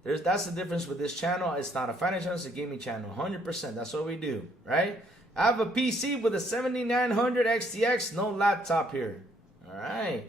That's the difference with this channel. It's not a finance channel, it's a gaming channel. 100%. That's what we do, right? I have a PC with a 7900 XTX, no laptop here. All right.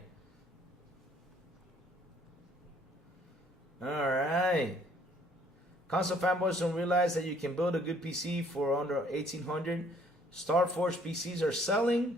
Console fanboys don't realize that you can build a good PC for under 1,800. Starforge PCs are selling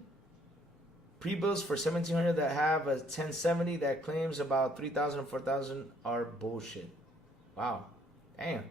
pre-builds for 1,700 that have a 1070 that claims about 3,000 or 4,000 are bullshit. Wow. Damn.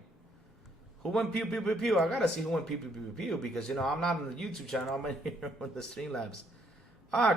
Who went pew pew pew pew? I gotta see who went pew pew pew pew pew because you know I'm not on the YouTube channel. I'm in here with the Streamlabs.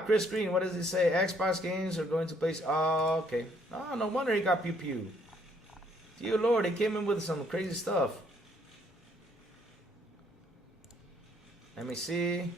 Chris Green, what does he say? Xbox games are going to place. Oh, okay. Oh, no wonder he got pew pew. Dear Lord, he came in with some crazy stuff. Let me see.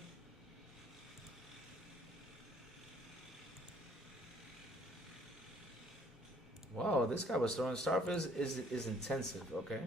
Whoa, this guy was throwing Starfish is intensive. Okay.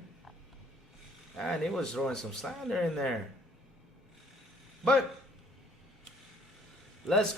And he was throwing some slander in there. But let's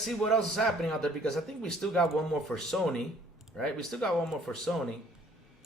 see what else is happening out there because I think we still got one more for Sony, right? We still got one more for Sony.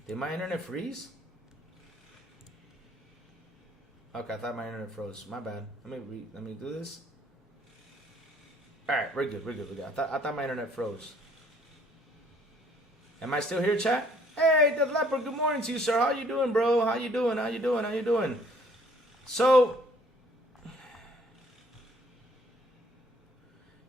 Did my internet freeze? Okay, I thought my internet froze. My bad. Let me do this. All right, we're good. I thought my internet froze. Am I still here, chat? Hey, the leopard. Good morning to you, sir. How you doing, bro? How you doing? So,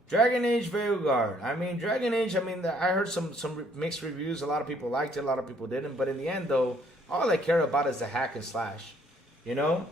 Dragon Age Veilguard. Dragon Age. I heard some mixed reviews. A lot of people liked it. A lot of people didn't. But in the end, though, all I care about is the hack and slash. You know.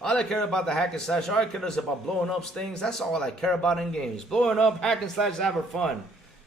All I care about the hack and slash. All I care is about blowing up things. That's all I care about in games. Blowing up, hack and slash, having fun.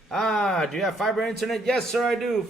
Do you have fiber internet? Yes, sir, I do.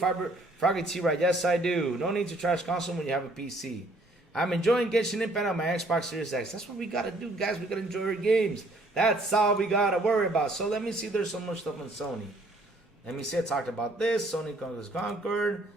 Froggy T, right? Yes, I do. No need to trash console when you have a PC. I'm enjoying Genshin Impact on my Xbox Series X. That's what we gotta do, guys. We gotta enjoy our games. That's all we gotta worry about. So let me see. There's so much stuff on Sony. Let me see. I talked about this. Sony Conquered.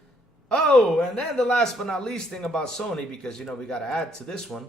Oh, and then the last but not least thing about Sony, because you know we gotta add to this one,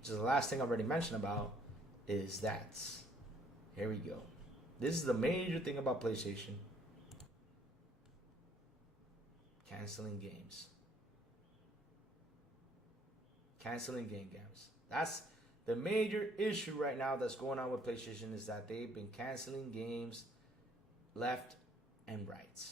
which is the last thing I already mentioned about, is that. Here we go. This is the major thing about PlayStation. Canceling games. Canceling games. That's the major issue right now that's going on with PlayStation is that they've been canceling games left and right.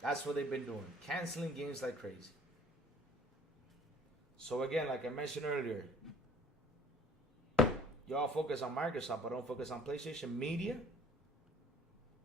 That's what they've been doing. Canceling games like crazy. So again, like I mentioned earlier, y'all focus on Microsoft, but don't focus on PlayStation Media.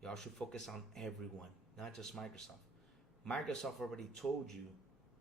Y'all should focus on everyone, not just Microsoft. Microsoft already told you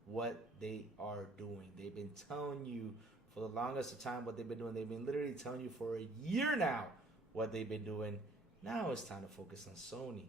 what they are doing. They've been telling you for the longest of time what they've been doing. They've been literally telling you for a year now what they've been doing. Now it's time to focus on Sony.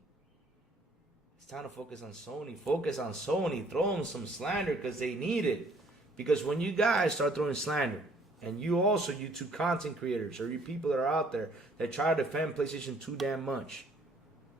It's time to focus on Sony. Focus on Sony. Throw them some slander because they need it. Because when you guys start throwing slander, and you also, YouTube content creators, or you people that are out there that try to defend PlayStation too damn much,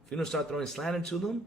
if you don't start throwing slander to them,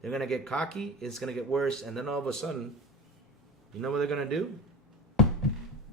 they're going to get cocky, it's going to get worse, and then all of a sudden, you know what they're going to do?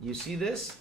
You see this?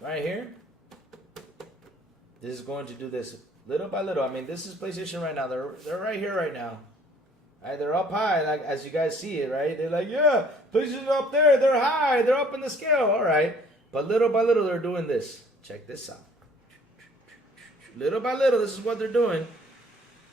Right here? This is going to do this little by little. This is PlayStation right now. They're right here right now. Right, they're up high, like as you guys see it, right? They're like, yeah, PlayStation's up there. They're high. They're up in the scale. All right. But little by little, they're doing this. Check this out. Little by little, this is what they're doing.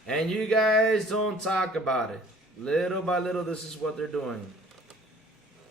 And you guys don't talk about it. Little by little, this is what they're doing.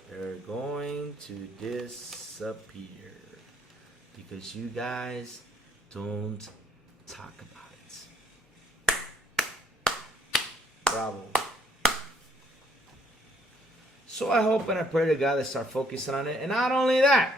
They're going to disappear. Because you guys don't talk about it. Bravo. So I hope and I pray to God they start focusing on it. And not only that,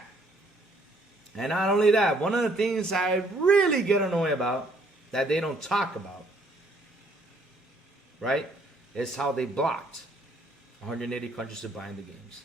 one of the things I really get annoyed about that they don't talk about, right, is how they blocked 180 countries to buying the games.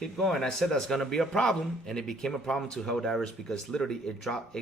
Keep going. I said that's going to be a problem, and it became a problem to Helldivers because literally it dropped.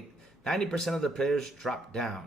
90% of the players dropped down.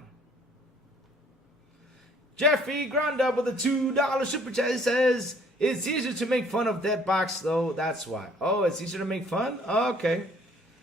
Jeffrey Granda with a $2 super chat. He says, it's easier to make fun of Deadbox, though. That's why. Oh, it's easier to make fun? Oh, okay.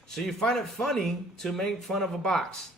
So you find it funny to make fun of a box.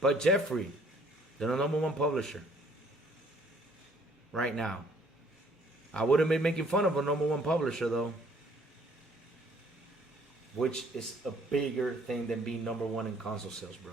But Jeffrey, they're the #1 publisher. Right now. I wouldn't be making fun of a #1 publisher, though. Which is a bigger thing than being #1 in console sales, bro.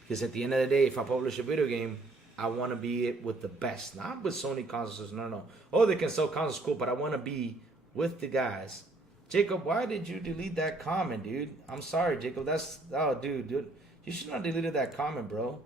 Because at the end of the day, if I publish a video game, I want to be with the best. Not with Sony consoles. No. Oh, they can sell consoles, cool. But I want to be with the guys. Jacob, why did you delete that comment, dude? I'm sorry, Jacob. Oh, dude. You should not have deleted that comment, bro.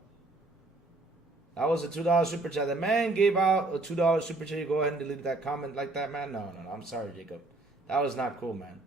That was a $2 super chat. The man gave out a $2 super chat. You go ahead and delete that comment like that, man. No. I'm sorry, Jacob. That was not cool, man.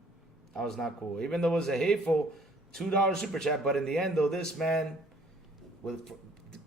That was not cool. Even though it was a hateful $2 super chat, but in the end, though, this man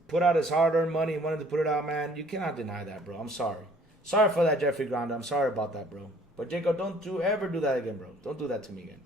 put out his hard-earned money and wanted to put it out, man. You cannot deny that, bro. I'm sorry. Sorry for that, Jeffrey Granda. I'm sorry about that, bro. But Jacob, don't you ever do that again, bro. Don't do that to me again.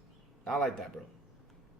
Not like that, bro.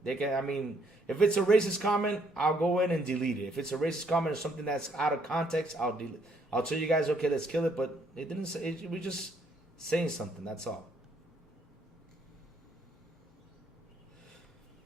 They can. I mean, if it's a racist comment, I'll go in and delete it. If it's a racist comment or something that's out of context, I'll delete. I'll tell you guys, okay, let's kill it. But it didn't say. It was just saying something. That's all.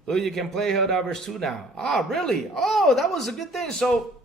Oh, you can play Helldivers 2 now. Ah, really? Oh, that was a good thing. So,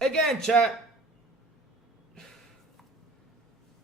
again, chat.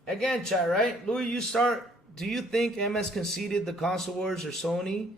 Again, chat, right? Louis, you start. Do you think MS conceded the console wars to Sony,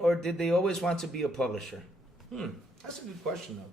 or did they always want to be a publisher? That's a good question, though.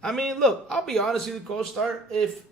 I mean, look, I'll be honest with you, Co-Star. If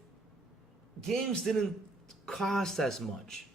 games didn't cost as much,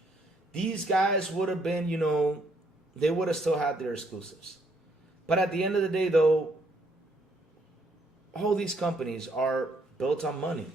these guys would have been, they would have still had their exclusives. But at the end of the day, though, all these companies are built on money.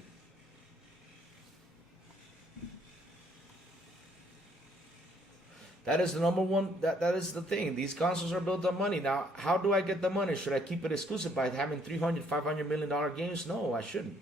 That is the number one, that is the thing. These consoles are built on money. Now, how do I get the money? Should I keep it exclusive by having $300, $500 million games? No, I shouldn't.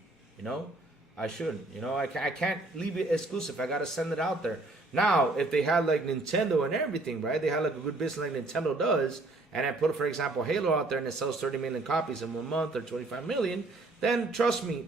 I shouldn't. I can't leave it exclusive. I got to send it out there. Now, if they had like Nintendo and everything, right? They had like a good business like Nintendo does, and I put, for example, Halo out there and it sells 30 million copies in 1 month or 25 million, then trust me,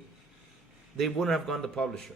they wouldn't have gone to publisher.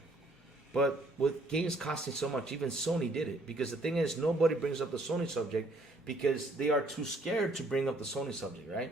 But with games costing so much, even Sony did it. Because the thing is, nobody brings up the Sony subject because they are too scared to bring up the Sony subject, right?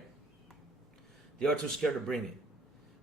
They are too scared to bring it.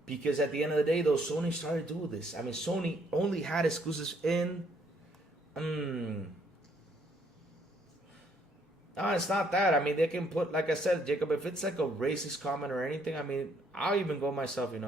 Because at the end of the day, though, Sony started doing this. I mean, Sony only had exclusives in... No, it's not that. I mean, they can put, like I said, Jacob, if it's like a racist comment or anything, I mean, I'll even go myself, And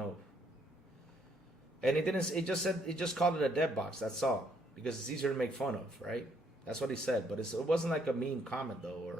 it just called it a dead box. That's all. Because it's easier to make fun of, right? That's what he said. But it wasn't like a mean comment, though,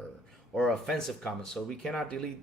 or offensive comment. So we cannot delete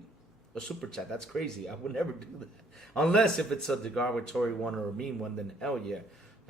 a super chat. That's crazy. I would never do that. Unless if it's a derogatory one or a mean one, then hell yeah.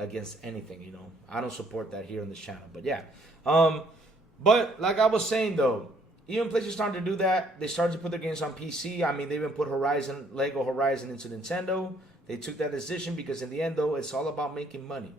Against anything, I don't support that here on this channel. But yeah. But like I was saying, though, even PlayStation started to do that. They started to put their games on PC. I mean, they even put Lego Horizon into Nintendo. They took that decision because in the end, though, it's all about making money.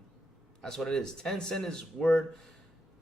That's what it is. Tencent is word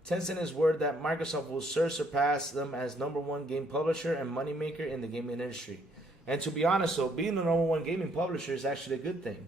that Microsoft will surpass them as #1 game publisher and moneymaker in the gaming industry. And to be honest, though, being the #1 gaming publisher is actually a good thing.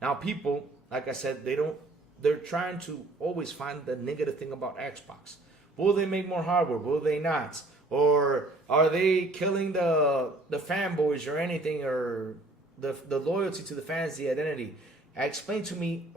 Now, people, like I said, they're trying to always find the negative thing about Xbox. Will they make more hardware? Will they not? Or are they killing the fanboys or anything, or the loyalty to the fans, the identity? Explain to me,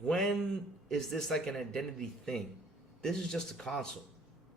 when is this like an identity thing? This is just a console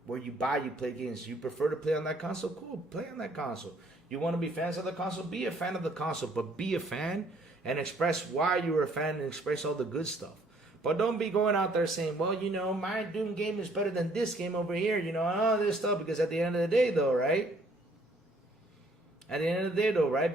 where you play games. You prefer to play on that console? Cool, play on that console. You want to be fans of the console? Be a fan of the console, but be a fan and express why you're a fan and express all the good stuff. But don't be going out there saying, well, my Doom game is better than this game over here, all this stuff. Because at the end of the day, though, right?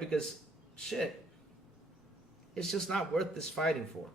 Because shit, it's just not worth this fighting for.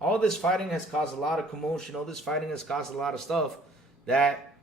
All this fighting has caused a lot of commotion. All this fighting has caused a lot of stuff that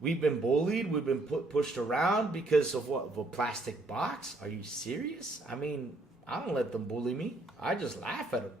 we've been bullied. We've been pushed around because of what? Of a plastic box? Are you serious? I mean, I don't let them bully me. I just laugh at them.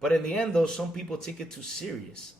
But in the end, though, some people take it too serious.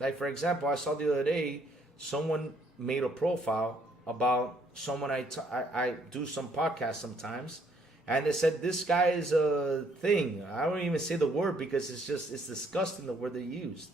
Like, for example, I saw the other day, someone made a profile about someone I do some podcasts sometimes, and they said this guy is a thing. I don't even say the word because it's disgusting, the word they used.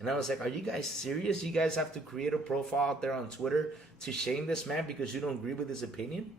And I was like, are you guys serious? You guys have to create a profile out there on Twitter to shame this man because you don't agree with his opinion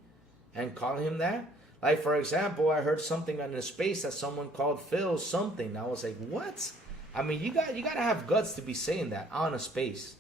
and call him that? Like, for example, I heard something on the space that someone called Phil something. I was like, what? I mean, you got to have guts to be saying that on a space.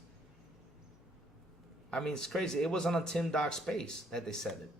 I mean, it's crazy. It was on a Tim Doc space that they said it.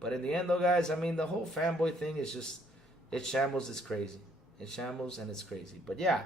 But in the end, though, guys, I mean, the whole fanboy thing is just, it shambles, it's crazy. It shambles and it's crazy. But yeah.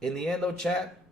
In the end, though, chat,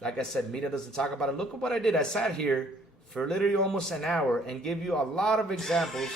Like I said, media doesn't talk about it. Look at what I did. I sat here for literally almost an hour and gave you a lot of examples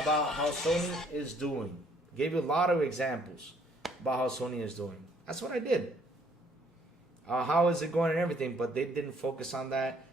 about how Sony is doing. Gave you a lot of examples about how Sony is doing. That's what I did. How is it going and everything, but they didn't focus on that,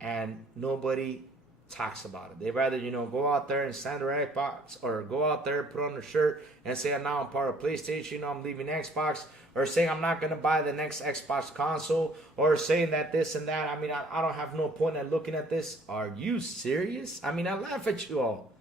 and nobody talks about it. They rather, go out there and stand their Xbox, or go out there, put on their shirt, and say, now I'm part of PlayStation, I'm leaving Xbox, or saying I'm not going to buy the next Xbox console, or saying that this and that. I mean, I don't have no point in looking at this. Are you serious? I mean, I laugh at you all.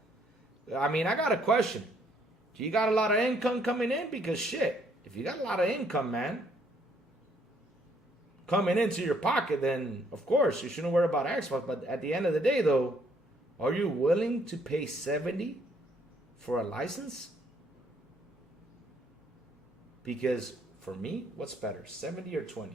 I mean, I got a question. Do you got a lot of income coming in? Because shit, if you got a lot of income, man, coming into your pocket, then of course you shouldn't worry about Xbox. But at the end of the day, though, are you willing to pay $70 for a license? Because for me, what's better, 70 or 20?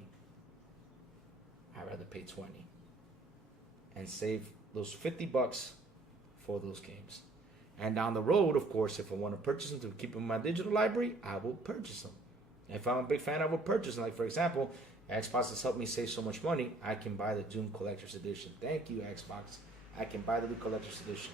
I'd rather pay 20 and save those $50 for those games. And down the road, of course, if I want to purchase them to keep them in my digital library, I will purchase them. If I'm a big fan, I will purchase them. Like, for example, Xbox has helped me save so much money, I can buy the Doom Collector's Edition. Thank you, Xbox. I can buy the Doom Collector's Edition.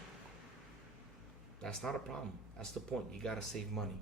That's not a problem. That's the point. You got to save money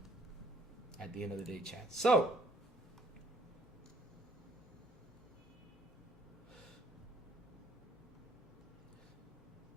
at the end of the day, chat. So,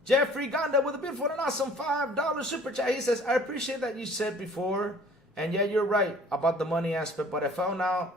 Jeffrey Gonda with a beautiful and awesome $5 super chat. He says, I appreciate that you said before, and yeah, you're right about the money aspect, but I felt now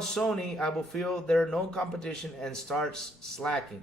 Sony, I will feel there no competition and starts slacking.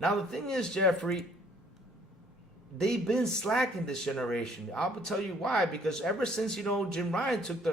Now the thing is, Jeffrey, they've been slacking this generation. I'll tell you why. Because ever since, Jim Ryan took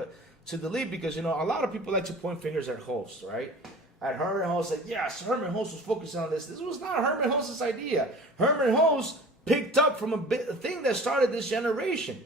to the lead, because, a lot of people like to point fingers at Holst, right? At Herman Holst, said, yes, Herman Holst was focusing on this. This was not Herman Holst's idea. Herman Holst picked up from a thing that started this generation.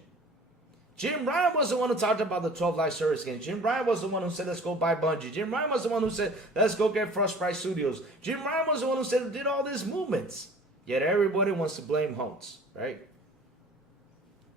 Jim Ryan was the one who talked about the 12 live service games. Jim Ryan was the one who said, let's go buy Bungie. Jim Ryan was the one who said, let's go get Frostbite Studios. Jim Ryan was the one who said, did all these movements. Yet everybody wants to blame Holtz, right?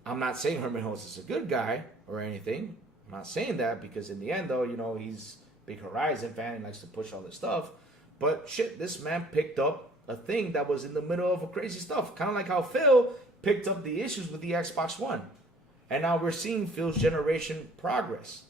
I'm not saying Herman Holtz is a good guy or anything. I'm not saying that, because in the end, though, he's a big Horizon fan and likes to push all this stuff. But shit, this man picked up a thing that was in the middle of a crazy stuff. Kind of like how Phil picked up the issues with the Xbox One. And now we're seeing Phil's generation progress.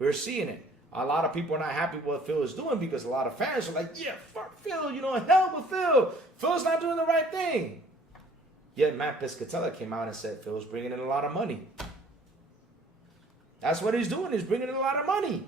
We're seeing it. A lot of people are not happy with what Phil is doing, because a lot of fans are like, yeah, fuck Phil, hell with Phil. Phil's not doing the right thing. Yet Matt Piscatella came out and said Phil's bringing in a lot of money. That's what he's doing. He's bringing in a lot of money.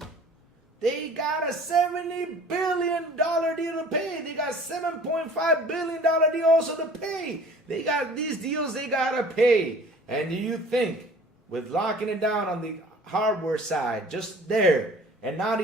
They got a $70 billion deal to pay. They got $7.5 billion deal also to pay. They got these deals they got to pay. And do you think, with locking it down on the hardware side, just there, and not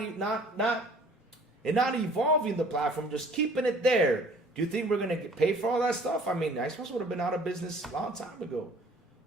evolving the platform, just keeping it there, do you think we're going to pay for all that stuff? I mean, Xbox would have been out of business a long time ago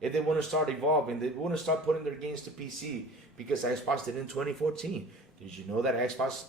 if they want to start evolving. They want to start putting their games to PC, because Xbox did in 2014. Did you know that Xbox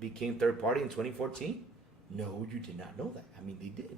became third party in 2014? No, you did not know that. I mean, they did.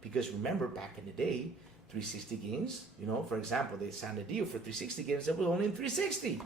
Because remember, back in the day, 360 games, for example, they signed a deal for 360 games that was only in 360.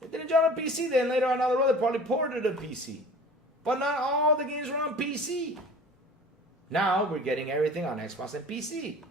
They didn't jump on PC, then later on down the road, they probably ported to PC. But not all the games were on PC. Now we're getting everything on Xbox and PC,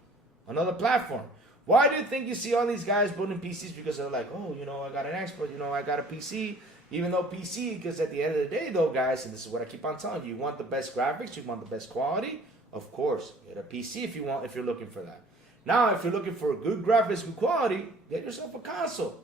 another platform. Why do you think you see all these guys building PCs? Because they're like, oh, I got an Xbox, I got a PC. Even though PC, because at the end of the day, though, guys, and this is what I keep on telling you, you want the best graphics, you want the best quality. Of course, get a PC if you're looking for that. Now, if you're looking for good graphics, good quality, get yourself a console.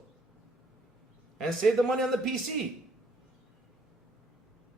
And save the money on the PC.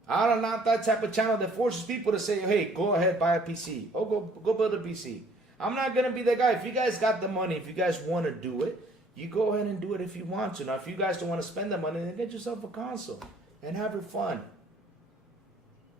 I'm not that type of channel that forces people to say, hey, go ahead, buy a PC. Oh, go build a PC. I'm not going to be that guy. If you guys got the money, if you guys want to do it, you go ahead and do it if you want to. Now, if you guys don't want to spend the money, then get yourself a console and have your fun.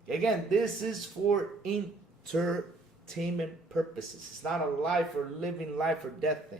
Again, this is for entertainment purposes. It's not a life or life or death thing.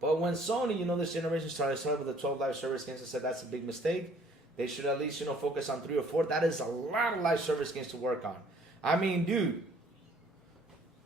But when Sony, this generation started with the 12 live service games, I said that's a big mistake. They should at least, focus on 3 or 4. That is a lot of live service games to work on. I mean, dude,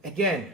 again,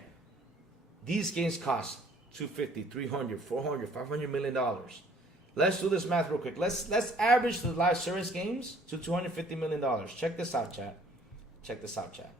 these games cost $250, $300, $400, $500 million. Let's do this math real quick. Let's average the live service games to $250 million. Check this out, chat. Check this out, chat.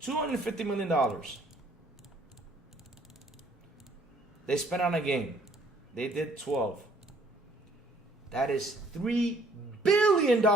$250 million. They spent on a game. They did 12. That is $3 billion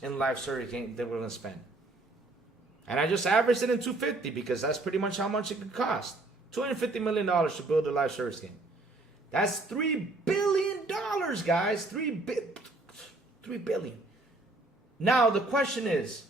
in live service game that we're gonna spend. And I just averaged it in 250 because that's pretty much how much it could cost. $250 million to build a live service game. That's $3 billion, guys. $3 billion. Now the question is,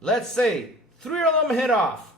let's say 3 of them hit off.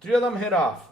3 of them hit off.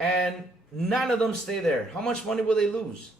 And none of them stay there. How much money will they lose?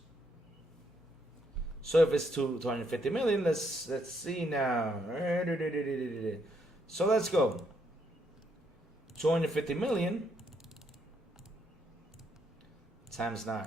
So if it's 250 million, let's see now. So let's go. 250 million times 9.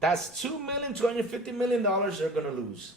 That's $2.25 million they're gonna lose.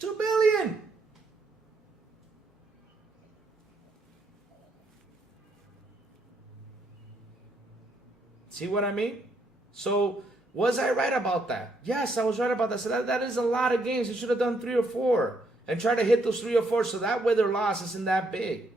$2 billion. See what I mean? So was I right about that? Yes, I was right about that. So that is a lot of games. They should have done 3 or 4 and try to hit those 3 or 4 so that way their loss isn't that big.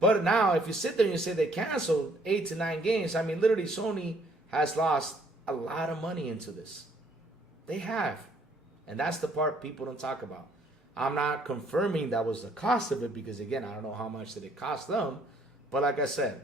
But now if you sit there and you say they canceled 8 to 9 games, I mean literally Sony has lost a lot of money into this. They have. And that's the part people don't talk about. I'm not confirming that was the cost of it because again, I don't know how much did it cost them. But like I said,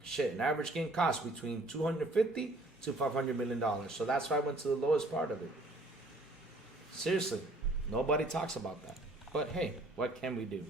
shit, an average game costs between $250 to $500 million. So that's why I went to the lowest part of it. Seriously, nobody talks about that. But hey, what can we do?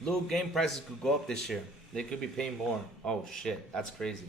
Little game prices could go up this year. They could be paying more. Oh shit, that's crazy.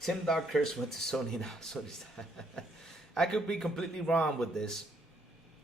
Tim Dog Curse went to Sony now. Sony's I could be completely wrong with this.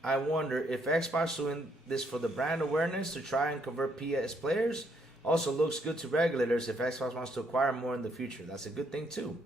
I wonder if Xbox doing this for the brand awareness to try and convert PS players also looks good to regulators if Xbox wants to acquire more in the future. That's a good thing too,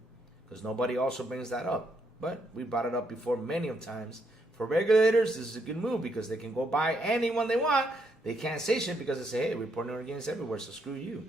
because nobody also brings that up. But we brought it up before many of times. For regulators, this is a good move because they can go buy anyone they want. They can't say shit because they say, hey, we're putting our games everywhere, so screw you.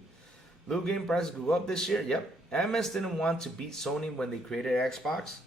Loot game prices go up this year. Yep. MS didn't want to beat Sony when they created Xbox,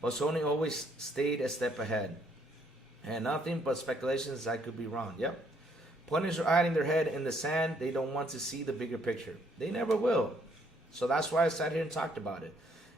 but Sony always stayed a step ahead. And nothing but speculations. I could be wrong. Yep. Players are hiding their head in the sand. They don't want to see the bigger picture. They never will. So that's why I sat here and talked about it.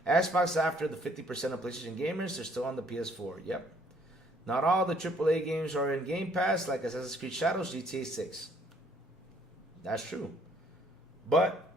Xbox, after the 50% of PlayStation gamers, they're still on the PS4. Yep. Not all the AAA games are in Game Pass, like Assassin's Creed Shadows, GTA 6. That's true. But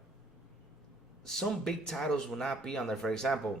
some big titles will not be on there. For example,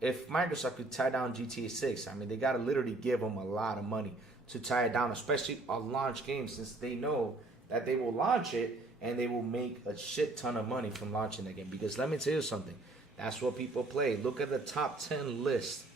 if Microsoft could tie down GTA 6, I mean, they got to literally give them a lot of money to tie it down, especially a launch game, since they know that they will launch it and they will make a shit ton of money from launching the game. Because let me tell you something, that's what people play. Look at the top 10 list.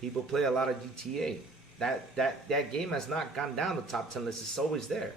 People play a lot of GTA. That game has not gone down the top 10 list. It's always there.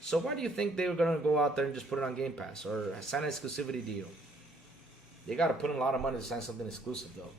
So why do you think they were going to go out there and just put it on Game Pass or sign an exclusivity deal? They got to put in a lot of money to sign something exclusive, though.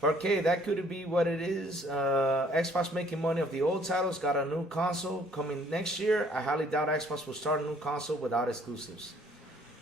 For K, that could be what it is. Xbox making money off the old titles. Got a new console coming next year. I highly doubt Xbox will start a new console without exclusives.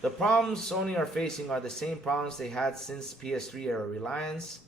The problems Sony are facing are the same problems they had since PS3 era. Reliance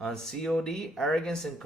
on COD, arrogance, and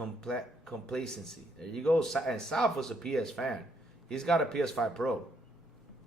complacency. There you go. And South was a PS fan. He's got a PS5 Pro.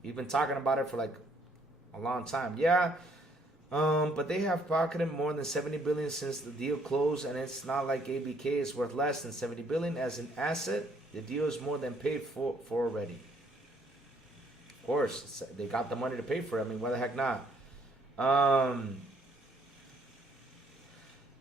He's been talking about it for like a long time. Yeah, but they have pocketed more than $70 billion since the deal closed, and it's not like ABK is worth less than $70 billion as an asset. The deal is more than paid for already. Of course, they got the money to pay for it. I mean, why the heck not?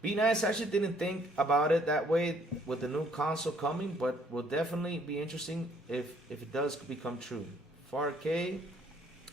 Be nice. I actually didn't think about it that way with the new console coming, but will definitely be interesting if it does become true. 4K,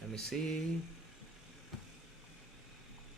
let me see.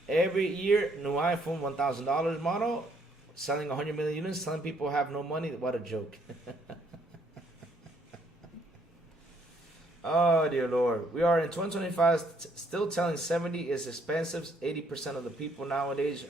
Every year, new iPhone, $1,000 model, selling 100 million units, telling people have no money. What a joke. Oh, dear Lord. We are in 2025 still telling 70 is expensive. 80% of the people nowadays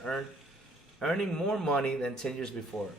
earning more money than 10 years before.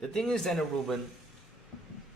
The thing is, Daniel Rubin,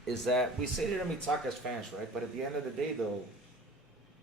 is that we sit here and we talk as fans, right? But at the end of the day, though,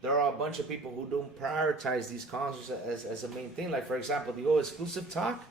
there are a bunch of people who don't prioritize these consoles as a main thing. Like, for example, the old exclusive talk,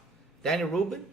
Daniel Rubin,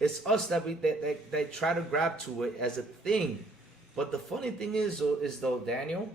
it's us that try to grab to it as a thing. But the funny thing is though, Daniel,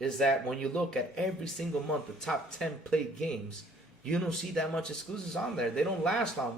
is that when you look at every single month, the top 10 played games, you don't see that much exclusives on there. They don't last long.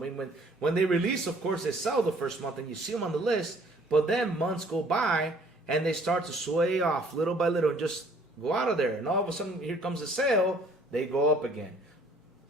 When they release, of course, they sell the first month and you see them on the list. But then months go by and they start to sway off little by little and just go out of there. And all of a sudden, here comes a sale, they go up again.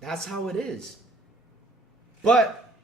That's how it is. But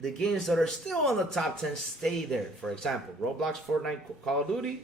the games that are still on the top 10 stay there. For example, Roblox, Fortnite, Call of Duty,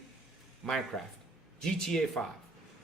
Minecraft, GTA 5.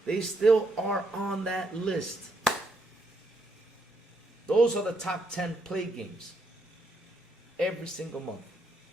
They still are on that list. Those are the top 10 play games every single month.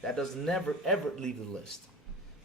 That does never, ever leave the list.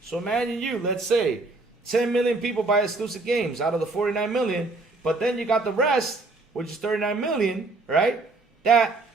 So imagine you, let's say, 10 million people buy exclusive games out of the 49 million, but then you got the rest, which is 39 million, right? That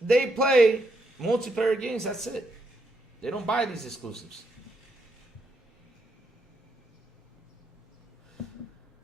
they play multiplayer games, that's it. They don't buy these exclusives.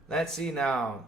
Let's see now.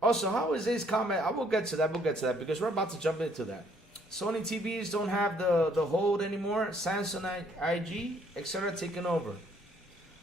Also, how is this comment? I will get to that. Because we're about to jump into that. Sony TVs don't have the hold anymore. Samsung, IG, etc. taking over.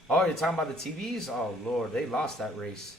Oh, you're talking about the TVs? Oh, Lord, they lost that race.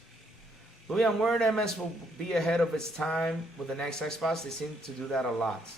Louis, I'm worried MS will be ahead of its time with the next Xbox. They seem to do that a lot.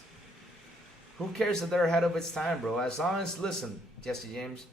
Who cares if they're ahead of its time, bro? As long as, listen, Jesse James,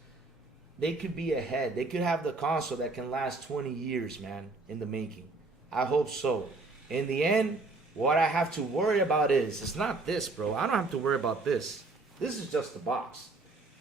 they could be ahead. They could have the console that can last 20 years, man, in the making. I hope so. In the end, what I have to worry about is, it's not this, bro. I don't have to worry about this. This is just the box.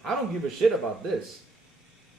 I don't give a shit about this.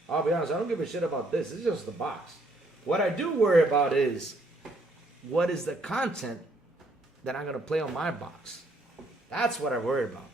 I'll be honest, I don't give a shit about this. It's just the box. What I do worry about is, what is the content that I'm going to play on my box? That's what I worry about.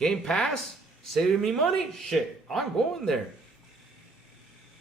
Game Pass, saving me money? Shit, I'm going there.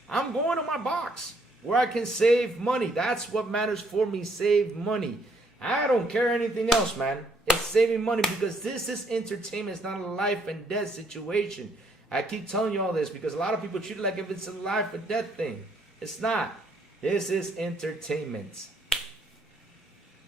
I'm going to my box where I can save money. That's what matters for me, save money. I don't care anything else, man. It's saving money because this is entertainment. It's not a life and death situation. I keep telling you all this because a lot of people treat it like if it's a life or death thing. It's not. This is entertainment.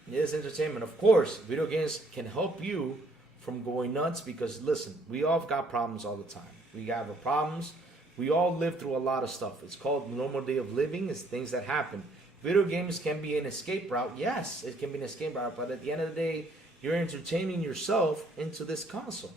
This is entertainment. Of course, video games can help you from going nuts because, listen, we all got problems all the time. We have problems. We all live through a lot of stuff. It's called normal day of living. It's things that happen. Video games can be an escape route. Yes, it can be an escape route. But at the end of the day, you're entertaining yourself into this console.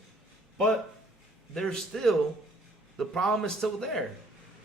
But there's still, the problem is still there.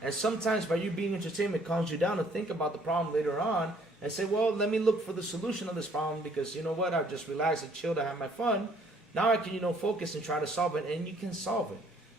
And sometimes by you being entertainment calms you down to think about the problem later on and say, well, let me look for the solution of this problem because you know what? I've just relaxed and chilled. I have my fun. Now I can, focus and try to solve it, and you can solve it.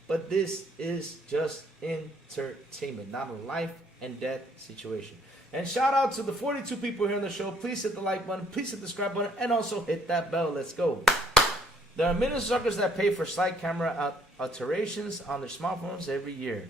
But this is just entertainment, not a life and death situation. And shout out to the 42 people here on the show. Please hit the like button. Please hit the subscribe button. And also hit that bell. Let's go. There are many suckers that pay for slight camera alterations on their smartphones every year.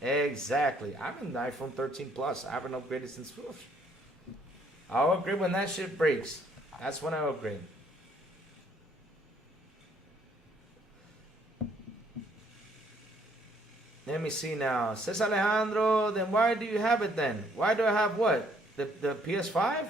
Exactly. I'm in the iPhone 13 Plus. I haven't upgraded since. I'll upgrade when that shit breaks. That's when I upgrade. Let me see now. Says Alejandro, then why do you have it then? Why do I have what? The PS5?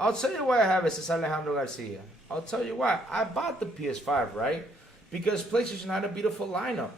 I'll tell you why I have it, says Alejandro Garcia. I'll tell you why. I bought the PS5, right? Because PlayStation had a beautiful lineup.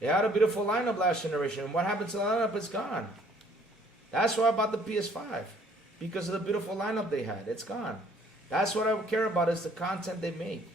They had a beautiful lineup last generation. And what happened to the lineup? It's gone. That's why I bought the PS5. Because of the beautiful lineup they had. It's gone. That's what I care about is the content they make.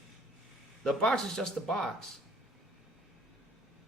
The box is just a box.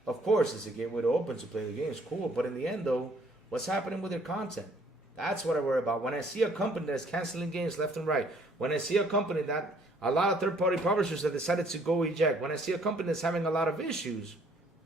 Of course, it's a gateway to open to play the games. Cool. But in the end, though, what's happening with their content? That's what I worry about. When I see a company that's canceling games left and right, when I see a company that a lot of third-party publishers have decided to go eject, when I see a company that's having a lot of issues,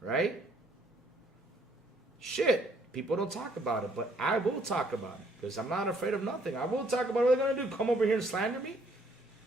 right? Shit, people don't talk about it, but I will talk about it because I'm not afraid of nothing. I will talk about what they're going to do. Come over here and slander me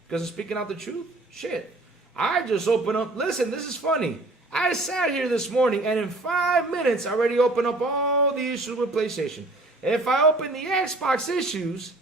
because I'm speaking out the truth? Shit. I just open up. Listen, this is funny. I sat here this morning and in 5 minutes I already opened up all the issues with PlayStation. If I open the Xbox issues,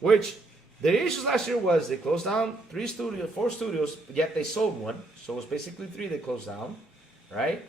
which the issues last year was they closed down 4 studios, yet they sold one. So it was basically 3 they closed down, right?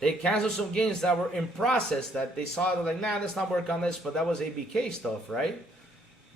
They canceled some games that were in process that they saw, they're like, nah, let's not work on this, but that was ABK stuff, right?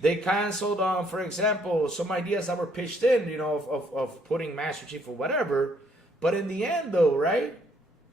They canceled, for example, some ideas that were pitched in, of putting Master Chief or whatever. But in the end, though, right,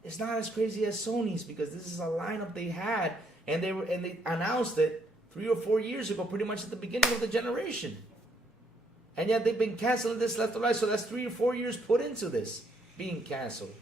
it's not as crazy as Sony's because this is a lineup they had, and they announced it 3 or 4 years ago, pretty much at the beginning of the generation. And yet they've been canceling this left and right, so that's 3 or 4 years put into this being canceled.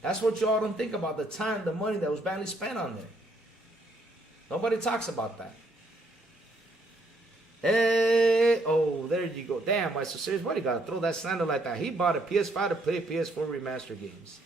That's what y'all don't think about, the time, the money that was badly spent on there. Nobody talks about that. Hey, oh, there you go. Damn, why so serious? Why you gotta throw that slander like that? He bought a PS5 to play PS4 remaster games.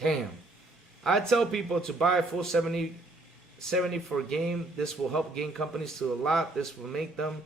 Damn. I tell people to buy a full 70 for a game. This will help game companies to a lot. This will make them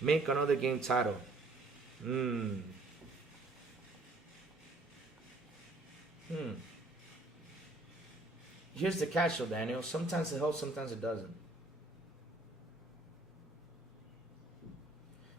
make another game title. Here's the catch though, Daniel. Sometimes it helps, sometimes it doesn't.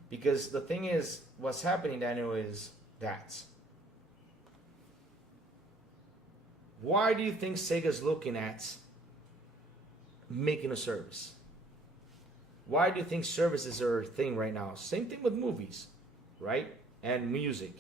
Because the thing is, what's happening, Daniel, is that. Why do you think Sega's looking at making a service? Why do you think services are a thing right now? Same thing with movies, right? And music.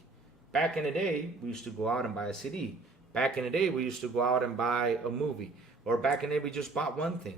Back in the day, we used to go out and buy a CD. Back in the day, we used to go out and buy a movie. Or back in the day, we just bought one thing.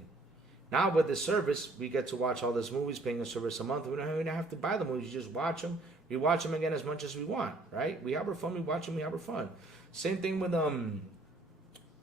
Now with the service, we get to watch all these movies, paying a service a month. We don't have to buy the movies. You just watch them. We watch them again as much as we want, right? We have our fun. We watch them. We have our fun. Same thing with,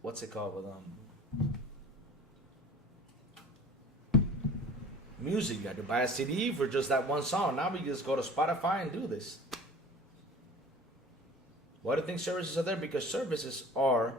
what's it called? With, music. You had to buy a CD for just that one song. Now we just go to Spotify and do this. Why do you think services are there? Because services are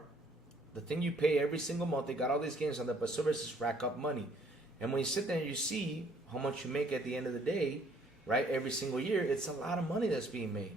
the thing you pay every single month. They got all these games on there, but services rack up money. And when you sit there and you see how much you make at the end of the day, right, every single year, it's a lot of money that's being made.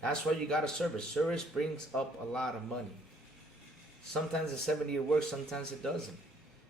That's why you got a service. Service brings up a lot of money. Sometimes the 70-year works, sometimes it doesn't.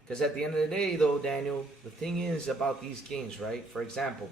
Because at the end of the day, though, Daniel, the thing is about these games, right? For example,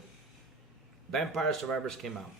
Vampire Survivors came out.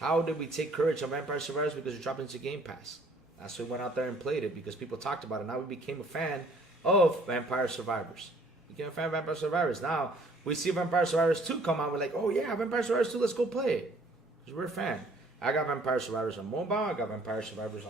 How did we take courage on Vampire Survivors? Because it dropped into Game Pass. That's why we went out there and played it because people talked about it. Now we became a fan of Vampire Survivors. Became a fan of Vampire Survivors. Now we see Vampire Survivors 2 come out. We're like, oh yeah, Vampire Survivors 2, let's go play it. Because we're a fan. I got Vampire Survivors on mobile. I got Vampire Survivors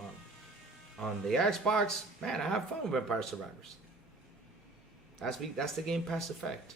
on the Xbox. Man, I have fun with Vampire Survivors. That's the Game Pass effect.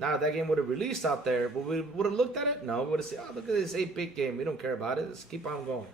Now, if that game would have released out there, but we would have looked at it? No, we would have said, oh, look at this 8-bit game. We don't care about it. Let's keep on going.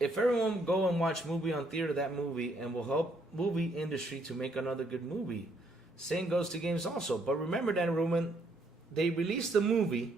If everyone go and watch movie on theater, that movie, and will help movie industry to make another good movie. Same goes to games also. But remember, Dan Ruman, they released the movie.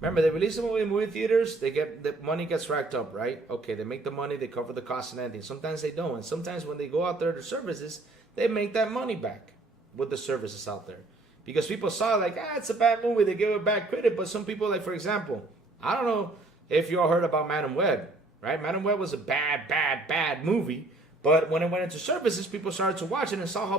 Remember, they release the movie in movie theaters, the money gets racked up, right? Okay, they make the money, they cover the cost and everything. Sometimes they don't. And sometimes when they go out there to services, they make that money back with the services out there. Because people saw like, it's a bad movie, they give it bad credit. But some people, like for example, I don't know if you all heard about Madam Web, right? Madam Web was a bad movie. But when it went into services, people started to watch it and saw how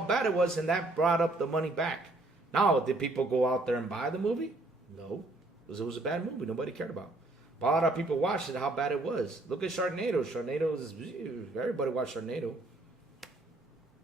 bad it was, and that brought up the money back. Now, did people go out there and buy the movie? No. Because it was a bad movie nobody cared about. But a lot of people watched it, how bad it was. Look at Sharknado. Everybody watched Sharknado.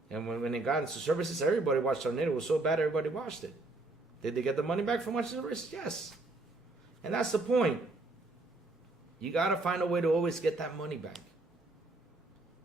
And when it got into services, everybody watched Sharknado. It was so bad, everybody watched it. Did they get the money back from watching services? Yes. And that's the point. You got to find a way to always get that money back.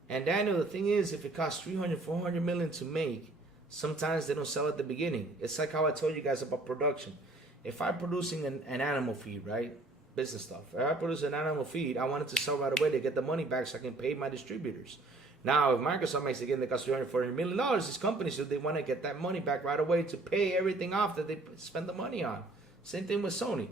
And Daniel, the thing is, if it costs $300, $400 million to make, sometimes they don't sell at the beginning. It's like how I told you guys about production. If I'm producing an animal feed, right? Business stuff. If I produce an animal feed, I want it to sell right away to get the money back so I can pay my distributors. Now, if Microsoft makes a game that costs $300, $400 million, these companies, so they want to get that money back right away to pay everything off that they spend the money on. Same thing with Sony.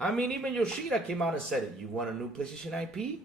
I mean, even Yoshida came out and said it. You want a new PlayStation IP?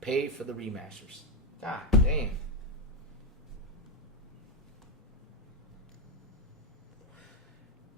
Pay for the remasters. God damn.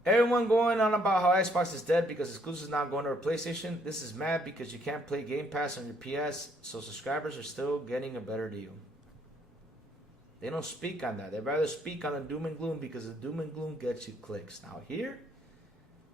Everyone going on about how Xbox is dead because exclusives not going to PlayStation. This is mad because you can't play Game Pass on your PS, so subscribers are still getting a better deal. They don't speak on that. They rather speak on the doom and gloom because the doom and gloom gets you clicks. Now here,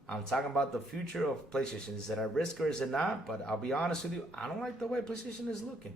I'm talking about the future of PlayStation. Is it at risk or is it not? But I'll be honest with you, I don't like the way PlayStation is looking.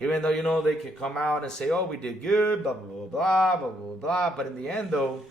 Even though, you know, they could come out and say, oh, we did good, blah, blah, blah, blah, blah, blah, blah. But in the end, though,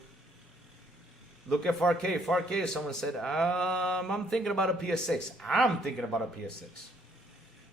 look at 4K. 4K, someone said, I'm thinking about a PS6. I'm thinking about a PS6.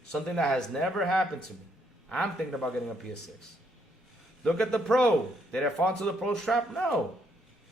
Something that has never happened to me. I'm thinking about getting a PS6. Look at the Pro. Did I fall into the Pro trap? No.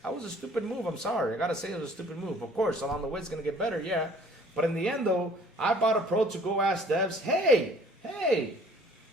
That was a stupid move. I'm sorry. I got to say it was a stupid move. Of course, along the way, it's going to get better, yeah. But in the end, though, I bought a Pro to go ask devs, hey,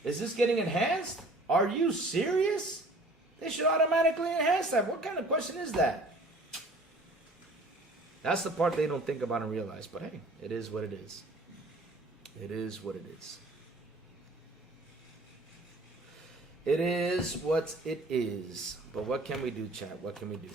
is this getting enhanced? Are you serious? They should automatically enhance that. What kind of question is that? That's the part they don't think about and realize. But hey, it is what it is. It is what it is. It is what it is. But what can we do, chat? What can we do?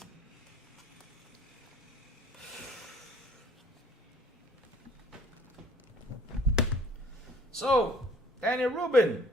So, Daniel Rubin.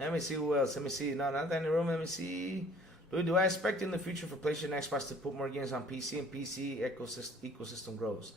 Let me see who else. Let me see. No, not Daniel Rubin. Let me see. Do I expect in the future for PlayStation and Xbox to put more games on PC and PC ecosystem grows?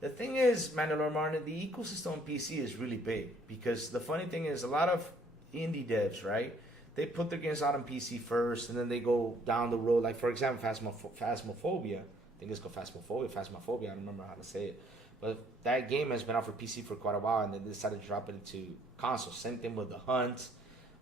The thing is, Mandalore Martin, the ecosystem on PC is really big because the funny thing is a lot of indie devs, right? They put their games out on PC first and then they go down the road. Like, for example, Phasmophobia. I think it's called Phasmophobia. I don't remember how to say it. But that game has been out for PC for quite a while and then they decided to drop it into consoles. Same thing with The Hunt.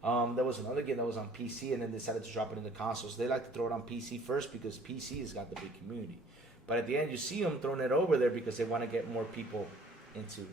There was another game that was on PC and then decided to drop it into consoles. They like to throw it on PC first because PC has got the big community. But at the end, you see them throwing it over there because they want to get more people into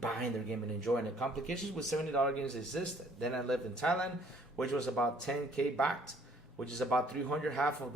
buying their game and enjoying it. Complications with $70 games exist. Then I lived in Thailand, which was about 10K baht, which is about 300. Half of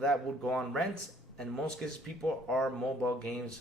that would go on rent. And in most cases, people are mobile gamers,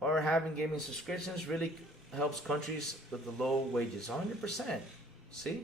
or having gaming subscriptions really helps countries with the low wages. 100%. See?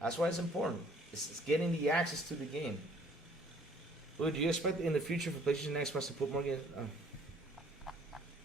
That's why it's important. It's getting the access to the game. Ooh, do you expect in the future for PlayStation and Xbox to put more games?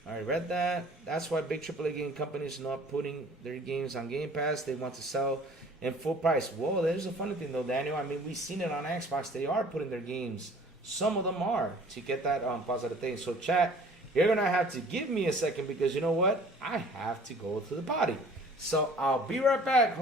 I already read that. That's why big AAA game companies are not putting their games on Game Pass. They want to sell in full price. Whoa, there's a funny thing though, Daniel. I mean, we've seen it on Xbox. They are putting their games. Some of them are to get that positive thing. So chat, you're going to have to give me a second because you know what? I have to go to the potty. So I'll be right back.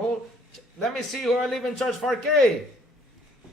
Let me see who I leave in charge 4K.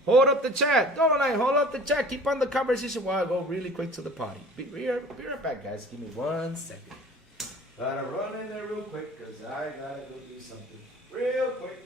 Hold up the chat. Don't hold up the chat. Keep on the conversation while I go really quick to the potty. Be right back, guys. Give me 1 second. Gotta run in there real quick because I gotta go do something real quick.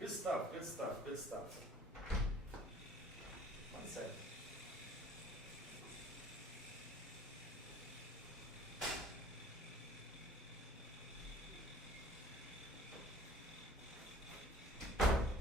Good stuff. 1 second.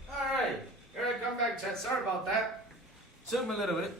Alright, here I come back, chat. Sorry about that. Took me a little bit.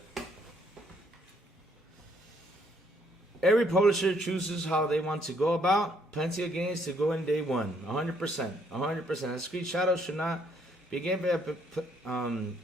Every publisher chooses how they want to go about. Plenty of games to go in day one. 100%. Assassin's Creed Shadow should not be Game Pass.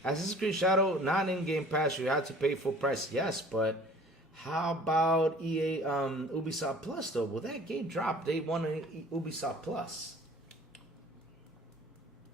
Assassin's Creed Shadow, not in Game Pass. You have to pay full price. Yes, but how about EA Ubisoft Plus, though? Will that game drop day one on Ubisoft Plus?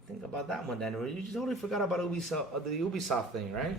Think about that one, Daniel. You totally forgot about Ubisoft, the Ubisoft thing, right?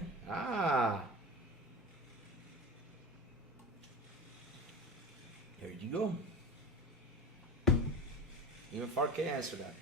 Here you go. Even Fark can't answer that.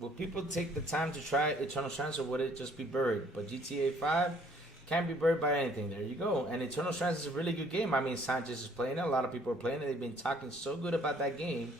Will people take the time to try Eternal Strands, or would it just be buried? But GTA 5 can't be buried by anything. There you go. And Eternal Strands is a really good game. I mean, Sanchez is playing it. A lot of people are playing it. They've been talking so good about that game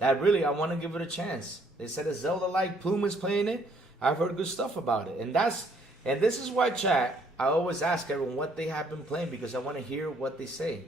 that really I want to give it a chance. They said a Zelda-like. Plume is playing it. I've heard good stuff about it. And this is why, chat, I always ask everyone what they have been playing, because I want to hear what they say.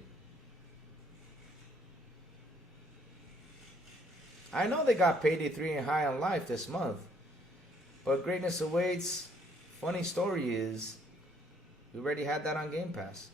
I know they got Payday 3 and High on Life this month, but Greatness Awaits, funny story is, we already had that on Game Pass.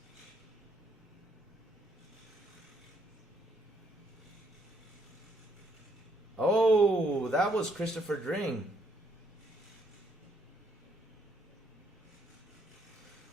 Oh, that was Christopher Dring.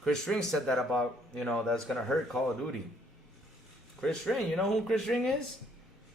Chris Dring said that about, that's going to hurt Call of Duty. Chris Dring, you know who Chris Dring is?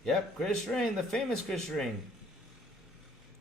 Yep, Chris Ring, the famous Chris Ring.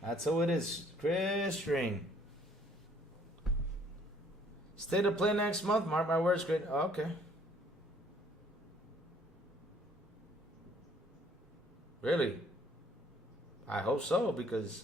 That's who it is, Chris Ring. State of play next month, mark my words, great. Oh, okay. Really? I hope so, because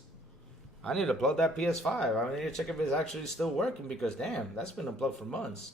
I need to plug that PS5. I need to check if it's actually still working, because damn, that's been unplugged for months.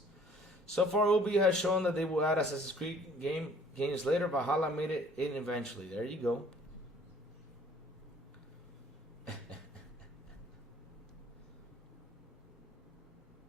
So far, Ubi has shown that they will add Assassin's Creed games later. Valhalla made it in eventually. There you go.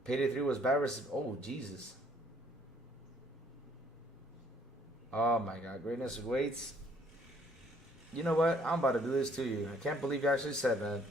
Payday 3 was bad versus... Oh, Jesus. Oh, my God. Greatness awaits. You know what? I'm about to do this to you. I can't believe you actually said that.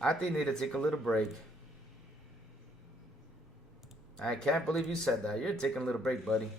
I think you need to take a little break. I can't believe you said that. You're taking a little break, buddy.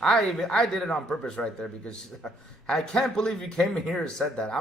I did it on purpose right there, because I can't believe you came in here and said that. I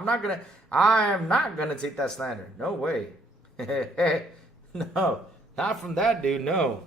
am not gonna take that slander. No way. No, not from that dude. No.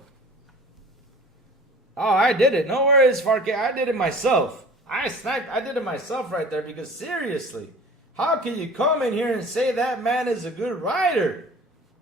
Oh, I did it. No worries, Farke. I did it myself. I did it myself right there, because seriously, how can you come in here and say that man is a good writer?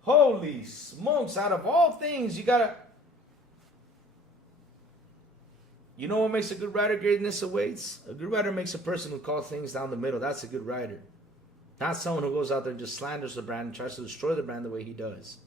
Holy smokes! Out of all things, you gotta. You know what makes a good writer? Greatness awaits. A good writer makes a person who calls things down the middle. That's a good writer. Not someone who goes out there and just slanders the brand and tries to destroy the brand the way he does.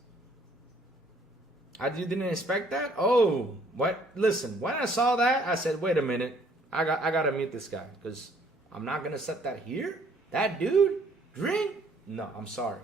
You didn't expect that? Oh, what? Listen, when I saw that, I said, wait a minute. I gotta meet this guy, because I'm not gonna set that here. That dude? Drink? No, I'm sorry.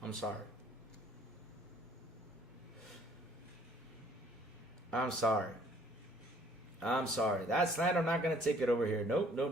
I'm sorry. I'm sorry. I'm sorry. That slander, I'm not going to take it over here. Nope, no.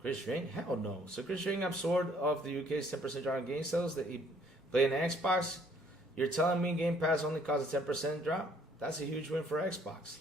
Chris Ring? Hell no. So Chris Ring absorbed off the UK's 10% drop in game sales that he played in Xbox. You're telling me Game Pass only caused a 10% drop? That's a huge win for Xbox.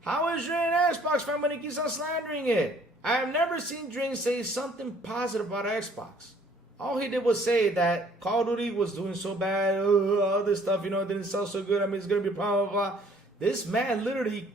How is Ring an Xbox fan when he keeps on slandering it? I have never seen Ring say something positive about Xbox. All he did was say that Call of Duty was doing so bad, all this stuff, it didn't sell so good. I mean, it's going to be blah, blah, blah. This man literally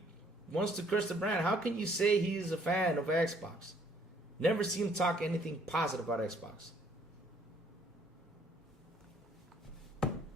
wants to curse the brand. How can you say he's a fan of Xbox? Never see him talk anything positive about Xbox.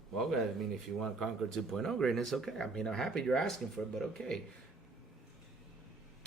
Well, I mean, if you want Conquer 2.0 greatness, okay. I mean, I'm happy you're asking for it, but okay.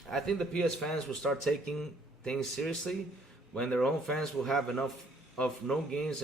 I think the PS fans will start taking things seriously when their own fans will have enough of no games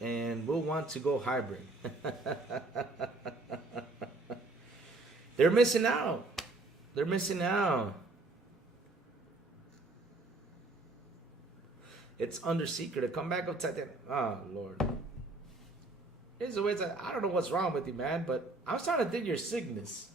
and will want to go hybrid. They're missing out. They're missing out. It's under secret. A comeback of Titan. Oh, Lord. Here's the way I don't know what's wrong with you, man, but I'm starting to think you're Cygnus.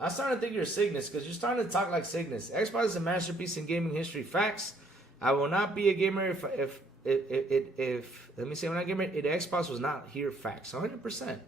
I'm starting to think you're Cygnus, because you're starting to talk like Cygnus. Xbox is a masterpiece in gaming history. Facts. I will not be a gamer if let me say, when I gamer, if Xbox was not here. Facts. 100%.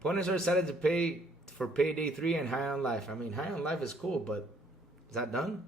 Opponents are excited to pay for Payday 3 and High on Life. I mean, High on Life is cool, but is that done?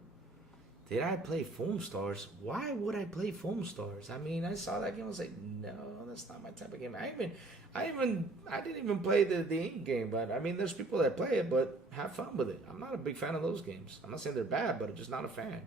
Did I play Foam Stars? Why would I play Foam Stars? I mean, I saw that game. I was like, no, that's not my type of game. I didn't even play the Ink game, but I mean, there's people that play it, but have fun with it. I'm not a big fan of those games. I'm not saying they're bad, but I'm just not a fan.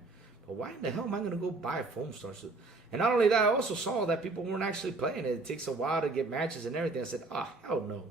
But why in the hell am I going to go buy Foam Stars? And not only that, I also saw that people weren't actually playing it. It takes a while to get matches and everything. I said, hell no.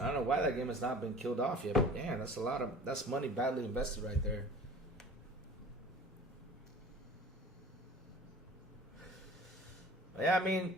I don't know why that game has not been killed off yet, but damn, that's money badly invested right there. But yeah, I mean,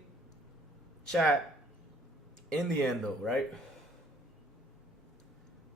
chat, in the end though, right?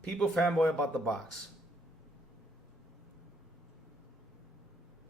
People fanboy about the box.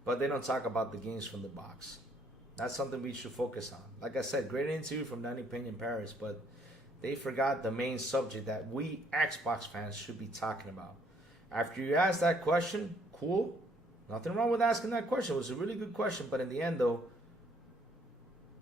But they don't talk about the games from the box. That's something we should focus on. Like I said, great interview from Danny Pena in Paris, but they forgot the main subject that we Xbox fans should be talking about. After you ask that question, cool. Nothing wrong with asking that question. It was a really good question, but in the end though,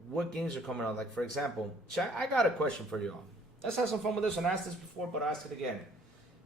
what games are coming out? Like for example, chat, I got a question for y'all. Let's have some fun with this one. I asked this before, but I'll ask it again.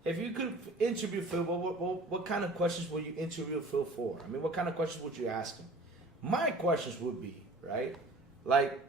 If you could interview Phil, what kind of questions would you interview Phil for? I mean, what kind of questions would you ask him? My questions would be, right? Like,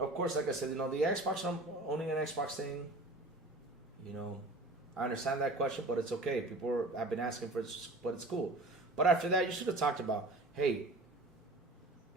of course, like I said, you know, the Xbox, owning an Xbox thing, you know, I understand that question, but it's okay. People have been asking for it, but it's cool. But after that, you should have talked about, hey,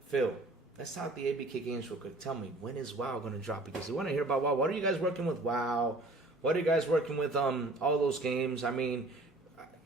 Phil, let's talk the ABK games real quick. Tell me, when is WoW going to drop? Because we want to hear about WoW. What are you guys working with WoW? What are you guys working with all those games? I mean,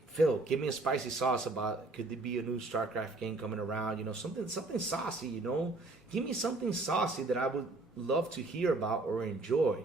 Phil, give me a spicy sauce about, could there be a new StarCraft game coming around? You know, something saucy, you know? Give me something saucy that I would love to hear about or enjoy.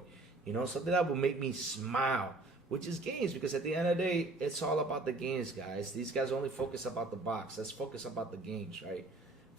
You know, something that would make me smile, which is games, because at the end of the day, it's all about the games, guys. These guys only focus about the box. Let's focus about the games, right?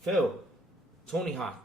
Phil, Tony Hawk.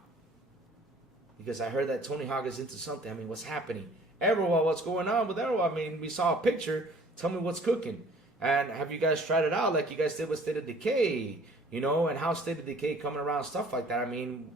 Because I heard that Tony Hawk is into something. I mean, what's happening? Everyone, what's going on with everyone? I mean, we saw a picture. Tell me what's cooking. And have you guys tried it out like you guys did with State of Decay? You know, and how State of Decay coming around, stuff like that. I mean,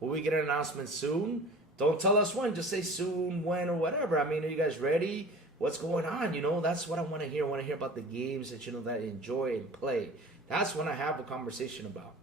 will we get an announcement soon? Don't tell us when. Just say soon, when, or whatever. I mean, are you guys ready? What's going on? You know, that's what I want to hear. I want to hear about the games that, you know, that I enjoy and play. That's when I have a conversation about.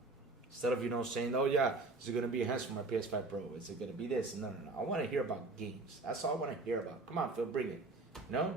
Instead of, you know, saying, oh, yeah, is it going to be enhanced for my PS5 Pro? Is it going to be this? No. I want to hear about games. That's all I want to hear about. Come on, Phil, bring it. You know?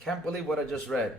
Can't believe what I just read.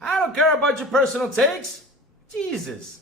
I don't care about your personal takes. Jesus.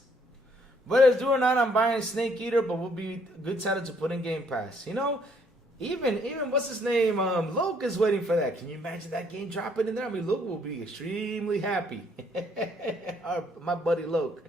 But it's doing that, I'm buying Snake Eater, but will be a good title to put in Game Pass. You know, even what's his name? Loke is waiting for that. Can you imagine that game dropping in there? I mean, Loke will be extremely happy. My buddy Loke.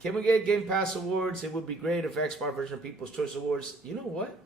Can we get Game Pass awards? It would be great if Xbox version of People's Choice Awards. You know what?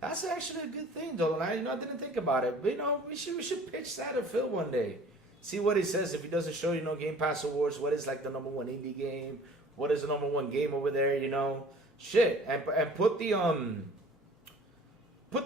That's actually a good thing, though. I didn't think about it. But, you know, we should pitch that to Phil one day. See what he says. If he doesn't show, you know, Game Pass awards, what is like the #1 indie game? What is the #1 game over there? You know, shit, and put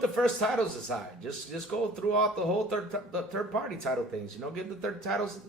the first titles aside. Just go throughout the whole third party title things. You know, give the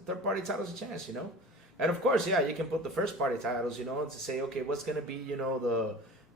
third party titles a chance. You know, and of course, yeah, you can put the first party titles. You know, to say, okay, what's gonna be, you know,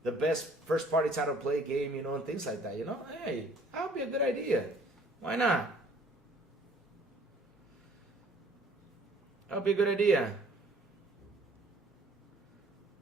the best first party title play game. You know, and things like that. You know, hey, that would be a good idea. Why not? That would be a good idea.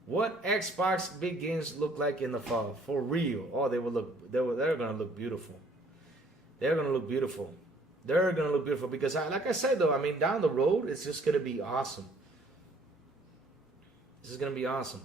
What Xbox big games look like in the fall? For real. Oh, they're gonna look beautiful. They're gonna look beautiful. They're gonna look beautiful because like I said though, I mean down the road it's just gonna be awesome. This is gonna be awesome.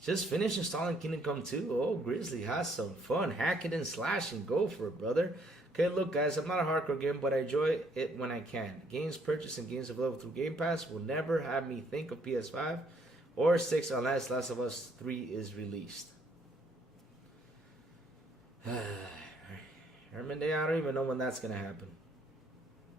Just finish installing Kingdom Come 2. Oh, Grizzly has some fun. Hacking and slashing. Go for it, brother. Okay, look, guys, I'm not a hardcore gamer, but I enjoy it when I can. Games purchased and games available through Game Pass will never have me think of PS5 or 6 unless Last of Us 3 is released. Herman Day, I don't even know when that's going to happen.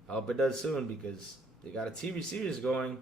I hope it does soon because they got a TV series going.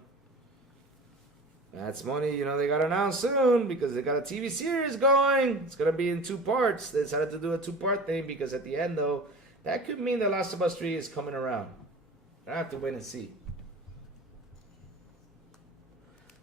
That's money, you know, they got to announce soon because they got a TV series going. It's going to be in 2 parts. They decided to do a 2-part thing because at the end, though, that could mean that Last of Us 3 is coming around. I have to wait and see.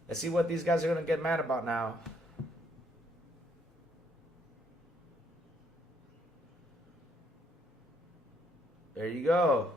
Let's see what these guys are going to get mad about now. There you go.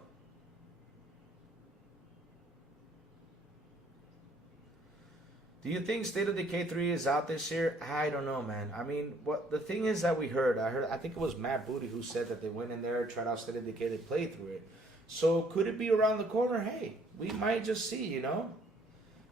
Do you think State of Decay 3 is out this year? I don't know, man. I mean, what the thing is that we heard, I think it was Matt Booty who said that they went in there, tried out State of Decay, they played through it. So could it be around the corner? Hey, we might just see, you know?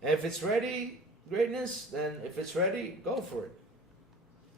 And if it's ready, greatness, then if it's ready, go for it.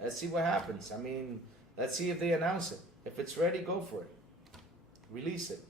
Let's see what happens. I mean, let's see if they announce it. If it's ready, go for it. Release it.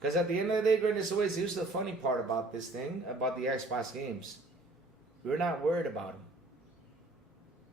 Because at the end of the day, greatness always, here's the funny part about this thing, about the Xbox games. We're not worried about them.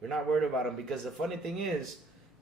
We're not worried about them because the funny thing is,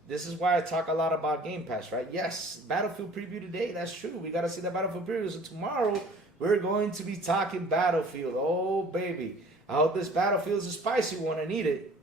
this is why I talk a lot about Game Pass, right? Yes, Battlefield preview today, that's true. We got to see the Battlefield preview. So tomorrow, we're going to be talking Battlefield. Oh, baby. I hope this Battlefield is a spicy one. I need it.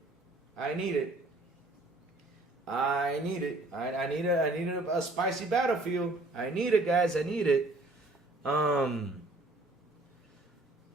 I need it. I need it. I need it. I need a spicy Battlefield. I need it, guys. I need it.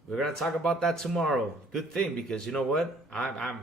We're gonna talk about that tomorrow. Good thing, because you know what? I'm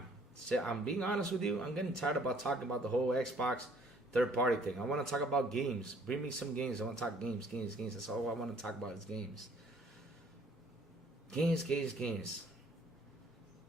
being honest with you. I'm getting tired about talking about the whole Xbox third-party thing. I want to talk about games. Bring me some games. I want to talk games. That's all I want to talk about is games. Games.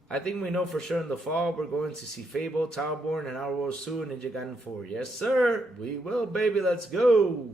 I think we know for sure in the fall we're going to see Fable, Towerborn, and Outer Worlds 2 and Ninja Gaiden 4. Yes, sir. We will, baby. Let's go.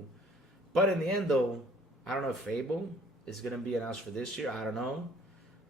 But in the end, though, I don't know if Fable is going to be announced for this year. I don't know.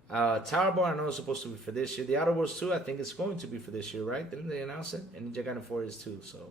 Towerborn, I know it's supposed to be for this year. The Outer Worlds 2, I think it's going to be for this year, right? Didn't they announce it? And Ninja Gaiden 4 is too. So,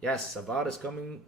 yes, Avowed is coming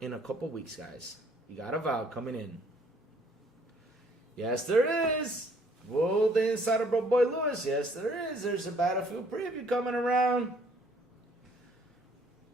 in a couple weeks, guys. You got Avowed coming in. Yes, there is. Whoa, the insider bro boy Lewis. Yes, there is. There's a Battlefield preview coming around.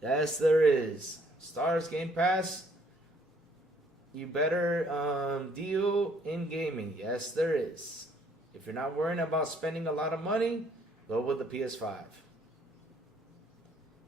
Yes, there is. Stars Game Pass. You better deal in gaming. Yes, there is. If you're not worrying about spending a lot of money, go with the PS5.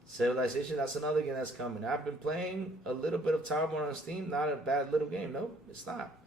Civilization, that's another game that's coming. I've been playing a little bit of Towerborn on Steam. Not a bad little game. Nope, it's not.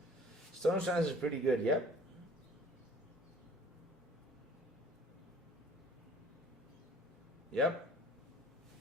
Stone Shines is pretty good. Yep. Yep.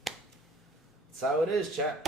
That's how it is, chat.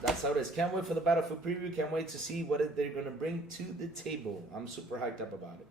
That's how it is. Can't wait for the Battlefield preview. Can't wait to see what they're going to bring to the table. I'm super hyped up about it.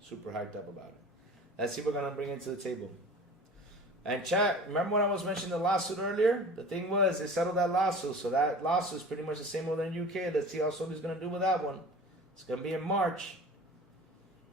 Super hyped up about it. Let's see what we're going to bring into the table. And chat, remember when I was mentioning the lawsuit earlier? The thing was, they settled that lawsuit. So that lawsuit is pretty much the same over in the UK. Let's see how Sony's going to do with that one. It's going to be in March.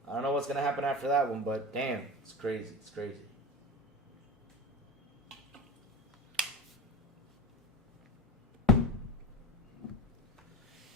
I don't know what's going to happen after that one, but damn, it's crazy. It's crazy.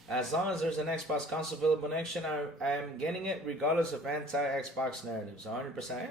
As long as there's an Xbox console available next gen, I am getting it regardless of anti-Xbox narratives. 100%. I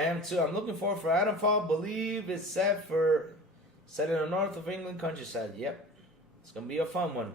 am too. I'm looking forward for Adamfall. Believe it's set in the north of England countryside. Yep. It's going to be a fun one.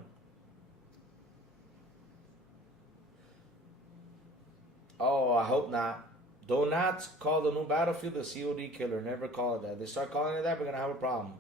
Oh, I hope not. Do not call the new Battlefield the COD killer. Never call it that. They start calling it that, we're going to have a problem.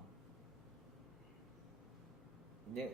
Yeah.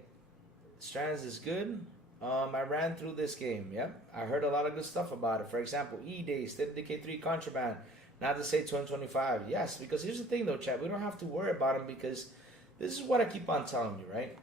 Strands is good. I ran through this game. Yep. I heard a lot of good stuff about it. For example, E-Day, State of Decay 3, Contraband. Not to say 2025. Yes, because here's the thing though, chat. We don't have to worry about them because this is what I keep on telling you, right?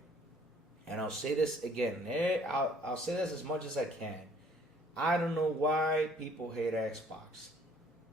And I'll say this again. I'll say this as much as I can. I don't know why people hate Xbox.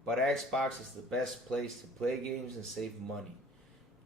But Xbox is the best place to play games and save money.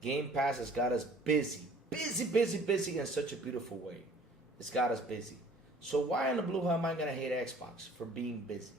Game Pass has got us busy. Busy in such a beautiful way. It's got us busy. So why in the blue hell am I going to hate Xbox for being busy?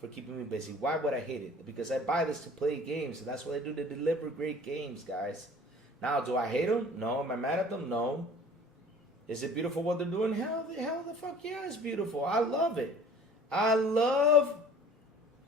For keeping me busy? Why would I hate it? Because I buy this to play games. And that's what I do. They deliver great games, guys. Now, do I hate them? No. Am I mad at them? No. Is it beautiful what they're doing? Hell the fuck yeah, it's beautiful. I love it. I love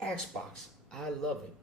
Xbox. I love it.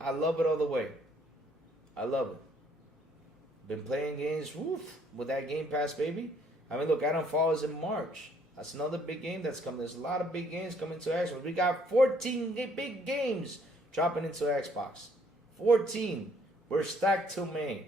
I love it all the way. I love it. Been playing games, with that Game Pass, baby. I mean, look, Adamfall is in March. That's another big game that's coming. There's a lot of big games coming to Xbox. We got 14 big games dropping into Xbox. 14. We're stacked till May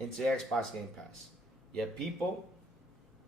into Xbox Game Pass. Yet people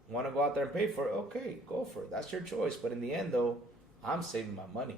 want to go out there and pay for it. Okay, go for it. That's your choice. But in the end, though, I'm saving my money.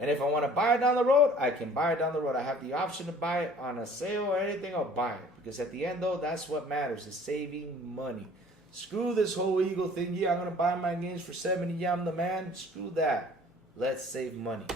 And if I want to buy it down the road, I can buy it down the road. I have the option to buy it on a sale or anything, I'll buy it. Because at the end, though, that's what matters, is saving money. Screw this whole ego thing. Yeah, I'm going to buy my games for 70. Yeah, I'm the man. Screw that. Let's save money.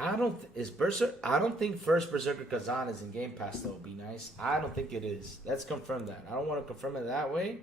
I don't think first Berserker Kazan is in Game Pass, though. Would be nice. I don't think it is. Let's confirm that. I don't want to confirm it that way,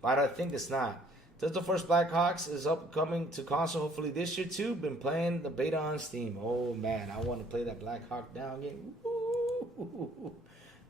but I think it's not. Delta Force Blackhawks is upcoming to console hopefully this year too. Been playing the beta on Steam. Oh man, I want to play that Black Hawk Down game. Ooh,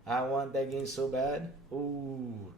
I want that game so bad. Ooh,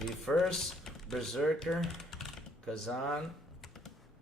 the first Berserker Kazan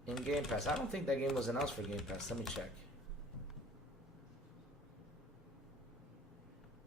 in Game Pass. I don't think that game was announced for Game Pass. Let me check.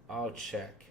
I'll check.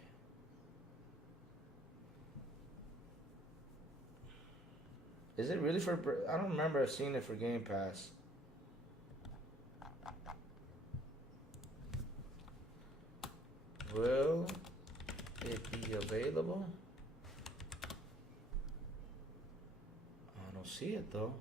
Is it really for... I don't remember seeing it for Game Pass. Will it be available? I don't see it though.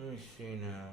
Let me see now.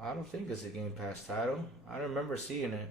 I don't think it's a Game Pass title. I don't remember seeing it.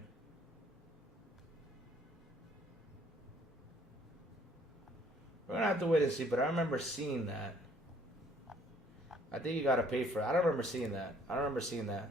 We're gonna have to wait and see, but I remember seeing that. I think you gotta pay for it. I don't remember seeing that. I don't remember seeing that.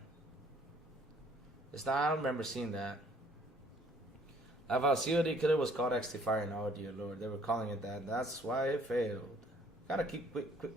I don't remember seeing that. I thought COD Killer was called XT Fire, and oh dear Lord, they were calling it that. That's why it failed. Gotta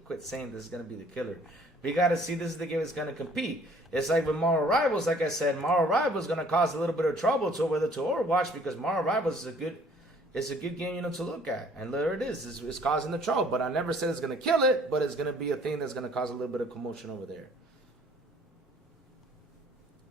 quit saying this is gonna be the killer. We gotta see this is the game that's gonna compete. It's like with Marvel Rivals, like I said, Marvel Rivals is gonna cause a little bit of trouble to whether to overwatch, because Marvel Rivals is a good game, to look at. And there it is. It's causing the trouble. But I never said it's gonna kill it, but it's gonna be a thing that's gonna cause a little bit of commotion over there.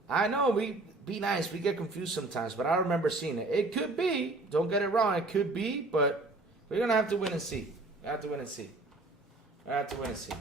I know we be nice, we get confused sometimes, but I remember seeing it. It could be, don't get it wrong, it could be, but we're gonna have to wait and see. We have to wait and see. We have to wait and see.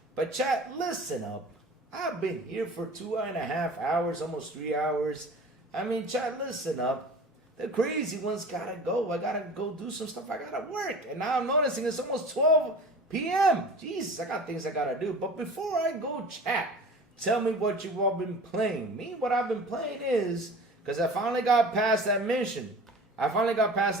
But chat, listen up. I've been here for 2.5 hours, almost 3 hours. I mean, chat, listen up. The crazy ones gotta go. I gotta go do some stuff. I gotta work. And now I'm noticing it's almost 12 p.m. Jesus, I got things I gotta do. But before I go, chat, tell me what you've all been playing. Me, what I've been playing is, because I finally got past that mission. I finally got past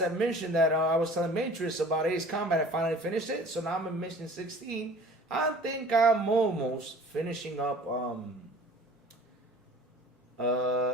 that mission that I was telling Matrix about Ace Combat. I finally finished it. So now I'm in mission 16. I think I'm almost finishing up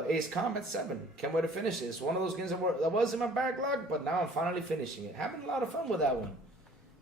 Ace Combat 7. Can't wait to finish it. It's one of those games that was in my backlog, but now I'm finally finishing it. Having a lot of fun with that one.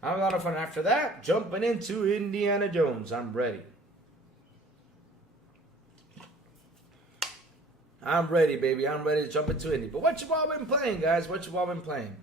Having a lot of fun. After that, jumping into Indiana Jones. I'm ready. I'm ready, baby. I'm ready to jump into Indy. But what you all been playing, guys? What you all been playing?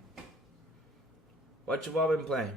What you all been playing?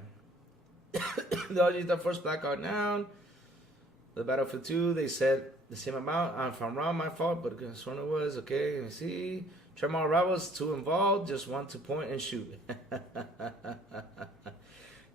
The first Blackout down. The Battlefield 2, they said the same amount. If I'm wrong, my fault, but this one it was. Okay, let me see. Tremor Rivals, 2 involved, just 1 to point and shoot.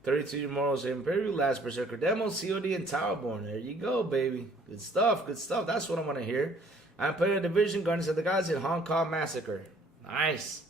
32 Morals Imperial, Last Berserker Demo, COD, and Towerborn. There you go, baby. Good stuff, good stuff. That's what I want to hear. I'm playing a Division, Guardians of the Gods, and Hong Kong Massacre. Nice.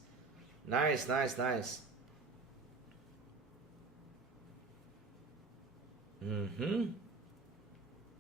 Nice, nice, nice.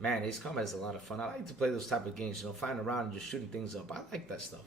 Man, Ace Combat is a lot of fun. I like to play those type of games, flying around and just shooting things up. I like that stuff.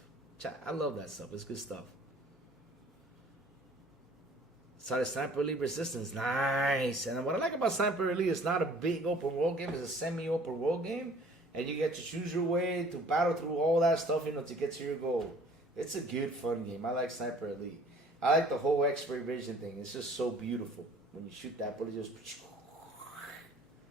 I love that stuff. It's good stuff. Started Sniper Elite Resistance. Nice. And what I like about Sniper Elite, it's not a big open world game. It's a semi-open world game. And you get to choose your way to battle through all that stuff, to get to your goal. It's a good, fun game. I like Sniper Elite. I like the whole X-ray vision thing. It's just so beautiful. When you shoot that bullet, just...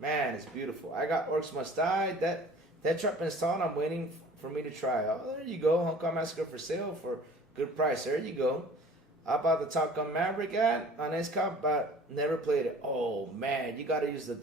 Man, it's beautiful. I got Orcs Must Die. That trap installed. I'm waiting for me to try. Oh, there you go. Hong Kong Massacre for sale for good price. There you go. How about the Top Gun Maverick ad on SCOP, but never played it. Oh man, you got to use the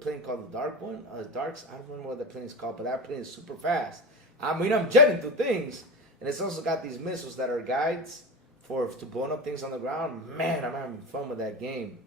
plane called the Dark one. Darks. I don't remember what the plane is called, but that plane is super fast. I mean, I'm jetting through things, and it's also got these missiles that are guides to blowing up things on the ground. Man, I'm having fun with that game.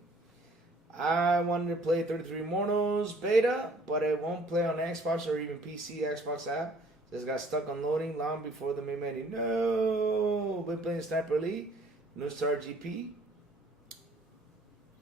I wanted to play 33 Monos beta, but it won't play on Xbox or even PC Xbox app. Just got stuck on loading long before the main menu. No! Been playing Sniper Elite, New Star GP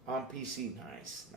on PC. Nice.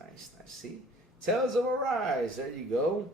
See? Tales of Arise. There you go.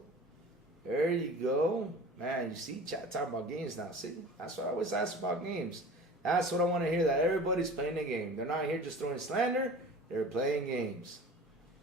Man, you see, chat talking about games now. See? That's what I always ask about games. That's what I want to hear, that everybody's playing a game. They're not here just throwing slander. They're playing games.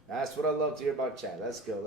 That's what I love to hear about chat. Let's go.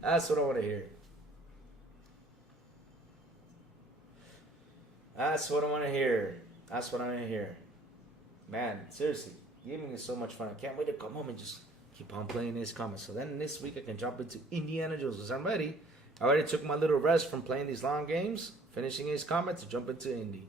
That's what I want to hear. That's what I want to hear. Man, seriously, gaming is so much fun. I can't wait to come home and just keep on playing these comics. So then this week I can jump into Indiana Jones because I'm ready. I already took my little rest from playing these long games, finishing his comics to jump into Indy.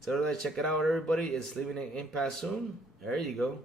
So let's check it out, everybody. It's leaving an impasse soon. There you go.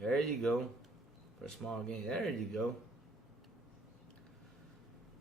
For a small game. There you go.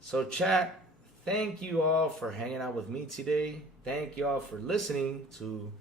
So chat, thank you all for hanging out with me today. Thank you all for listening to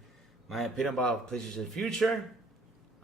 my opinion about PlayStation Future.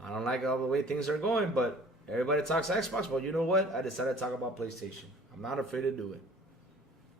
I don't like all the way things are going, but everybody talks Xbox. But you know what? I decided to talk about PlayStation. I'm not afraid to do it.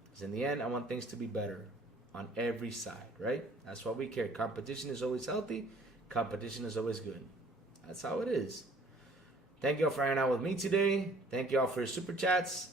Because in the end, I want things to be better on every side, right? That's why we care. Competition is always healthy. Competition is always good. That's how it is. Thank you all for hanging out with me today. Thank you all for your super chats.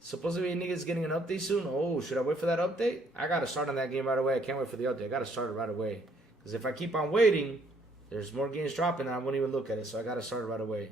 Supposedly niggas getting an update soon. Oh, should I wait for that update? I got to start on that game right away. I can't wait for the update. I got to start it right away. Because if I keep on waiting, there's more games dropping and I won't even look at it. So I got to start it right away.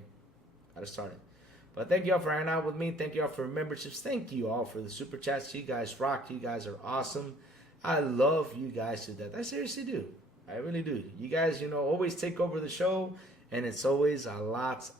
But thank you all for hanging out with me. Thank you all for memberships. Thank you all for the super chats. You guys rock. You guys are awesome. I love you guys to death. I seriously do. I really do. You guys, always take over the show. And it's always a lot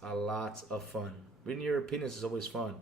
of fun. Reading your opinions is always fun.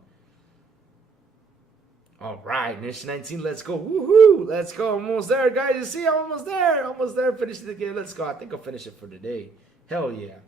All right, Nation 19, let's go. Woohoo! Let's go. Almost there, guys. You see, I'm almost there. Finishing the game. Let's go. I think I'll finish it for today. Hell yeah.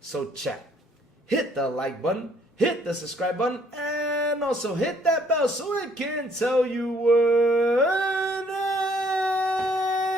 So, chat. Hit the like button. Hit the subscribe button. And also hit that bell so it can tell you when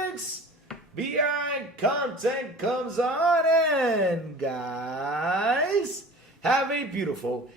next Behind content comes on. And, guys, have a beautiful,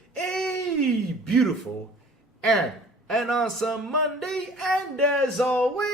and an awesome Monday, and as always,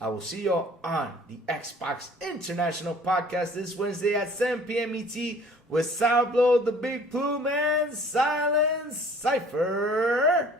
I will see y'all on the Xbox International Podcast this Wednesday at 7 p.m. ET with Sourblow, the Big Plume, and Silent Cypher.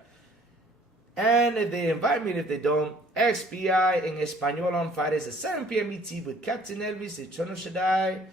And if they invite me, and if they don't, XBI in Espanol on Fridays at 7 p.m. ET with Captain Elvis, Echono Shaddai,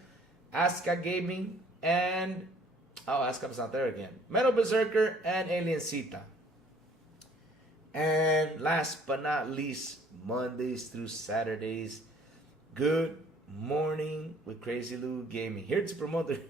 Aska Gaming, and Aska's not there again. Metal Berserker and Alien Cita. And last but not least, Mondays through Saturdays, Good Morning with Crazy Lou Gaming. Here to promote the...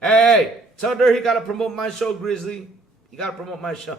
Hey, tell her he got to promote my show, Grizzly. You got to promote my show.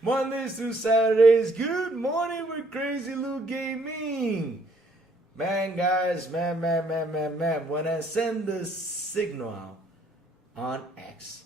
Mondays through Saturdays, Good Morning with Crazy Lou Gaming. Man, guys, man. When I send the signal out on X,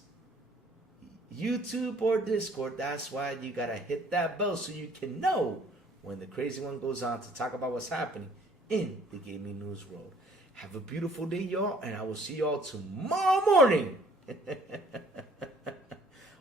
YouTube or Discord, that's why you gotta hit that bell so you can know when the crazy one goes on to talk about what's happening in the gaming news world. Have a beautiful day, y'all, and I will see y'all tomorrow morning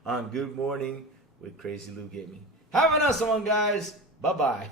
on Good Morning with Crazy Lou Gaming. Have an awesome one, guys. Bye-bye.